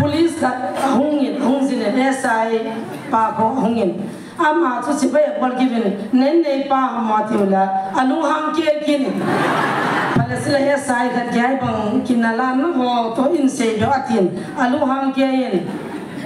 police got hunging, in the SI Park hunging. Ama to Tiba were given Nene Pa Matula, a no hang cake. Palestine side that Gaibang Kinalan ho to insay Joatin, Aluham Gayen.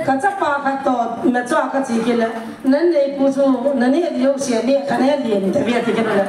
Katapa Kato, Metaka Tikila, Nande Putu, Nane Yosia, Canadian, the Vietican.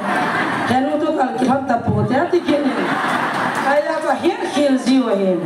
Canuto Kihata Potatic. I have a hair kills you in.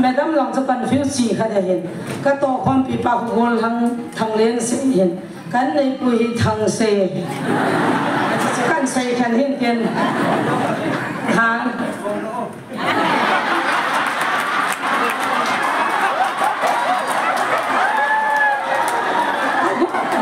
Madame Long to confuse she had a head. Kato Pompi Papu Golhang Tanglen say. Can they put it tongue say? Can't say can hint. Hang.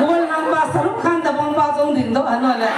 Gol namba saru khan da bomba zong ding do anole.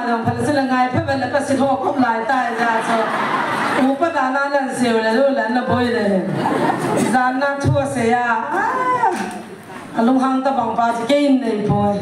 mà dòng phải là ngày phải là cái sự học lại tại ra cho u bắt đàn anh siêu là rồi là nó bôi đấy gian na thua xe à lúc hàng ta bằng ba cái này bôi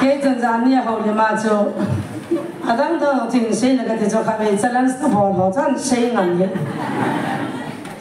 cái chân gian này hậu mà cho đang thằng chính xây là cái cho khai cho lần sau bỏ họ chân xây ngàn hết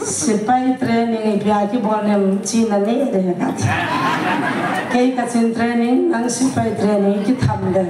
sipai training ipiaki bonem China ni de cái chân training ang sipai training ki tham de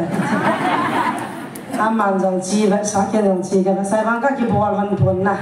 aman jong chi ba sa ke jong chi ka sai bang ka ki bol han phun na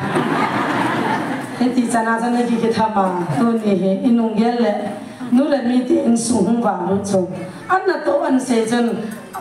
he ti chana chane ki tham ma tu ni he inung gel le nu le mi ti in sung wa lu chu an na to an se chen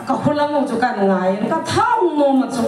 ka hulang chu kan ngai ka thau no ma chu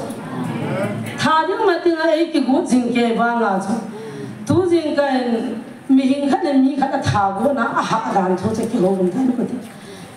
tha ding ma ting ai ki gu jing ke ba nga chu tu jing ka mi hing khat mi khat tha go na a ha dan thu che ki ho bun ta ko ti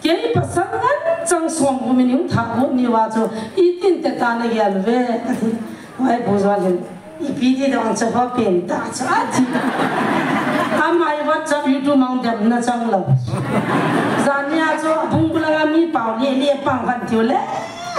ke pasangan chang som bu mi ning tha go ni wa chu I tin te ta na yal ve ka ti wai bu zwa len I pi di dong che ho pen ta cha ti amai WhatsApp YouTube mang dem na chang lo zania chu bung bula mi pao le le pang han tiu le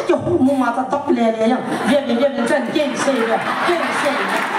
jo mu ma ta top le le yang ve chân ke sei de ke sei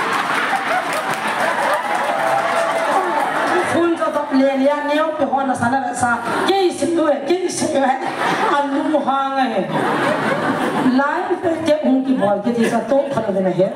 phun cho tập lệ lệ nêu bị hoa là sana là sa cái gì anh lu hàng này lái cái ông kỳ bò cái gì sa tốt phải là này hết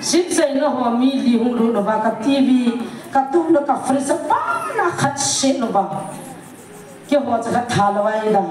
xích dây nó hoa mi li hung lu nó vào cái TV cái tu nó cái freezer ba nó khát xịn nó vào cái hoa cho cái thà là vậy đó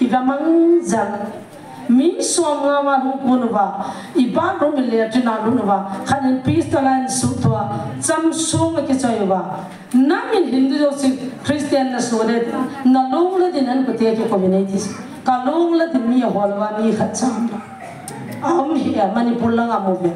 cái cái măng dần mi suam nga ma ru punwa iba ro mile tina runwa khanin pistalan sutwa cham sung ke choywa namin hindu joseph christian na sore na long la dinan ko te ke communities ka long la din mi holwa mi khacham am hi manipur la nga mo be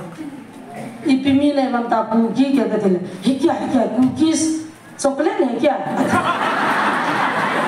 ipimi le man ta ku ki ke gatil hikya cookies chocolate ne kya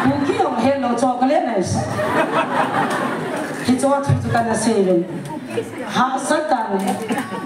cookie on hello chocolate ne hi chaw thu ka na seven ha satan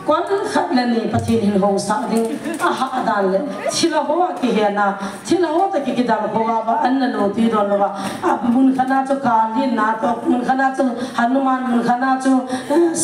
kon khat la ni pathin hin ho sa ding a ha dan le thila ho ki he na thila ho ta ki dal ho ba an lo ti don ba ab mun khana cho ka li na to mun khana cho hanuman mun khana cho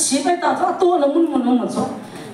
si ba ta to na mun mo cho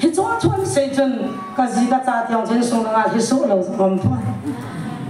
hi chaw thon se chen ka ji ka cha tyong chen sung na hi so lo som pha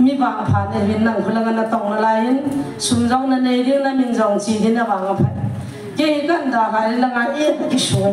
mi bang pha ne hin nang khulang na tong la yin sum jong na ne ding na min jong chi hin na bang pha cái gần đó hay là ngay ít cái suối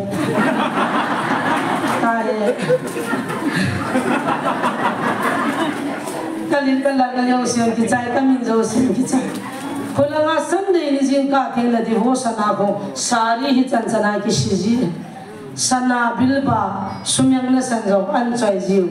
cái liên quan là cái dấu xiêm cái trái cái mình dấu xiêm cái trái còn là ngay sân đây ni riêng cả tiếng là đi vô sana ko sari hi chân sana cái gì sana bilba sumyang na san dấu ăn chơi diu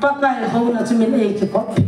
pakai hậu na chúng mình ấy cái copy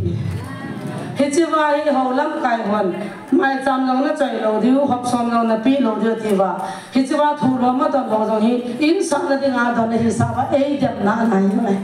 hết chứ vai hậu lắm cái hoàn mai chăm lòng nó chạy lâu điêu học xong lòng nó pi lâu điêu thì vào hết chứ vai thu lắm mà tận lâu rồi hi insan là tiếng Ả Đào này hi sao ấy đẹp nã này vậy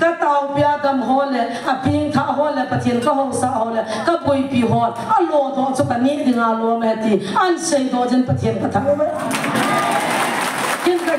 cái tàu bia đầm hồ lệ à pin thả hồ lệ bắt thiên cái hồ sa hồ lệ cái bùi pi hồ à lô đó cho cái nét tiếng Ả lô mẹ thì anh xây đó chân bắt thiên cái thằng vậy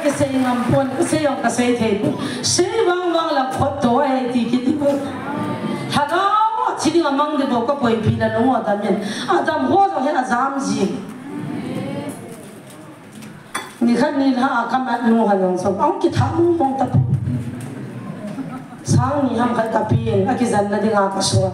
cái xây ngầm pon cái xây ông cái xây thế xây vang vang là phật tổ ấy thì cái gì thằng chỉ đi ngang mang đi bộ cái bụi pin là đúng rồi đó mình Adam hoa rồi là dám gì ni khát ni ha cam ăn nô hành long sống ông cái thằng mong tập sáng ni ham khai cà phê cái dân là đi ngang cái số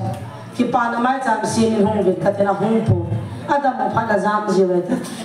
cái pan mai dám xin hong việt cái là hong po Adam một phát là dám gì vậy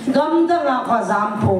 gam đó là có dám po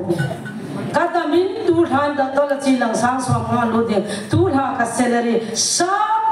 cái đó mình tu hành đó là chỉ là sáng sớm ngon luôn đi tu hành cái salary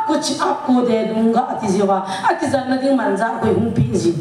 कुछ आपको दे दूंगा अतिजीवा अतिजन नदी मंजा कोई हूँ पीजी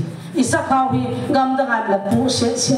इसा खाओ ही गम दंगा में पूछे से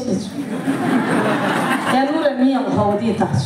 तेनू रे मियां होदी ताज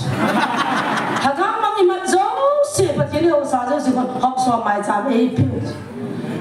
हगाम मंगी मत जाओ से पतिले हो साजो से कौन हक so my jam A P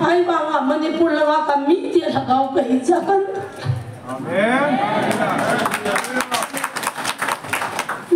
I बांगा मणिपुर लगा का मीते हगाओ कहीं जाकर आमीन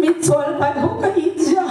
मित सोल पाई हो कहीं जा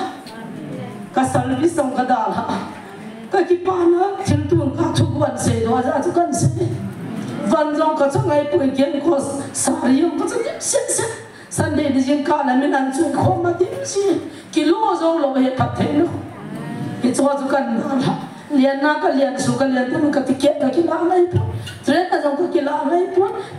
का सर्विस संग दाल cái kia na thiên tuồng cả chụcวันsẽ đó ra chụcวันsẽวันrong cả chục ngày buổi kiến có sari ông có chục sẽ Sunday đi riêng cả là mình ăn chung không mà điểm gì kilo rong lo hết phát thế nữa cái chỗ chục cần liền na cái liền số cái liền tụi mình cái ticket cái kia làm này thế là rong cái kia làm này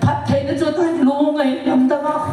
phát thế nữa cái chỗ tay lu ngay làm đó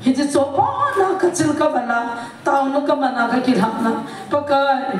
hiện chỉ chỗ bao na cái chữ cái bản là tao nó cái bản là cái kia học na bác cái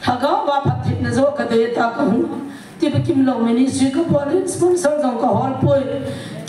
thằng đó và phát hiện là chỗ cái đấy ta cũng thì bây kim lâu mình đi suy cái bộ lên sponsor trong cái hall bôi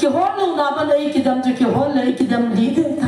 cái hall lâu nào bên đây cái đam cho cái hall này cái đam đi đấy ta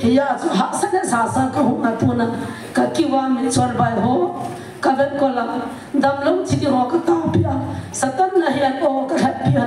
thì ya chỗ học sinh là sao cái hôm nay tu na cái kiaว่าmình chọn bài ho cái bên còn là đam lâu chỉ đi học cái tao bia satan là hiện ô cái hạt bia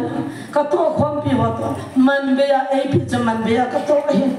cái to khoan bia vào to mình bia ai bia cho mình bia cái to hiện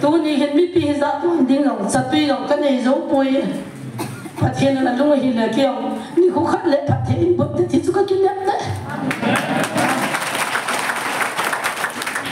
tu ni hiện mi bia ra tu đi lòng sát tuy lòng cái này giống bôi phát hiện là lúc ấy là kêu ni cũng khát lệ phát hiện bút thì chúng có kinh nghiệm đấy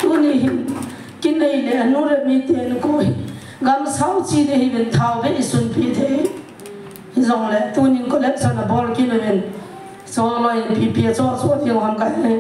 tu ni hiện cái này là nó là mi tiền coi gam sáu chi để hiện thao về xuân phi thế dòng lệ tu ni có lệ sao là ball kia là mình so loài phi phi cho thì làm cái này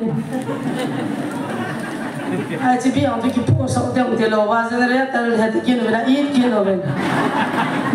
ai chỉ biết ông thì cái phố sau đó thì lo vào giờ này tao hết kia là ít kia là mình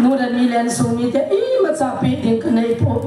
นู่นนี่แหละสูมีแต่อีมาจากปีถึงกันในพวก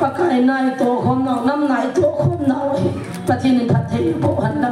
ปากไก่นายโตคนน้องน้ำนายโตคนน้อยปฏินิพัฒน์พวกหันน้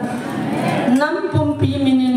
ำน้ำปุ่มปีมินิน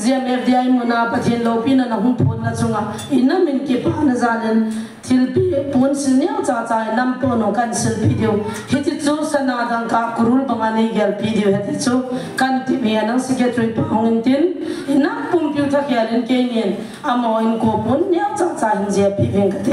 เจียมเอฟดีไอมุนาปฏิโลปีนั้นหุ่นพูนนะจุงอ่ะอินน้ำมินกีปานะจานันทิลปีปุ่นสิเนียวจ่าจ่ายน้ำปนกันสิลปีเดียวฮิตจูสนาดังกากรุลบังอันนี้เกลปีเดียวฮิตจูกันที่มีนังสิเกตรีปะหงตินอินน้ำปุ่มพิวทักเกลินเกนียนอามอินกูปุ่นเนียวจ่าจ่ายเจียปีเวงกเต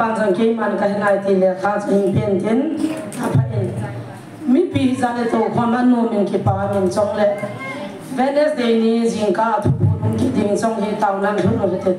ปังๆมันก็ให้ที่เลี้ยข้าจะเปลี่ยนทิ้งอภัยมีปีจันทร์ตัวความมันโนมินกีปามินจงเล่เวเนสเดย์นี้จิงก้าทุกคนคิดถึงจงที่ตาวนั้นทุกคนเลย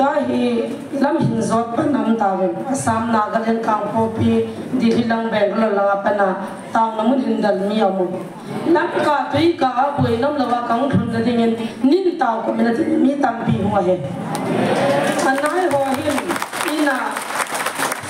ตาฮีลำหินสดปนน้ำตาเวสามนากันเล่นกังโปปีดิฮิลังแบงก์ลาปนาตาวน้ำมันหินดันมีอามุลำกาตุยกาบุยน้ำละวะกังทุนกันดิ่งนินตาวก็มันจะมีตัมปีหัวเหอันนั้นหัวหินอินา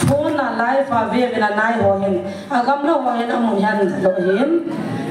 โฟน่ะไลฟ์ฟ้าเวเป็นนายหัวหินอากำลังหัวหินอมุยันตลอดหิน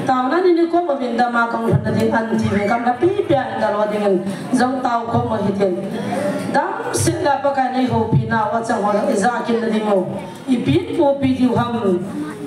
ตาวนั้นนี่ก็มาเป็นดามากังทุนกันดิ่งอันที่เป็นกำลังปีเปียนตลอดดิ่งจงตาวก็มาหินดังเสียละปะกันในหัวปีน่าว่าจังหวะอิจากินดิ่งอีปีนปูปีดิวฮัม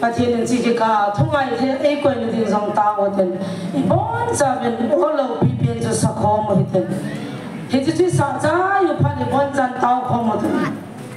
ปะเทนจิกาทุ่งไอเทเอก็ดิ่งจงตาวว่าดิ่งอีบอนจะเป็นโอโลปีเปียนจะสักข้อมาหินเห็นที่สัจจะอยู่พันอีบอนจันตาวข้อมาดิ่ง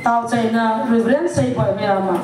ตาวใจน่ะรีเฟรนซ์ใส่ไปไม่เอามา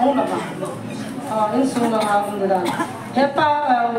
องค์ละมาอินสูงละมาอุ้มเดินเฮ้ป้า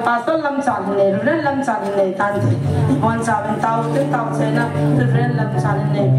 ป้าสลำจันเนี่ยรีเฟรนซ์ลำจันเนี่ยตันทีบอนจะเป็นตาวที่ตาวใจน่ะรีเฟรนซ์ลำจันเนี่ย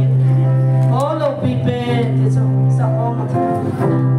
โอ้ลูกปีเป้ที่จะสักข้อมาดิ่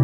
ง